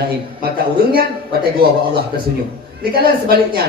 Naim. Maka urangnya pada gua Allah tersenyum. Ini kalian sebaliknya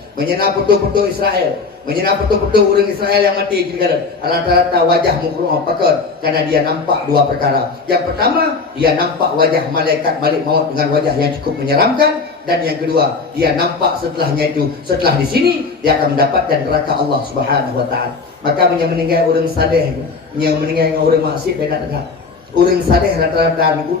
menyenang betul-betul Israel, menyenang betul-betul orang Israel yang mati juga rata-rata wajah mukruh pakar karena dia nampak dua perkara. Yang pertama, dia nampak wajah malaikat Malik Maut dengan wajah yang cukup menyeramkan. Dan yang kedua, dia nampak setelahnya itu, setelah di sini dia akan mendapatkan neraka Allah Subhanahu wa taala. Maka meninggal orang saleh, yang meninggal orang maksiat dan tak. Orang saleh rata-rata niku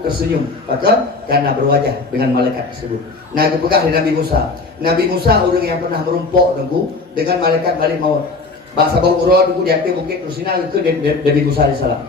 tersenyum, maka karena berwajah dengan malaikat tersebut. Nah, kepegah di Nabi Musa. Nabi Musa orang yang pernah merumpok niku dengan malaikat Malik Maut. Bahasa bau urut niku di atas bukit Rusina itu Nabi Musa alaihissalam.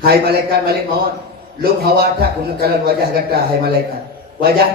Hai malaikat Malik Maut, lung hawa tak kalian wajah kata hai malaikat. Wajah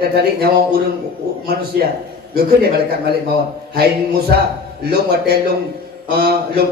tertarik nyawa orang manusia. Gekun dia malaikat Malik Maut. Hai Musa, lung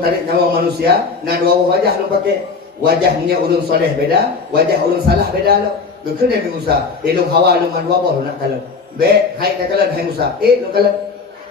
tarik nyawa manusia. Nah dua wajah lung pakai. Wajahnya orang soleh beda, wajah orang salah beda lo. Gekun dia Musa. Lung hawa lung dua buah nak kalah. Be, hai nak kalah hai Musa. Lung kalah.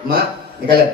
Mak, ni kalah.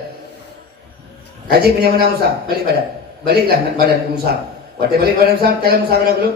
Kaji punya mana Musa? Balik badan. Baliklah badan Musa. Waktu balik pada Musa, kalian Musa kena belum?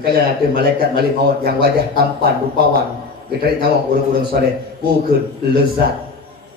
Kalian ada malaikat malik maut yang wajah tampan, rupawan, kita nyawa orang-orang soleh, bukan lezat.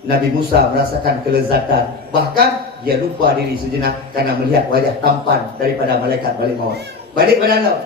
Nabi Musa merasakan kelezatan, bahkan dia lupa diri sejenak karena melihat wajah tampan daripada malaikat malik maut. Balik pada Allah,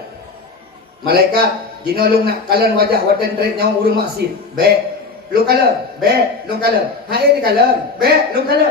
malaikat jina lu nak kalian wajah watan terik nyawa urang maksud, baik, lu kala, baik, lu kala, hai ni kala, baik, lu kala,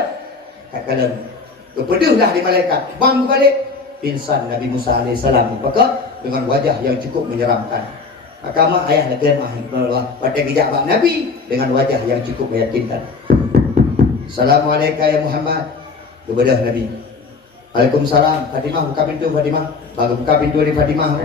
kat kala, kepeduhlah di malaikat, bang balik. Insan Nabi Musa AS maka dengan wajah yang cukup menyeramkan. Maka mak ayah nak kemah pada kijak bang Nabi dengan wajah yang cukup meyakinkan. Assalamualaikum ya Muhammad. Kepada Nabi. Waalaikumsalam. Fatimah buka pintu Fatimah. Baru buka pintu di Fatimah.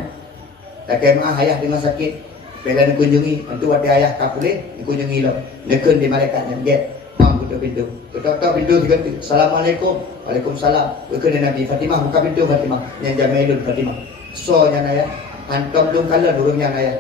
Tak kemah ayah dengan sakit. Bila dikunjungi, tentu ada ayah tak boleh dikunjungi lo. Nekun di malaikat yang get. Mam buka pintu. Ketok-ketok pintu diganti. Assalamualaikum. Waalaikumsalam. Berkena Nabi Fatimah buka pintu Fatimah. Yang jamelun Fatimah. So yang ayah. Hantam dong kala durung yang ayah.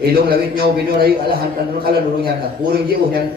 Ilung lawit nyau binu rayu Allah hantam dong kala durung yang ayah. Urung jauh yang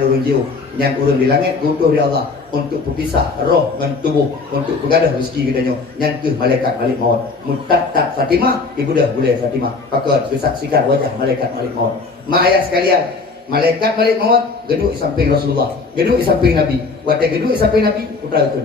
urung jauh. Yang urung di langit butuh di Allah untuk berpisah roh dengan tubuh untuk bergadah rezeki kita nyo. Yang ke malaikat malik maut. Mutatat Fatimah ibu dah boleh Fatimah. Maka disaksikan wajah malaikat malik maut. Mak ayah sekalian. Malaikat malik maut geduk di samping Rasulullah, geduk di samping Nabi. Waktu geduk di samping Nabi, putrakan.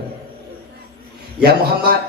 Ya Muhammad,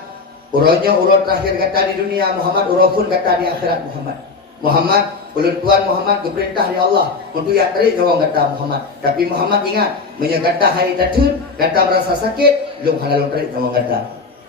urutnya urut terakhir kata di dunia Muhammad, urut pun kata di akhirat Muhammad. Muhammad, ulun Tuhan Muhammad keperintah di Allah untuk yang terik orang kata Muhammad. Tapi Muhammad ingat, menyakata hari tatun, kata merasa sakit, lung halal terik orang kata.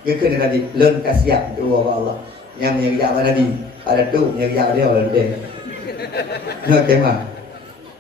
Kekena Nabi, lun kasiap itu Allah. Yang menyakap Nabi, ada tu menyakap dia orang dia. Okey mah.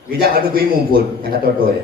Bijak ada kuimu pun yang kata tu ya.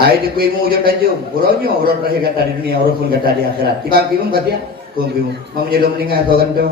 Ai di kuimu jom tanjung. Uronyo urut terakhir kata di dunia, urut pun kata di akhirat. Tibang kuimu kata ya. Kuimu. Mau menjelum meninggal kau kan tu.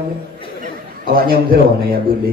Awaknya mengero na ya budi.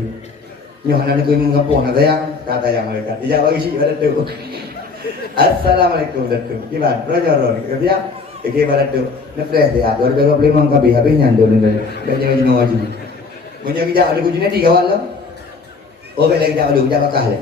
Nyo hanan kuimu kampung na tayang, kata yang mereka. Dijak bagi si pada tu. Assalamualaikum datu. Gimana? Rojo kata ya. Iki pada tu. Nefres dia. 2025 kabi habisnya ndol ndol. Dan jangan wajib. Punya bijak ada kujunya di kawan lo. Oh belai bijak dulu, bijak bakah le.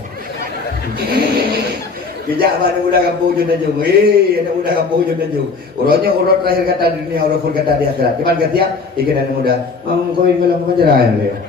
Bijak mana udah kampung jun dan jung. Ada udah kampung jun dan jung. Urutnya urut terakhir kata di dunia, urut pun kata di akhirat. Cuman ketiak, ikan dan muda. Mam kau ingin bilang penjarahan le.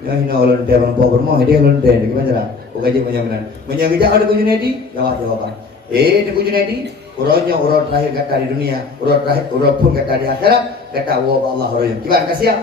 Yang ini orang dia orang power mau dia orang dia gimana cara? Bukan je menyamanan. Menyabijak ada kujunya di jawaban. Di kujunya di urutnya urut terakhir kata di dunia, urut terakhir urut pun kata di akhirat. Kata wa Allah orang. Gimana kasih ya?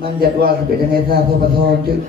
Manjadwal sampai dengan apa pasal tu.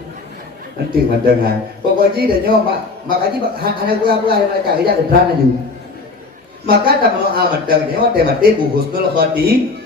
Nanti mendengar. Pokoknya dah nyawa makanya anak gua apa yang mereka kerja keberan aja. Maka tak mau amat dah nyawa mati husnul khotim.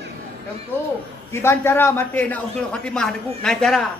Tentu. Kiban cara mati nak husnul khotimah ni bu. Nah cara.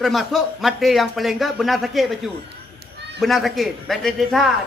Termasuk mati yang paling enggak benar sakit baju. Benar sakit. Betul sehat.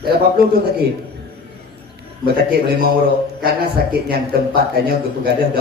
Dalam 40 tu sakit. Bersakit boleh mau karena sakit yang tempat hanya kepegadah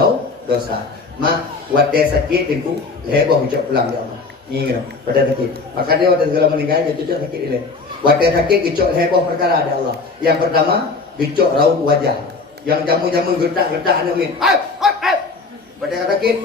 dosa. Mak waktu sakit itu heboh ucap pulang dia Allah. Ni kena pada sakit. Maka dia waktu segala meninggal dia cucuk sakit dia. Waktu sakit ucap heboh perkara ada Allah. Yang pertama ucap raut wajah. Yang jamu-jamu gertak-gertak ni min. Ai. Pada sakit.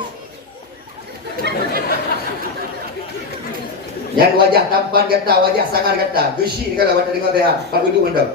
Yang wajah tampan gertak, wajah sangar gertak. Gusi kalau waktu dengar sehat. Pak duduk mendap.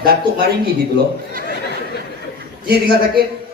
Datuk maringgi gitu loh. Ji tinggal sakit.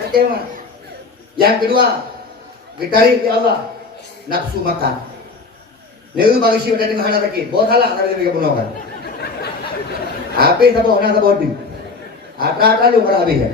Kecewa. Yang kedua, getarik ya Allah, nafsu makan. Nego bagi siapa dari mana sakit? Bawa salah kalau dia bunuh kan. Habis apa orang tak bodi. Atra lu kalau habis.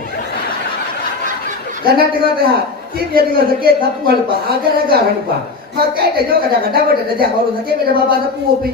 Karena tinggal sehat. Dia tinggal sakit, sapu lupa, agar-agar lupa. Makanya dia kadang-kadang ada saja baru sakit ada bapak sapu opi.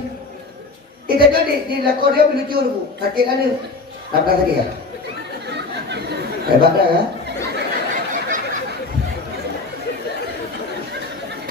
Kita jadi di lakor dia melucu bu. Sakit ada. Apa sakit kan? Hebat kan?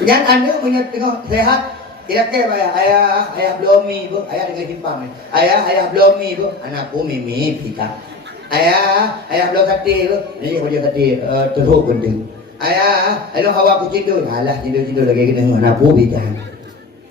Yang anda punya tengok sehat. Tidak kaya ayah blomi bu. Ayah dengan simpang ni. Ayah blomi bu. Anak pun mimi pika. Ayah belum kati bu. Ni kalau dia kati teruk penting. Ayah hawa aku tidur. Alah tidur lagi kena anak pun pika.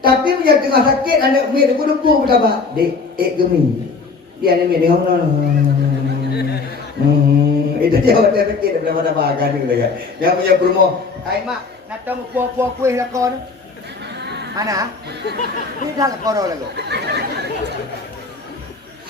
Tapi punya tengah sakit anak mi aku lupa betapa. Dek gemi. Dia ni mi dia orang. Itu dia waktu sakit daripada makan ni kan. Yang punya promo. Hai mak, nak tahu puak-puak kuih lakon. Ana. Ini dah lakon lagi.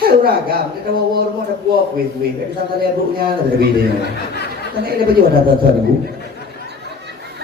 Hai ragam, kita bawa rumah ada buah kue-kue, dari santai ibunya ada beda. Karena ini baju ada tuan ibu.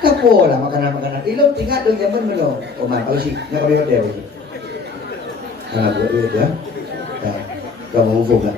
Apa lah makanan-makanan. Ilmu tinggal dong zaman belum. Oh mak, kalau sih nak kau dia. Nah, buat ya. Kamu ufuk lah.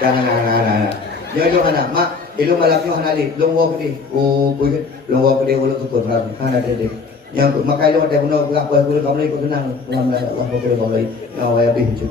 Jangan. Jangan anak, mak. Ilmu malamnya hanali, longwok ni. Oh, punya longwok dia ulut tutur ram. Hana dia. Yang makai lo ada guna berapa guna kamu lagi tenang. Alhamdulillah Allah boleh kamu lagi. Yang awal habis tu.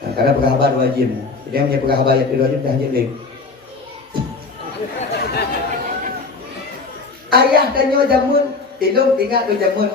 Karena penghabar wajib. Dia punya penghabar yang wajib dah jadi. Ayah tanya jamun, ilmu tinggal tu jamun.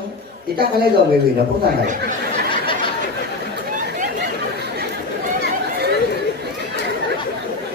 Kita kalau gam wewe dah pernah tak?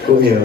Oh iya,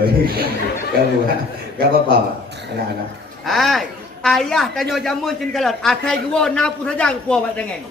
gak apa-apa anak-anak. Hai, ayah tanya jamun cin kalat. Atai gua napu saja gua buat dengan.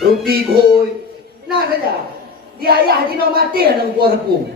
Rudi boy, nah saja. Dia ayah di nomor mati ada gua tepung.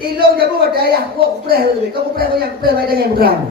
Ilong jamu buat ayah gua kupreh lebih. Kamu kupreh yang kupreh baik dengan berang.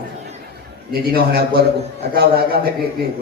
Jadi noh nak buat aku. Akau ragam klik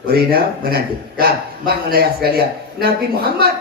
Urina menanti. Kah, mak ayah sekalian. Nabi Muhammad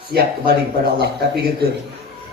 siap kembali kepada Allah tapi kekeh.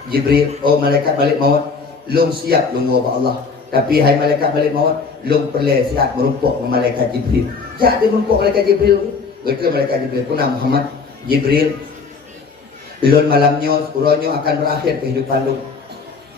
Jibril, oh malaikat balik maut, lung siap lung bawa Allah. Tapi hai malaikat balik maut, lung perlu siap merumpuk malaikat Jibril. Jadi merumpuk malaikat Jibril. Betul malaikat Jibril pun Muhammad Jibril. Lun malamnya, uronyo akan berakhir kehidupan lu.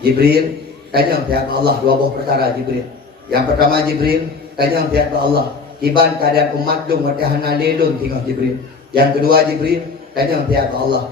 Jibril tanya pihak Allah dua buah perkara Jibril. Yang pertama Jibril tanya pihak Allah. Iban keadaan umat lu matahana lelun tinggal Jibril. Yang kedua Jibril tanya pihak Allah.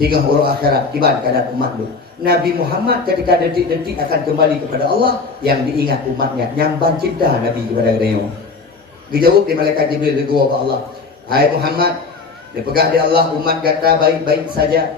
Hingga huruf akhirat kibat keadaan umat lu. Nabi Muhammad ketika detik-detik akan kembali kepada Allah yang diingat umatnya. Nyamban cinta Nabi kepada dia. Dijawab di malaikat Jibril di gua Allah. Hai Muhammad, dipegah di Allah umat kata baik-baik saja.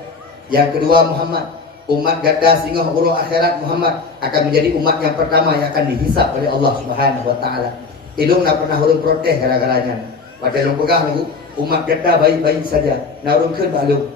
Yang kedua Muhammad, umat kata sehingga huruf akhirat Muhammad akan menjadi umat yang pertama yang akan dihisap oleh Allah Subhanahu wa taala. Ilung nak pernah huruf protes gara-garanya. Pada lu pegah lu umat kata baik-baik saja. Narungkeun balung.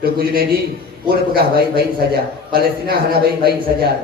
Tuku Junaidi pun pegah baik-baik saja. Palestina hanya baik-baik saja.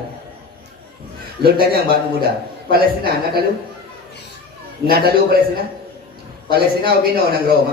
Lu tanya yang muda. Palestina nak tahu? Nak tahu Palestina? Palestina ubino nang Roma.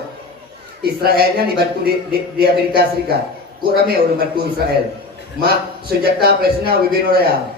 Israelnya dibantu di Amerika Serikat. Ku ramai orang bantu Israel. Mak senjata Palestina ubino raya.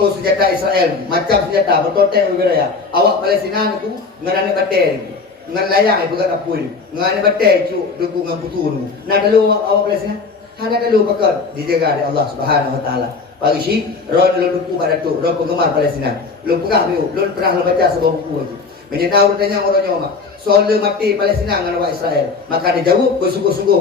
Oh senjata Israel macam senjata bertoteng ubino raya. Awak Palestina itu nganane bater. Ngan layang ibu kat apul. Ngan batai cuk duku ngan putu nu. Nak dalu awak Palestina? Hana dalu pakar dijaga oleh Allah Subhanahu wa taala. Pagi si ron lu duku pada tu, ron penggemar Palestina. Lu pegah tu, lu pernah lu baca sebuah buku itu. Menyedau tanya orang mak. Soal mati Palestina dengan awak Israel. Maka dia jawab bersungguh-sungguh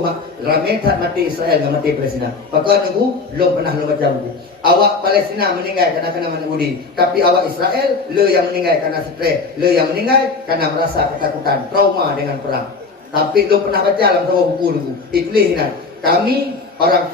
mak. Ramai tak mati Israel dengan mati Palestina. Pakar nunggu, lu pernah lu baca buku. Awak Palestina meninggal kerana kena menudi. Tapi awak Israel, le yang meninggal kerana stres. Le yang meninggal kerana merasa ketakutan, trauma dengan perang. Tapi lu pernah baca dalam sebuah buku dulu. Ikhlas kami orang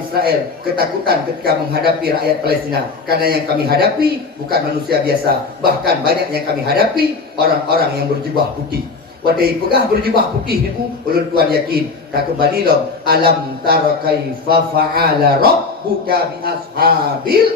Israel ketakutan ketika menghadapi rakyat Palestina. Karena yang kami hadapi bukan manusia biasa. Bahkan banyak yang kami hadapi orang-orang yang berjubah putih. Wadai pegah berjubah putih ni pun ulun tuan yakin tak kembali lom alam tara kaifa fa'ala rabbuka bi ashabil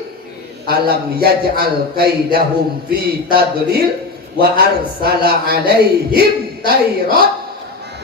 alam yaj'al kaidahum fi tadlil wa arsala alaihim tayrat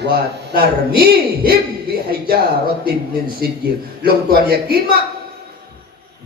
wa tarmihim bi hijaratin min sijil. Long tuan yakin mak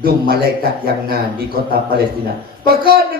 dum malaikat yang di kota Palestina. Pakar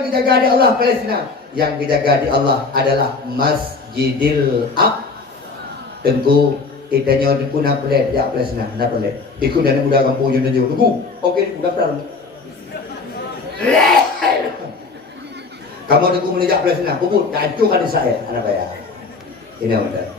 dijaga di Allah Palestina. Yang dijaga di Allah adalah Masjidil Aqsa. Tentu kita nyawa di kuna pelet ya Palestina, nak pelet. Ikut dan muda kampung jun jun. Tunggu. Okey, daftar. Kamu tunggu menjak Palestina, kubur hancurkan Israel. Ada bayar. Ini ada.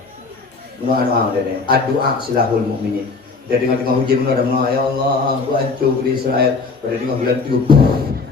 Doa ada. Doa silahul mukminin. Dia tengah-tengah hujan ada mengalah, ya Allah, gua hancur di Israel. Pada tengah bulan tu,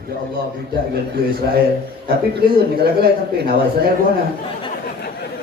ya Allah, budak bulan tu Israel. Tapi keren ni kalau-kalau sampai nawa Israel mana?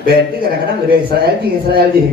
Berarti kadang-kadang ada Israel je.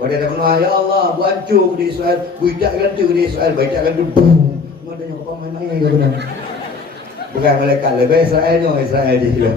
Pada dia mengalah, ya Allah, gua hancur di Israel. Budak bulan tu di Israel, budak bulan tu. Madanya apa main-main ya benar. Bukan malaikat lebih Israel je.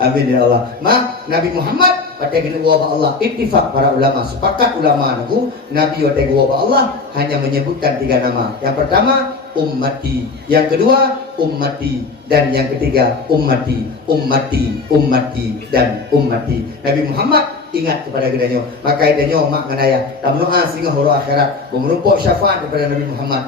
Amin ya Allah. Mak Nabi Muhammad pakai gini wabah Allah. Ittifaq para ulama, sepakat ulama aku Nabi pakai wabah Allah hanya menyebutkan 3 nama. Yang pertama ummati, yang kedua ummati, dan yang ketiga ummati, ummati, ummati, dan ummati. Nabi Muhammad ingat kepada gedanya, maka idanya mak nganaya tamnoa singgah huru akhirat, menumpuk syafaat daripada Nabi Muhammad,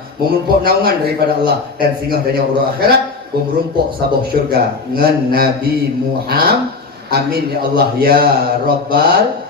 menumpuk naungan daripada Allah, dan singgah danya huru akhirat, menumpuk sabuh syurga ngan Nabi Muhammad. Amin ya Allah ya Rabbal.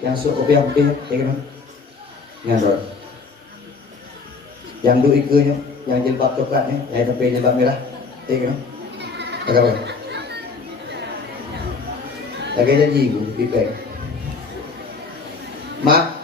Yang suka kopi yang putih, yang rod, yang du ikanya, yang jilbab coklatnya, yang sampai jilbab merah, agak apa? Lagi janji ku, ipek. Mak,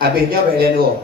habisnya belian dua.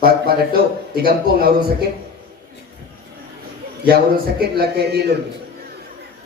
Pada tu di kampung orang sakit. Yang orang sakit laki ilun.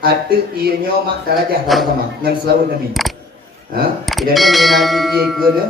Ada ianya mak darajah sama-sama dengan selawat Nabi. Ha? Tidak ada mengenali ia ke dia.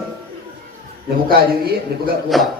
Dia buka je ia, dia pegang ubat.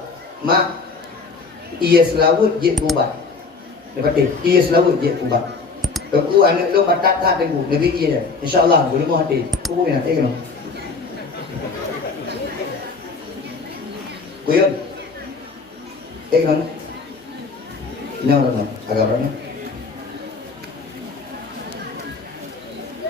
Mak, ia selawat je ubat. Dia kata, ia selawat je ubat. Aku anak lu batat tak tenggu, Nabi ia dah. InsyaAllah boleh mau hati. Aku pun nak tengok. Kuyun. Tengok. Ini orang agak berapa?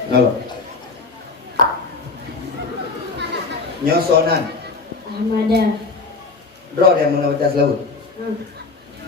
Nalo. Nyosonan. Ahmada. Draw dia mana baca selawat.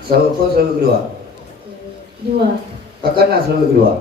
Selawat pun selawat kedua. Dua. Kakak nak selawat kedua.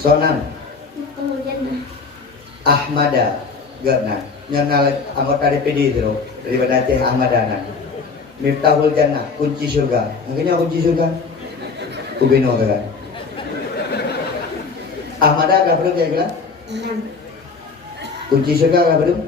Sonan. Ahmada. Gana. Yang anggota DPD itu daripada Aceh Ahmadana. Miftahul Jannah, kunci surga. Maknanya kunci surga. Kubino kan. Ahmada agak belum kira-kira? 6. Kunci surga agak belum?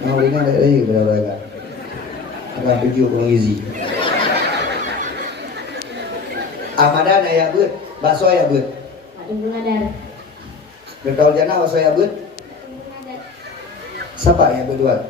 5. Nah, ini ada lagi berapa? Agak pergi kurang easy. Ahmada na ya but, bakso ya but. Ada bungadar. Miftahul Jannah bakso ya but. Siapa yang berdua?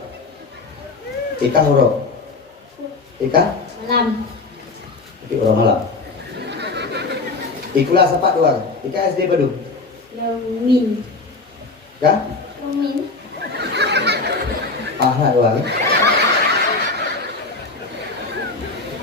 Ika huruf. Ika? Malam. Itu orang malam. Ikulah sepak doang. Ika SD Badung. Lomin. Ya? Lomin. Ahmad doang.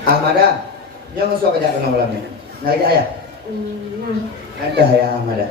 Ahmada, jangan suka kerja kena malamnya. Nak kerja ayah? Nah. Ada ya Ahmada.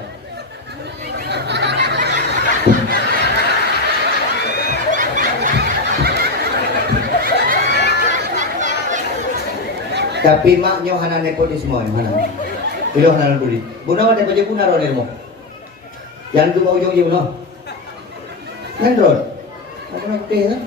Tapi maknyo hana nepotisme mana? Bilo hana budi. Buna ada baje buna ro nermo. Yang tu bau jong je buna. Nendron. Apa nak teh kan?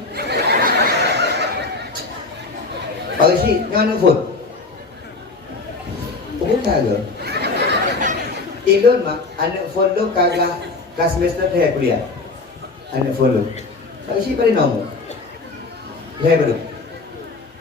Pagi si ngan food. Pukul kagak. Ilon mak anak follow kagak kelas semester teh kuliah. Anak follow. Pagi si pada nombor. Leh belum.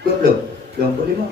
Belum. Belum boleh mak.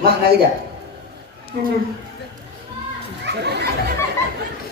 Mak nak kerja? Mana?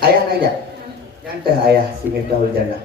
Ayah nak kerja? Nyantah ayah si Miftahul Jannah.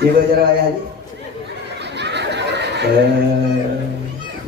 Dia bercara ayah haji?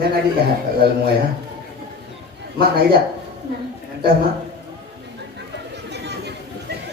Yang adik dah kalau mau ayah. Mak nak kerja? Nah. Nyantah mak.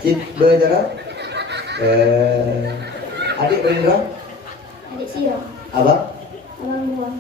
Cik bercara? Adik berindra? Adik Siro. Abang? Abang gua.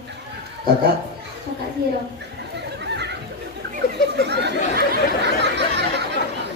Kakak? Kakak Siro.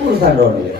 Urusan Ron dia.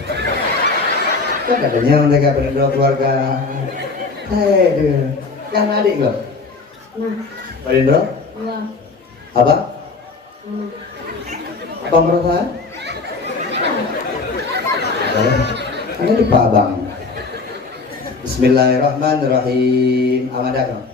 Kan katanya mereka berindra keluarga. Hei, yang adik lo? Nah. Berindra? Dua. Abang? Mana? Abang merasa? Ada di Pak Abang. Bismillahirrahmanirrahim. Amadah.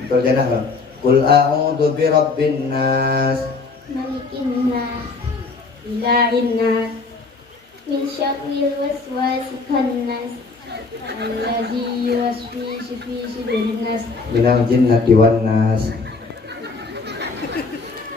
Betul janah lo. Qul a'udzu birabbin nas. Malikin nas. Ilahin nas. Min syarril waswasil khannas. Alladzi yuwaswisu fi sudurin nas. Minal jinnati wan nas.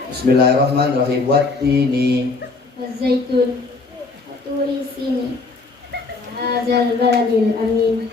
Bismillahirrahmanirrahim. Wattini. Wazaitun. Waturi sini. Hadzal baladil amin.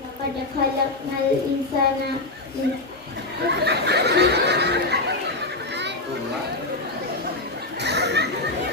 Laqad khalaqnal insana min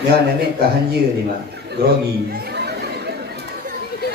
Ya nenek kahanja ni mak. Grogi.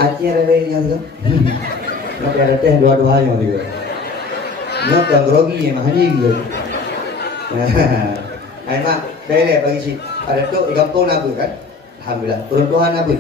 Aceh rere yang tu. Nak ada teh dua-dua yang tu. Nak yang grogi yang mahani gitu. Ai mak, bele bagi si. Ada tu di kampung nabe kan. Alhamdulillah. Turun Tuhan nabe.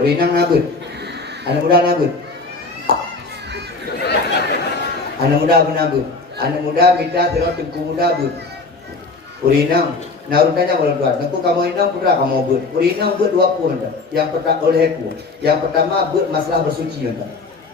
Urinang nabe. Anak muda nabe. Anak muda benabe. Anak muda minta terus tengku muda bu. Urinang. Narutanya orang tuan. Tengku kamu inang putra kamu bu. Urinang bu 20 dah. Yang pertama olehku. Yang pertama bu masalah bersuci dah.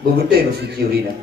Bebetul bersuci urinang.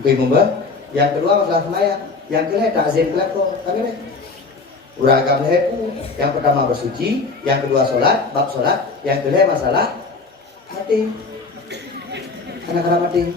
Bukan member. Yang kedua masalah sembahyang. Yang kedua takzim kelakon. Kami ni. Uragam leheku. Yang pertama bersuci, yang kedua solat, bab solat, yang kedua masalah hati. Anak-anak mati.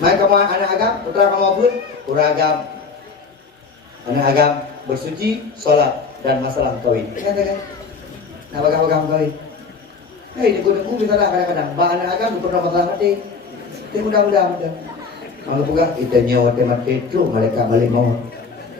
Mai kamu anak agam, putra kamu pun uragam. Anak agam bersuci, solat dan masalah kawin. Ingat kan? Nak bagam kawin. Hei, aku bisa tak kadang-kadang. Ba anak agam pernah masalah hati. Tapi mudah-mudahan. Kalau pugak kita nyawa mati tu mereka balik mau.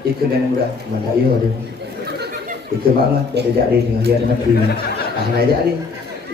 Ikut dan mudah mana iya dia. Ikut banget dia jadi dengan dia mati. Ah jadi.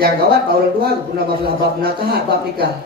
Yang kawan orang tua pernah masalah bab nakah, bab nikah.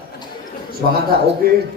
Semangat tak okey.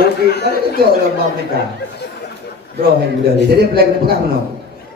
Okey, kan itu orang bab nikah. Bro, yang mudah ni. Jadi pelak pegang mana?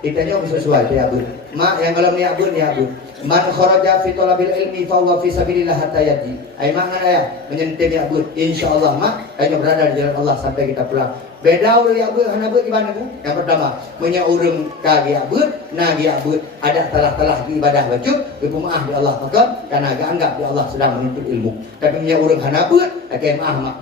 Kita nyawa sesuai dia abud. Mak yang kalau ni abud. Man kharaja fi talabil ilmi fa huwa fi sabilillah hatta yati. Ai makna ya menyentuh ya abud. Insyaallah mak hanya berada di jalan Allah sampai kita pulang. Beda urang ya abud hana abud di mana tu? Yang pertama, menyak urang kagi abud, nagi abud ada telah ibadah wajib, bermaaf di Allah maka karena agak anggap di Allah sedang menuntut ilmu. Tapi menyak urang hana abud, akan maaf mak,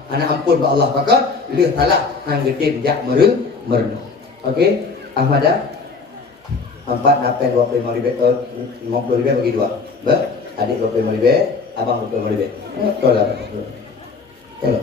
hana ampun ba Allah maka leuh talah hang getin jak mereu. Okey, Ahmada 4 napen 25 ribu bagi 2. Adik 25 ribu, abang 25 ribu. Betul lah. Tengok.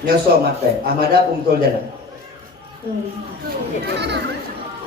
Nyosor napen. Ahmada pungtul jana.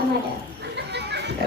Ahmada.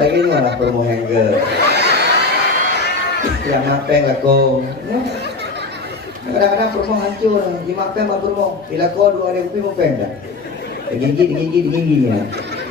Lagi ni mana promo hanger. Yang napen laku. Kadang-kadang promo hancur. Di napen buat promo. Bila kau 2 ribu mau dah. Gigi.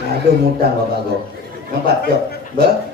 Aduh mutah bapak kau. Nampak jok.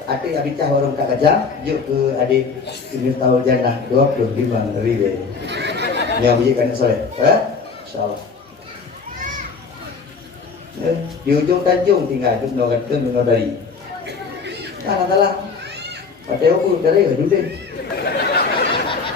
Adik abicah warung tak kerja, juk ke adik ini tahun jannah 25 ribu. Yang bujikan soleh. Insyaallah. Di ujung Tanjung tinggal tu no dari. Salah. Pada aku dari dulu.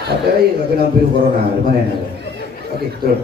Pada ayo kena virus corona, mana nak? Okey, terus.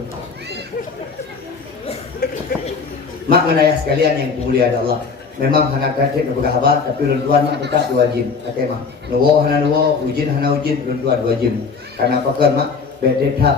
Mak menayah sekalian yang mulia Allah. Memang hana katik nak berkhabar tapi runtuan nak tetap wajib. Kata mah, nuwo hana nuwo, ujin hana ujin, runtuan wajib. Karena pakar mak beda tahap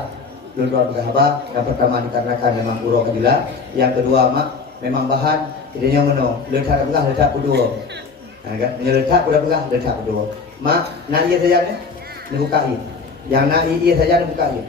runtuan berkhabar. Yang pertama dikarenakan memang urang kadilah. Yang kedua mak memang bahan tidaknya meno. Letak begah letak kedua. Kan? Letak letak kedua. Mak nak ia saja ni, ni buka ia. Yang nak ia saja ni buka ia.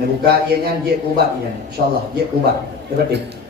Ni buka ianya dia kubat ianya. Insyaallah dia kubat. Seperti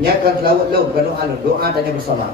nyakan selawat lu berdoa doa tanya bersama.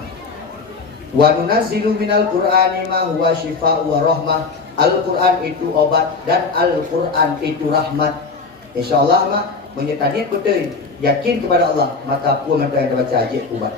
Wa nunazzilu minal qur'ani ma huwa syifaa'u wa rahmah. Al-Qur'an itu obat dan Al-Qur'an itu rahmat. Insyaallah mak menyetaniat betul yakin kepada Allah maka pun mereka yang baca ajak ubat.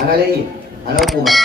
Ana lagi, ana umat,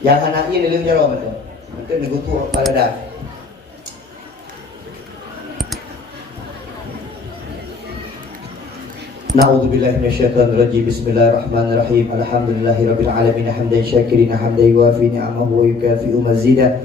yang anak ini dalam jaro betul. Betul negutu pada dah. Na'udzu billahi minasyaitonir rajim. Bismillahirrahmanirrahim. Alhamdulillahirabbil alamin hamdan syakirin hamdan yuwafi ni'amahu wa yukafi'u mazidah.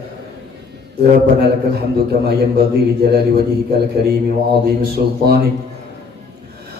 Rabbana lakal hamdu kama yanbaghi li jalali wajhikal karim wa 'azimi sultanik.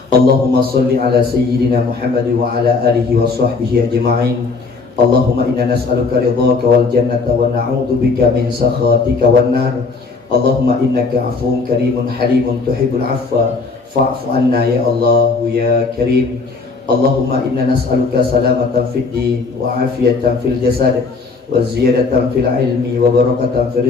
Allahumma salli ala sayyidina Muhammad wa ala alihi wa sahbihi ajma'in. Allahumma inna nas'aluka ridhaka wal jannata wa na'udzu bika min sakhatika wan nar. Allahumma innaka 'afuwun karimun halimun tuhibbul 'afwa fa'fu anna ya Allah ya Karim. Allahumma inna nas'aluka salamatan fid din wa afiyatan fil jasad wa ziyadatan fil ilmi wa barakatan fil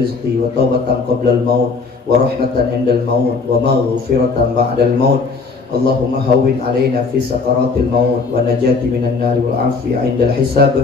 rizqi wa taubatan qabla al maut wa rahmatan indal maut wa maghfiratan ba'da al maut. Allahumma hawwin alaina fi sakaratil maut wa najati minan nar wal afi 'inda al hisab.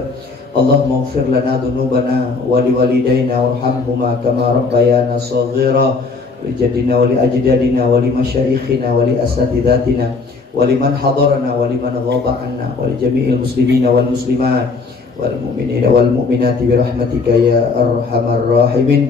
Allahumma ighfir lana dhunubana wa liwalidayna warhamhuma kama rabbayana shaghira. Lijadina wali ajdadina wali masyayikhina wali asatidatina wali man hadarana wali man ghaba anna wali jami'il muslimina wal muslimat والمؤمنين والمؤمنات برحمتك يا أرحم الراحمين.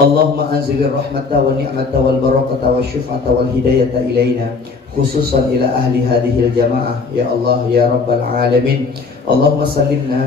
اللهم أنزل الرحمة والنعمة والبركة والشفعة والهداية إلينا خصوصا إلى أهل هذه الجماعة يا الله يا رب العالمين. اللهم سلمنا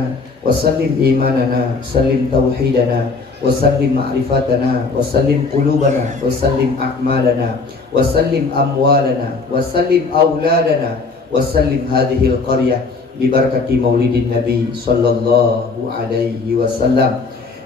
وسلم إيماننا، سلم توحيدنا، وسلم معرفتنا، وسلم قلوبنا، وسلم أعمالنا، وسلم أموالنا، وسلم أولادنا، وسلم هذه القرية ببركة مولد النبي صلى الله عليه وسلم.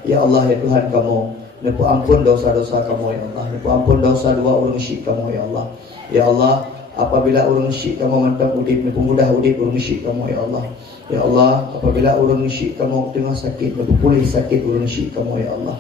Ya Allah, ya Tuhan kamu, Nepu ampun dosa-dosa kamu ya Allah, Nepu ampun dosa dua orang syik kamu ya Allah. Ya Allah, apabila orang syik kamu mantap udip, Nepu mudah udip orang syik kamu ya Allah. Ya Allah, apabila orang syik kamu tengah sakit, Nepu pulih sakit orang syik kamu ya Allah.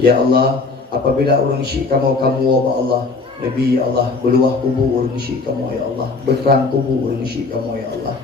Ya Allah, apabila orang syik kamu wabah Allah, Nabi ya Allah, beluah kubur orang syik kamu ya Allah, berterang kubur orang syik kamu ya Allah.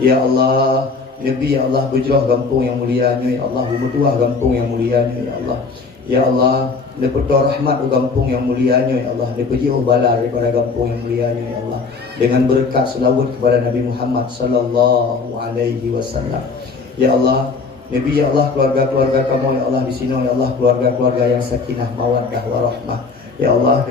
Ya Allah, Nabi ya Allah, bujrah gampung yang mulianya ya Allah, bertuah gampung yang mulianya ya Allah. Ya Allah, lepetua rahmat gampung yang mulianya ya Allah, lepejiu bala daripada gampung yang mulianya ya Allah, dengan berkat selawat kepada Nabi Muhammad sallallahu alaihi wasallam. Ya Allah, Nabi ya Allah, keluarga-keluarga kamu ya Allah di sini ya Allah, keluarga-keluarga yang sakinah mawaddah warahmah. Ya Allah,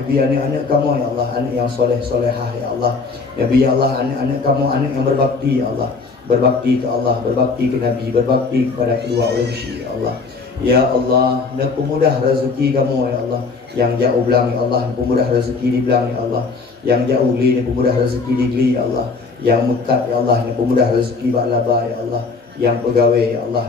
Nabi anak-anak kamu ya Allah, anak yang soleh-solehah ya Allah. Nabi ya Allah, anak-anak kamu anak yang berbakti ya Allah, berbakti ke Allah, berbakti ke Nabi, berbakti kepada kedua orang syih ya Allah. Ya Allah, nak pemudah rezeki kamu ya Allah, yang jauh belang ya Allah, pemudah rezeki di belang ya Allah, yang jauh li pemudah rezeki di geli ya Allah, yang mekat ya Allah, pemudah rezeki bak laba ya Allah, yang pegawai ya Allah,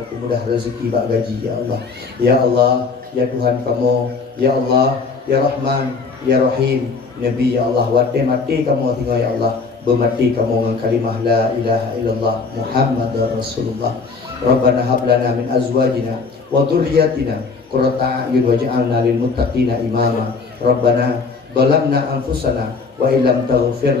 pemudah rezeki bak gaji ya Allah. Ya Allah, ya Tuhan kamu, ya Allah, ya Rahman, ya Rahim, Nabi ya Allah, wate mati kamu tinggal ya Allah, bermati kamu dengan kalimah la ilaha illallah Muhammadar Rasulullah. Rabbana hab lana min azwajina wa dhurriyyatina qurrata a'yun waj'alna lil muttaqina imama. Rabbana zalamna anfusana wa illam taghfir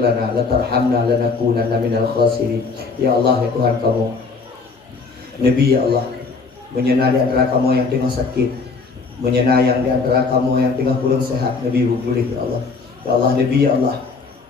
lana latarhamna lanakunanna minal khasirin. Ya Allah, ya Tuhan kamu, Nabi ya Allah, menyenang di antara kamu yang tengah sakit, menyenayang di antara kamu yang tengah belum sehat, Nabi pulih ya Allah. Ya Allah, Nabi ya Allah,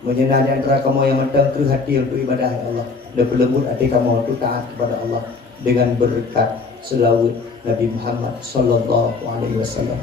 menyenang di antara kamu yang mendengker hati untuk ibadah ya Allah, dan berlembut hati kamu untuk taat kepada Allah dengan berkat selawat Nabi Muhammad sallallahu alaihi wasallam.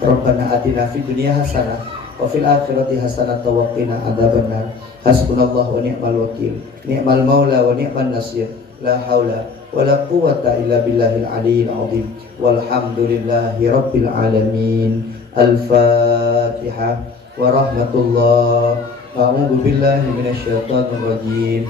Rabbana atina fid dunya hasanah wa fil akhirati hasanah wa qina adzabannar. Hasbunallahu wa ni'mal wakil, ni'mal maula wa ni'man nasir. La haula wa la quwwata illa billahil aliyyil azim. Walhamdulillahi rabbil alamin. Al-Fatihah wa rahmatullah. A'udzu billahi minasyaitonir rajim.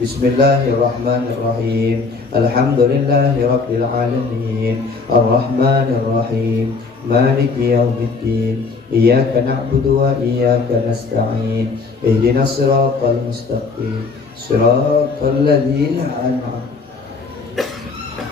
Bismillahirrahmanirrahim. Alhamdulillahi rabbil alamin. Arrahmanir rahim. Maliki yaumiddin. Iyyaka na'budu wa iyyaka nasta'in. Ihdinas siratal mustaqim. Siratal ladzina an'amta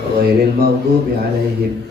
ghairil maghdubi 'alaihim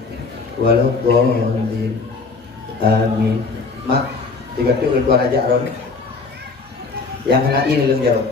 waladdallin. Amin. Mak, tiga tu keluar ajak ron. Yang kena ini belum jauh.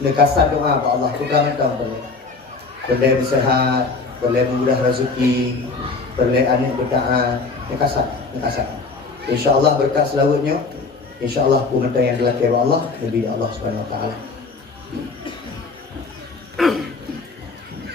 Nekasar doa kepada Allah, kita minta boleh bersehat, boleh memudah rezeki, boleh anak bertaat. Nekasar. InsyaAllah berkat selawatnya, InsyaAllah pemerintah yang dilatih oleh Allah, lebih Allah Subhanahu Wa Taala.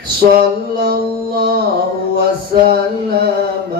Sallallahu wasallam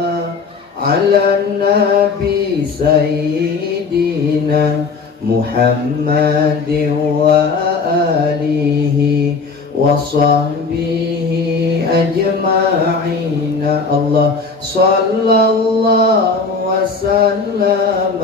ala nabi sayyidina Muhammadin wa alihi wa sahbihi ajma'in. Allah sallallahu wasallam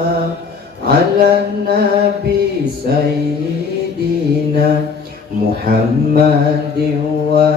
ala nabi sayyidina Muhammadin wa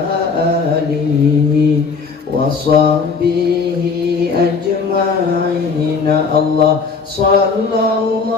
alihi wa sahbihi ajma'in. Allah sallallahu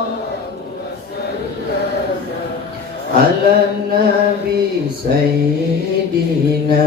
ala nabi sayyidina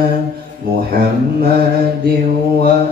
Muhammadin wa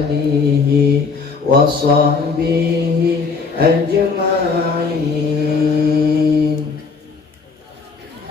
alihi wa sahbihi ajma'in.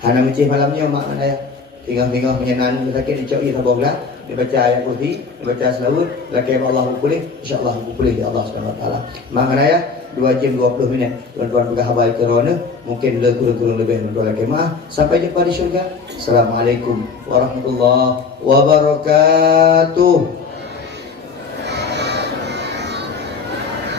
Hana mencih malamnya mak mana ya, tinggal menyenang sakit dicoi taboglah dibaca ayat kursi, dibaca selawat, laki Allah boleh, insya-Allah boleh di Allah Subhanahu wa taala. Mangraya 2 jam 20 minit. Tuan-tuan pegawai corona mungkin kurang lebih tuan laki maaf. Sampai jumpa di syurga. Assalamualaikum warahmatullahi wabarakatuh.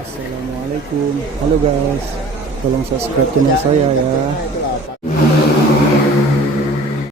Assalamualaikum. Halo guys, tolong subscribe channel saya ya.